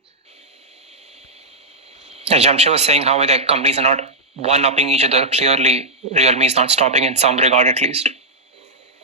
Jamshid was saying how the companies are not one-upping each other. Clearly, Realme is not stopping in some regard at least.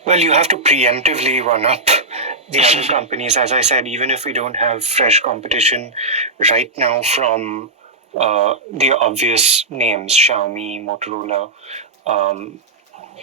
Well, you have to preemptively one-up the other companies. As I said, even if we don't have fresh competition right now from the obvious names, Xiaomi, Motorola,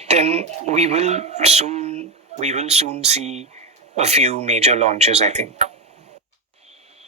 then we will soon see a few major launches, I think.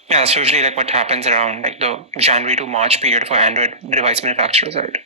Yeah, it's usually like what happens around like the January to March period for Android device manufacturers, right?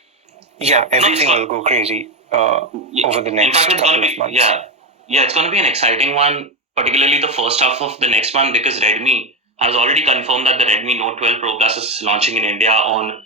Yeah, everything will go crazy over the next couple of months. Yeah, it's going to be an exciting one, particularly the first half of the next month, because Redmi has already confirmed that the Redmi Note 12 Pro Plus is launching in India on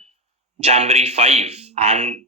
January 5. And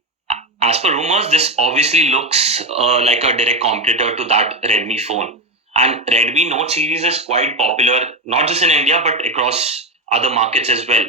as per rumors, this obviously looks like a direct competitor to that Redmi phone. And Redmi Note series is quite popular, not just in India, but across other markets as well.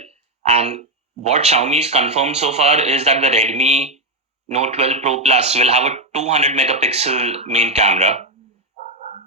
And what Xiaomi's confirmed so far is that the Redmi Note 12 Pro Plus will have a 200 megapixel main camera.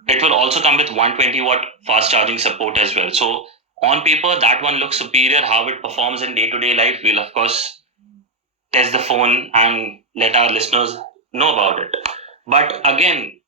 It will also come with 120 watt fast charging support as well. So on paper, that one looks superior. How it performs in day-to-day life, we'll of course test the phone and let our listeners know about it. But again,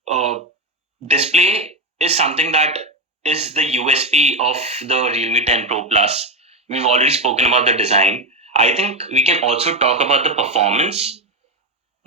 display is something that is the USP of the Realme 10 Pro Plus. We've already spoken about the design. I think we can also talk about the performance.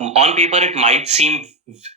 On paper, it might seem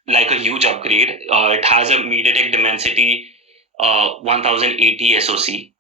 like a huge upgrade. It has a MediaTek Dimensity 1080 SoC.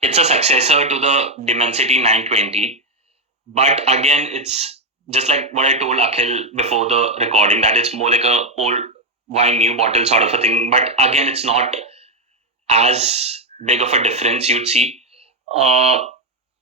It's a successor to the Dimensity 920. But again, it's just like what I told Akhil before the recording, that it's more like a old wine, new bottle sort of a thing. But again, it's not as big of a difference you'd see.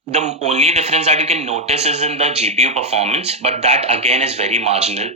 The only difference that you can notice is in the GPU performance, but that again is very marginal.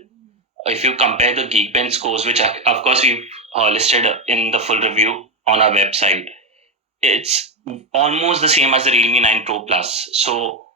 If you compare the Geekbench scores, which of course we've listed in the full review on our website, it's almost the same as the Realme 9 Pro Plus. So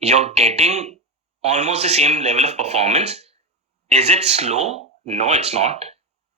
you're getting almost the same level of performance. Is it slow? No, it's not.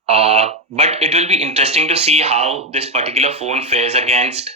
But it will be interesting to see how this particular phone fares against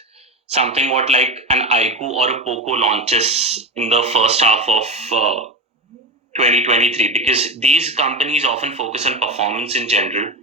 something what like an iQOO or a Poco launches in the first half of 2023, because these companies often focus on performance in general,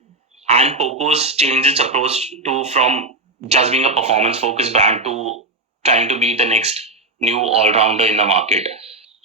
and Poco's changed its approach from just being a performance focused brand to trying to be the next new all-rounder in the market.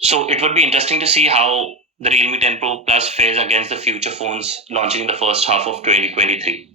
So it would be interesting to see how the Realme 10 Pro Plus fares against the future phones launching in the first half of 2023.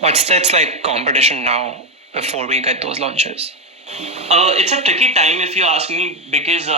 What's its like competition now before we get those launches? It's a tricky time if you ask me, because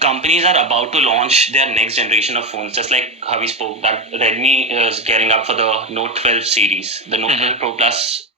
companies are about to launch their next generation of phones, just like how we spoke that Redmi is gearing up for the Note 12 series. The Note 12 Pro Plus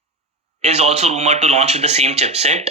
is also rumored to launch with the same chipset.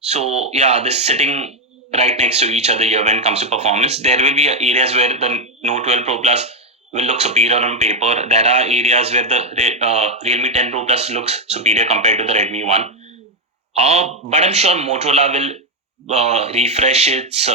So yeah, this sitting right next to each other here when it comes to performance. There will be areas where the Note 12 Pro Plus will look superior on paper. There are areas where the Realme 10 Pro Plus looks superior compared to the Redmi 1. But I'm sure Motorola will refresh its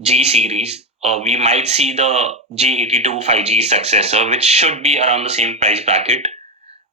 G series. We might see the G82 5G successor, which should be around the same price bracket.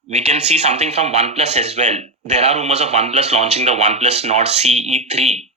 We can see something from OnePlus as well. There are rumors of OnePlus launching the OnePlus Nord CE3,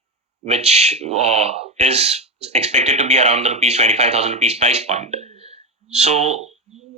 which is expected to be around the 25,000 rupees price point. So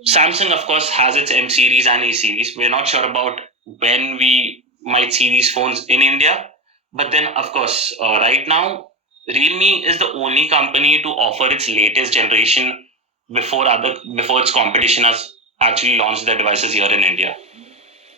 Samsung, of course, has its M series and A series. We're not sure about when we might see these phones in India. But then, of course, right now, Realme is the only company to offer its latest generation before its competition has actually launched their devices here in India.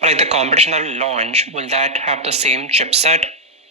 Like the competition that will launch, will that have the same chipset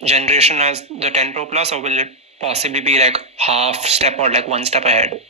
generation as the 10 Pro Plus, or will it possibly be like half step or like one step ahead?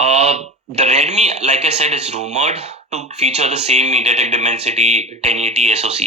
The Redmi, like I said, is rumored to feature the same MediaTek Dimensity 1080 SoC.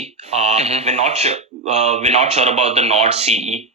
We're not sure. We're not sure about the Nord CE.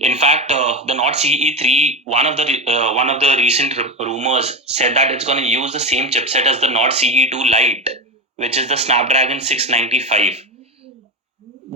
In fact, the Nord CE3, one of the recent rumors said that it's going to use the same chipset as the Nord CE2 Lite, which is the Snapdragon 695.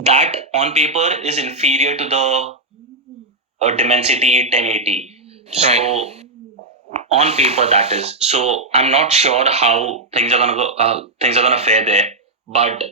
That on paper is inferior to the Dimensity 1080. So on paper that is. So I'm not sure how things are gonna fare there. But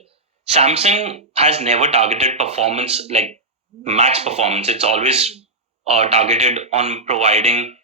Samsung has never targeted performance like max performance. It's always targeted on providing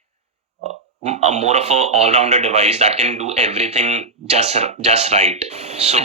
a more of a all-rounder device that can do everything just right. So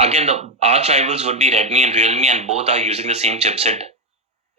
again, the arch rivals would be Redmi and Realme, and both are using the same chipset.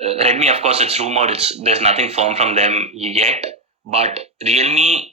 Redmi, of course, it's rumored. There's nothing firm from them yet. But Realme,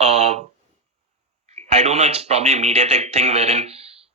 I don't know. It's probably a MediaTek thing wherein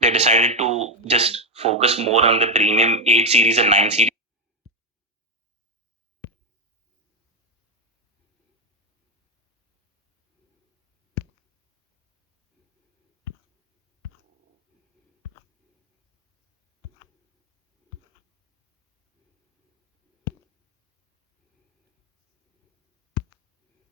they decided to just focus more on the premium 8 series and 9 series.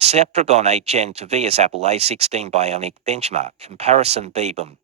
Snapdragon 8 Gen 2 vs Apple A16 Bionic Benchmark Comparison BBM.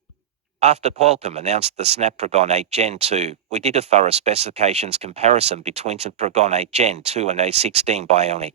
After Qualcomm announced the Snapdragon 8 Gen 2, we did a thorough specifications comparison between Snapdragon 8 Gen 2 and A16 Bionic.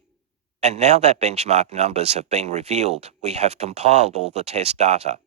And now that benchmark numbers have been revealed, we have compiled all the test data.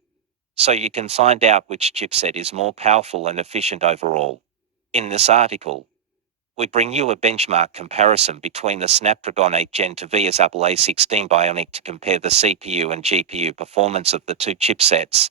So you can find out which chipset is more powerful and efficient overall. In this article, we bring you a benchmark comparison between the Snapdragon 8 Gen 2 vs Apple A16 Bionic to compare the CPU and GPU performance of the two chipsets.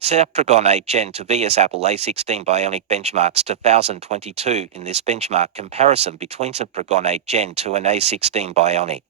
Snapdragon 8 Gen 2 vs Apple A16 Bionic benchmarks 2022. In this benchmark comparison between Snapdragon 8 Gen 2 and A16 Bionic,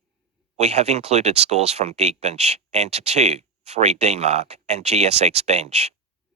we have included scores from Geekbench, Enter2, 3DMark, and GSX Bench.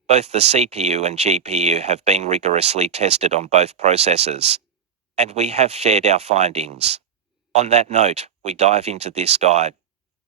Both the CPU and GPU have been rigorously tested on both processors, and we have shared our findings. On that note, we dive into this guide.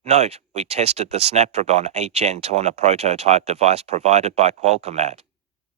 Note, we tested the Snapdragon 8 Gen 2 on a prototype device provided by Qualcomm at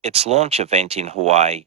its launch event in Hawaii.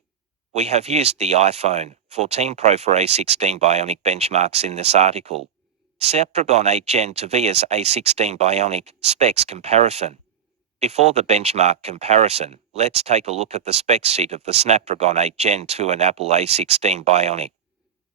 We have used the iPhone 14 Pro for A16 Bionic benchmarks in this article. Snapdragon 8 Gen 2 vs A16 Bionic specs comparison. Before the benchmark comparison, let's take a look at the specs sheet of the Snapdragon 8 Gen 2 and Apple A16 Bionic.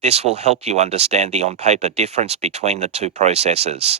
This will help you understand the on-paper difference between the two processors.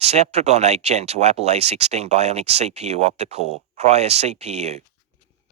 Snapdragon 8 Gen 2 Apple A16 Bionic CPU octa-core, Cryo CPU.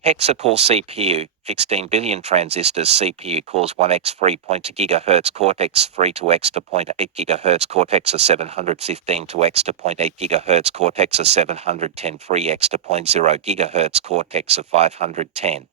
Hexa-core CPU, 16 billion transistors CPU cores 1x 3.2 GHz Cortex 3 to x to 0.8 GHz Cortex A715 to x to 0.8 GHz Cortex A710 3x to 0.0 GHz Cortex A510.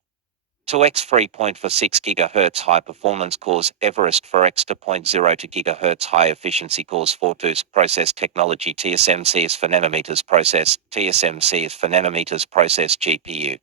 2x 3.46 GHz high performance cores Everest for x to 0.02 GHz high efficiency cores Fortus process technology TSMC is for nanometers process TSMC is for nanometers process GPU.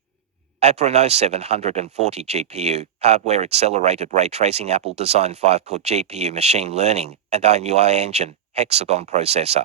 Adreno 740 GPU, hardware accelerated ray tracing Apple design 5-core GPU machine learning, and AI engine, hexagon processor.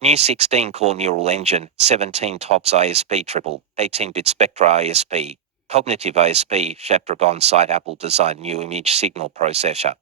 New 16-core neural engine, 17 TOPS ISP triple, 18-bit Spectra ISP. Cognitive ASP, Snapdragon site Apple designed new image signal processor.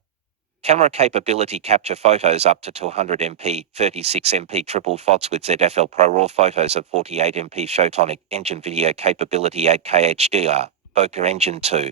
Camera capability capture photos up to 200 MP, 36 MP triple FOTS with ZFL Pro RAW photos of 48 MP Shotonic engine video capability 8K HDR, Bokeh Engine 2.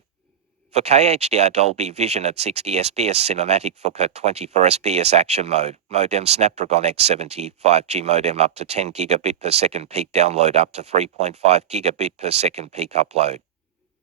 4K HDR Dolby Vision at 60 SPS Cinematic 4K 24 SPS Action Mode, Modem Snapdragon X70, 5G modem up to 10 gigabit per second peak download up to 3.5 gigabit per second peak upload.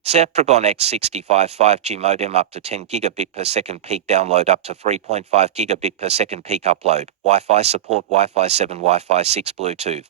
Snapdragon X65 5G modem up to 10 gigabit per second peak download up to 3.5 gigabit per second peak upload, Wi-Fi support Wi-Fi 7 Wi-Fi 6 Bluetooth.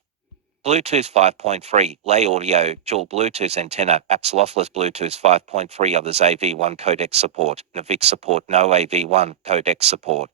Bluetooth 5.3, Lay Audio, Dual Bluetooth Antenna, Apps Lossless Bluetooth 5.3 Others AV1 codec support, NAVIC support No AV1 codec support.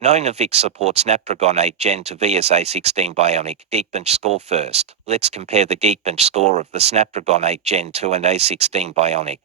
No NAVIC support Snapdragon 8 Gen 2 vs A16 Bionic Geekbench score first. Let's compare the Geekbench score of the Snapdragon 8 Gen 2 and A16 Bionic.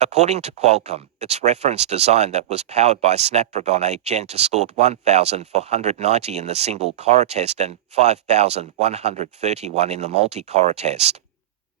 According to Qualcomm, its reference design that was powered by Snapdragon 8 Gen 2 scored 1,490 in the single-core test and 5,131 in the multi-core test.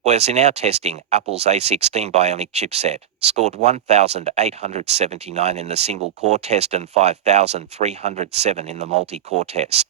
Whereas in our testing, Apple's A16 Bionic chipset scored 1,879 in the single-core test and 5,307 in the multi-core test.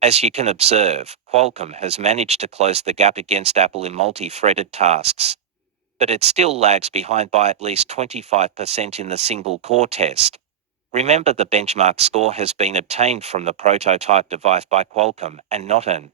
As you can observe, Qualcomm has managed to close the gap against Apple in multi-threaded tasks. But it still lags behind by at least 25% in the single-core test. Remember, the benchmark score has been obtained from the prototype device by Qualcomm and not an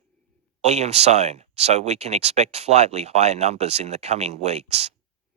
OEM zone, so we can expect slightly higher numbers in the coming weeks.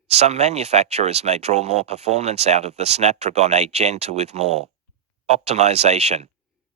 Some manufacturers may draw more performance out of the Snapdragon 8 Gen 2 with more optimization.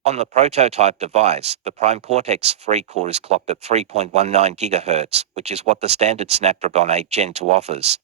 On the prototype device, the Prime Cortex 3 core is clocked at 3.19 GHz, which is what the standard Snapdragon 8 Gen 2 offers.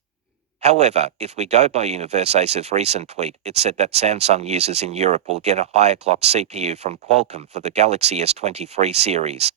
However, if we go by Universace's recent tweet, it said that Samsung users in Europe will get a higher clock CPU from Qualcomm for the Galaxy S23 series.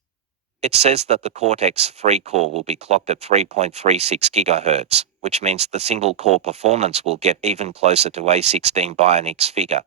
It says that the Cortex 3 core will be clocked at 3.36 GHz, which means the single-core performance will get even closer to A16 Bionic's figure.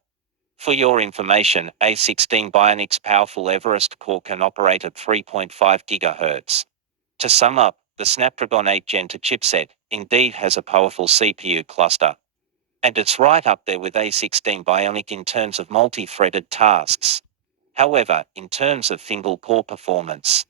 For your information, A16 Bionic's powerful Everest core can operate at 3.5 GHz. To sum up, the Snapdragon 8 Gen 2 chipset indeed has a powerful CPU cluster. And it's right up there with A16 Bionic in terms of multi-threaded tasks. However, in terms of single-core performance,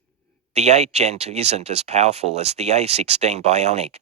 the 8 Gen 2 isn't as powerful as the A16 Bionic.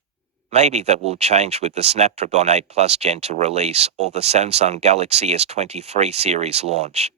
Maybe that will change with the Snapdragon 8 Plus Gen 2 release or the Samsung Galaxy S23 series launch.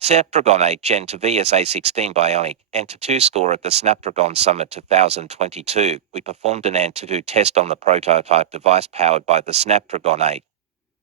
Snapdragon 8 Gen 2 vs A16 Bionic AnTuTu score at the Snapdragon Summit 2022. We performed an AnTuTu test on the prototype device powered by the Snapdragon 8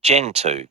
Gen 2.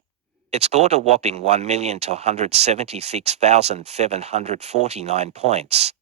It scored a whopping 1,276,749 points.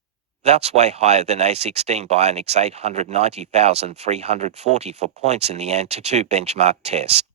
That's way higher than A16 Bionic's 890,344 points in the AnTuTu benchmark test.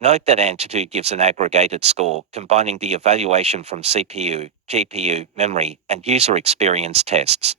Note that AnTuTu gives an aggregated score, combining the evaluation from CPU, GPU, memory, and user experience tests.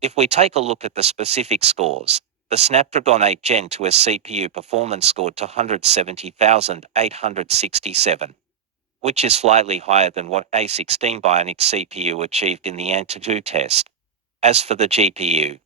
If we take a look at the specific scores, the Snapdragon 8 Gen 2's CPU performance scored to 170,867, which is slightly higher than what A16 Bionic CPU achieved in the AnTuTu test. As for the GPU,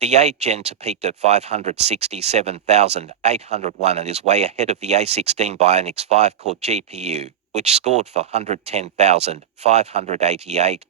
the 8 Gen 2 peaked at 567,801 and is way ahead of the A16 Bionic's 5-core GPU, which scored for 110,588.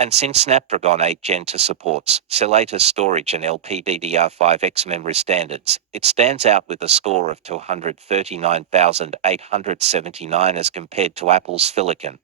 And since Snapdragon 8 Gen 2 supports SLATA's storage and LPDDR5X memory standards, it stands out with a score of 239,879 as compared to Apple's Silicon.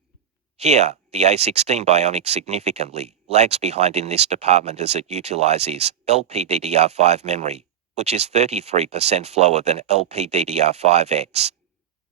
Here, the A16 Bionic significantly lags behind in this department as it utilizes LPDDR5 memory, which is 33% slower than LPDDR5X.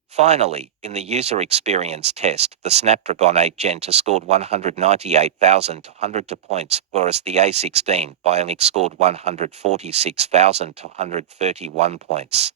Finally, in the user experience test, the Snapdragon 8 Gen 2 scored 198,202 points, whereas the A16 Bionic scored 146,231 points.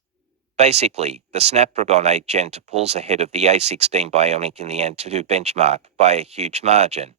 Basically, the Snapdragon 8 Gen 2 pulls ahead of the A16 Bionic in the AnTuTu benchmark by a huge margin.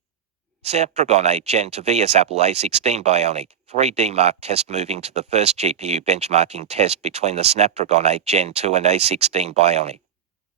Snapdragon 8 Gen 2 vs Apple A16 Bionic 3D Mark test. Moving to the first GPU benchmarking test between the Snapdragon 8 Gen 2 and A16 Bionic.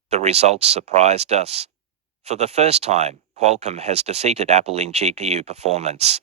The results surprised us. For the first time, Qualcomm has defeated Apple in GPU performance.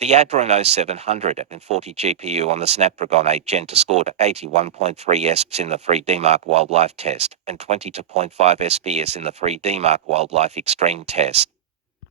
The Adreno 740 GPU on the Snapdragon 8 Gen 2 scored 81.3 SPS in the 3D Mark Wildlife test and 22.5 SPS in the 3D Mark Wildlife Extreme test.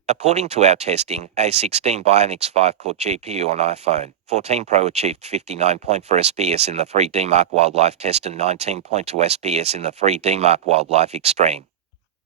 According to our testing, A16 Bionics 5-core GPU on iPhone 14 Pro achieved 59.4 SPS in the 3D Mark Wildlife test and 19.2 SPS in the 3D Mark Wildlife Extreme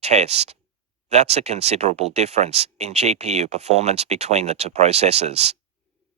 test. That's a considerable difference in GPU performance between the two processors.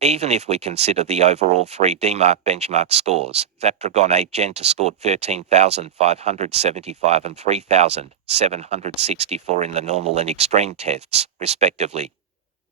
Even if we consider the overall 3D Mark benchmark scores, Snapdragon 8 Gen 2 scored 13,575 and 3,764 in the normal and extreme tests, respectively.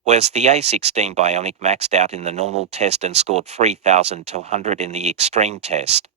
Whereas the A16 Bionic maxed out in the normal test and scored 3,200 in the extreme test.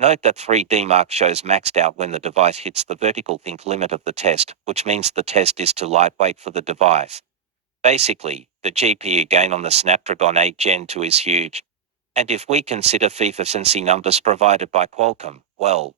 Note that 3D Mark shows maxed out when the device hits the vertical think limit of the test, which means the test is too lightweight for the device. Basically, the GPU gain on the Snapdragon 8 Gen 2 is huge. And if we consider efficiency numbers provided by Qualcomm, well,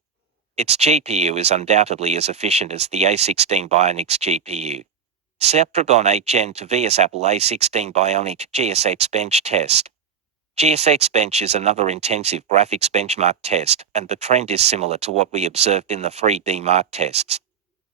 its GPU is undoubtedly as efficient as the A16 Bionics GPU. Snapdragon 8 Gen 2 vs Apple A16 Bionic GSX Bench Test. GSX Bench is another intensive graphics benchmark test, and the trend is similar to what we observed in the 3D Mark tests.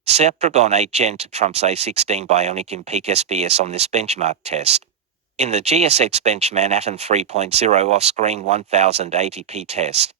Snapdragon 8 Gen 2 trumps A16 Bionic in peak SPS on this benchmark test. In the GSX Bench Manhattan 3.0 off-screen 1080p test,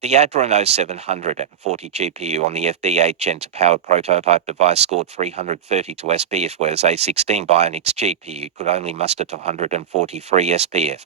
the Adreno 740 GPU on the FD8 Gen 2 powered prototype device scored 332 SPF, whereas A16 Bionics GPU could only muster 243 SPF.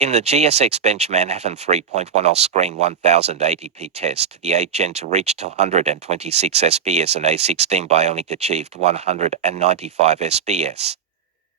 In the GSX Bench Manhattan 3.1 off-screen 1080p test, the 8 Gen 2 reached 226 SPS and A16 Bionic achieved 195 SPS.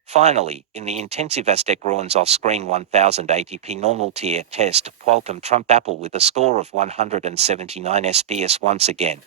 Finally, in the intensive Aztec Ruins off-screen 1080p normal tier test, Qualcomm trumped Apple with a score of 179 SPS once again.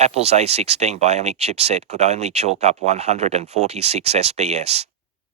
Apple's A16 Bionic chipset could only chalk up 146 SPS.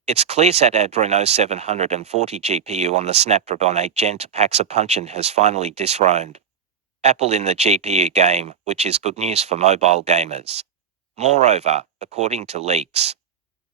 Its ClearSat Adreno 740 GPU on the Snapdragon 8 Gen 2 packs a punch and has finally dethroned Apple in the GPU game, which is good news for mobile gamers. Moreover, according to leaks,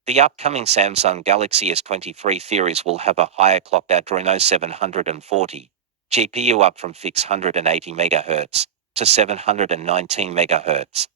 the upcoming Samsung Galaxy S23 series will have a higher clocked Adreno 740 GPU, up from 680 MHz to 719 MHz,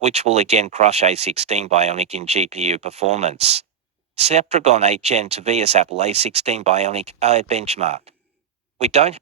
which will again crush A16 Bionic in GPU performance. Snapdragon 8 Gen 2 vs Apple A16 Bionic benchmark. We don't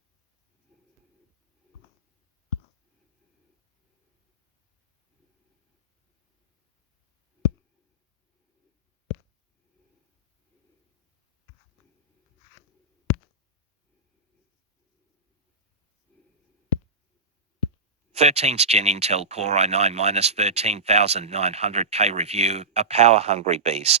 13th Gen Intel Core i9-13900K review, a power-hungry beast.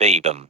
Beebum.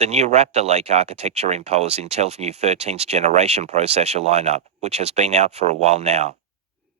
The new Raptor Lake architecture empowers Intel's new 13th generation processor lineup, which has been out for a while now.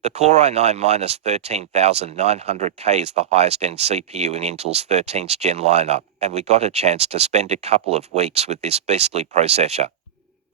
The Core i9-13900K is the highest-end CPU in Intel's 13th gen lineup, and we got a chance to spend a couple of weeks with this beastly processor.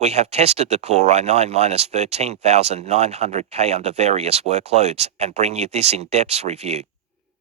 We have tested the Core i9-13900K under various workloads and bring you this in-depth review.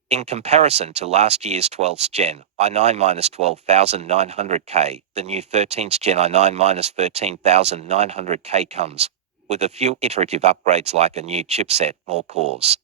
In comparison to last year's 12th gen i9-12900K, the new 13th gen i9-13900K comes with a few iterative upgrades like a new chipset, more cores,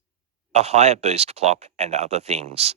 a higher boost clock, and other things.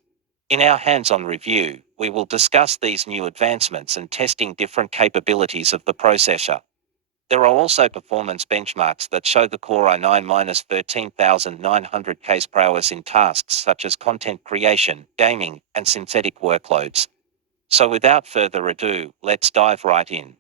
In our hands-on review, we will discuss these new advancements and testing different capabilities of the processor. There are also performance benchmarks that show the Core i9-13900K's prowess in tasks such as content creation, gaming, and synthetic workloads. So without further ado, let's dive right in.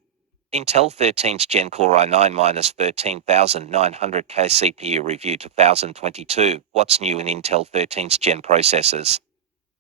Intel 13th Gen Core i9-13900K CPU Review 2022. What's new in Intel 13th Gen processors?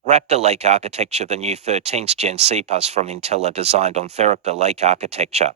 Raptor Lake Architecture. The new 13th Gen CPUs from Intel are designed on Raptor Lake Architecture.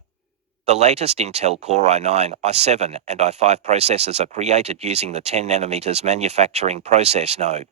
The latest Intel Core i9, i7, and i5 processors are created using the 10nm manufacturing process node,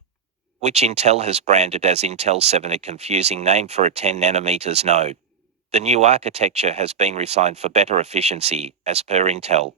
which Intel has branded as Intel 7, a confusing name for a 10nm node. The new architecture has been refined for better efficiency, as per Intel,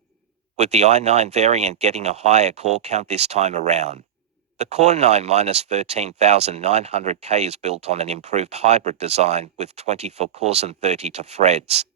with the i9 variant getting a higher core count this time around. The Core i9-13900K is built on an improved hybrid design with 24 cores and 32 threads.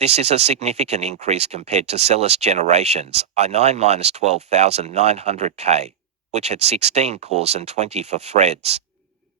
This is a significant increase compared to Celis generations i9-12900K, which had 16 cores and 24 threads.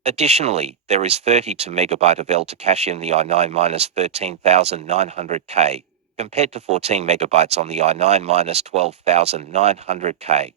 Additionally, there is 32 MB of L to cache in the i9-13900K, compared to 14 MB on the i9-12900K.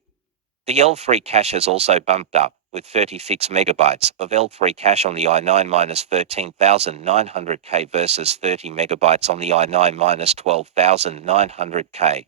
The L3 cache has also bumped up, with 36 MB of L3 cache on the i9-13900K versus 30 MB on the i9-12900K.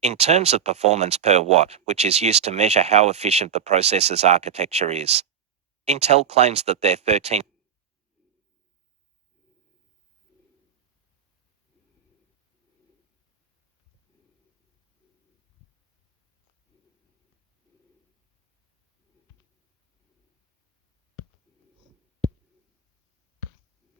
In terms of performance per watt, which is used to measure how efficient the processor's architecture is, Intel claims that their 13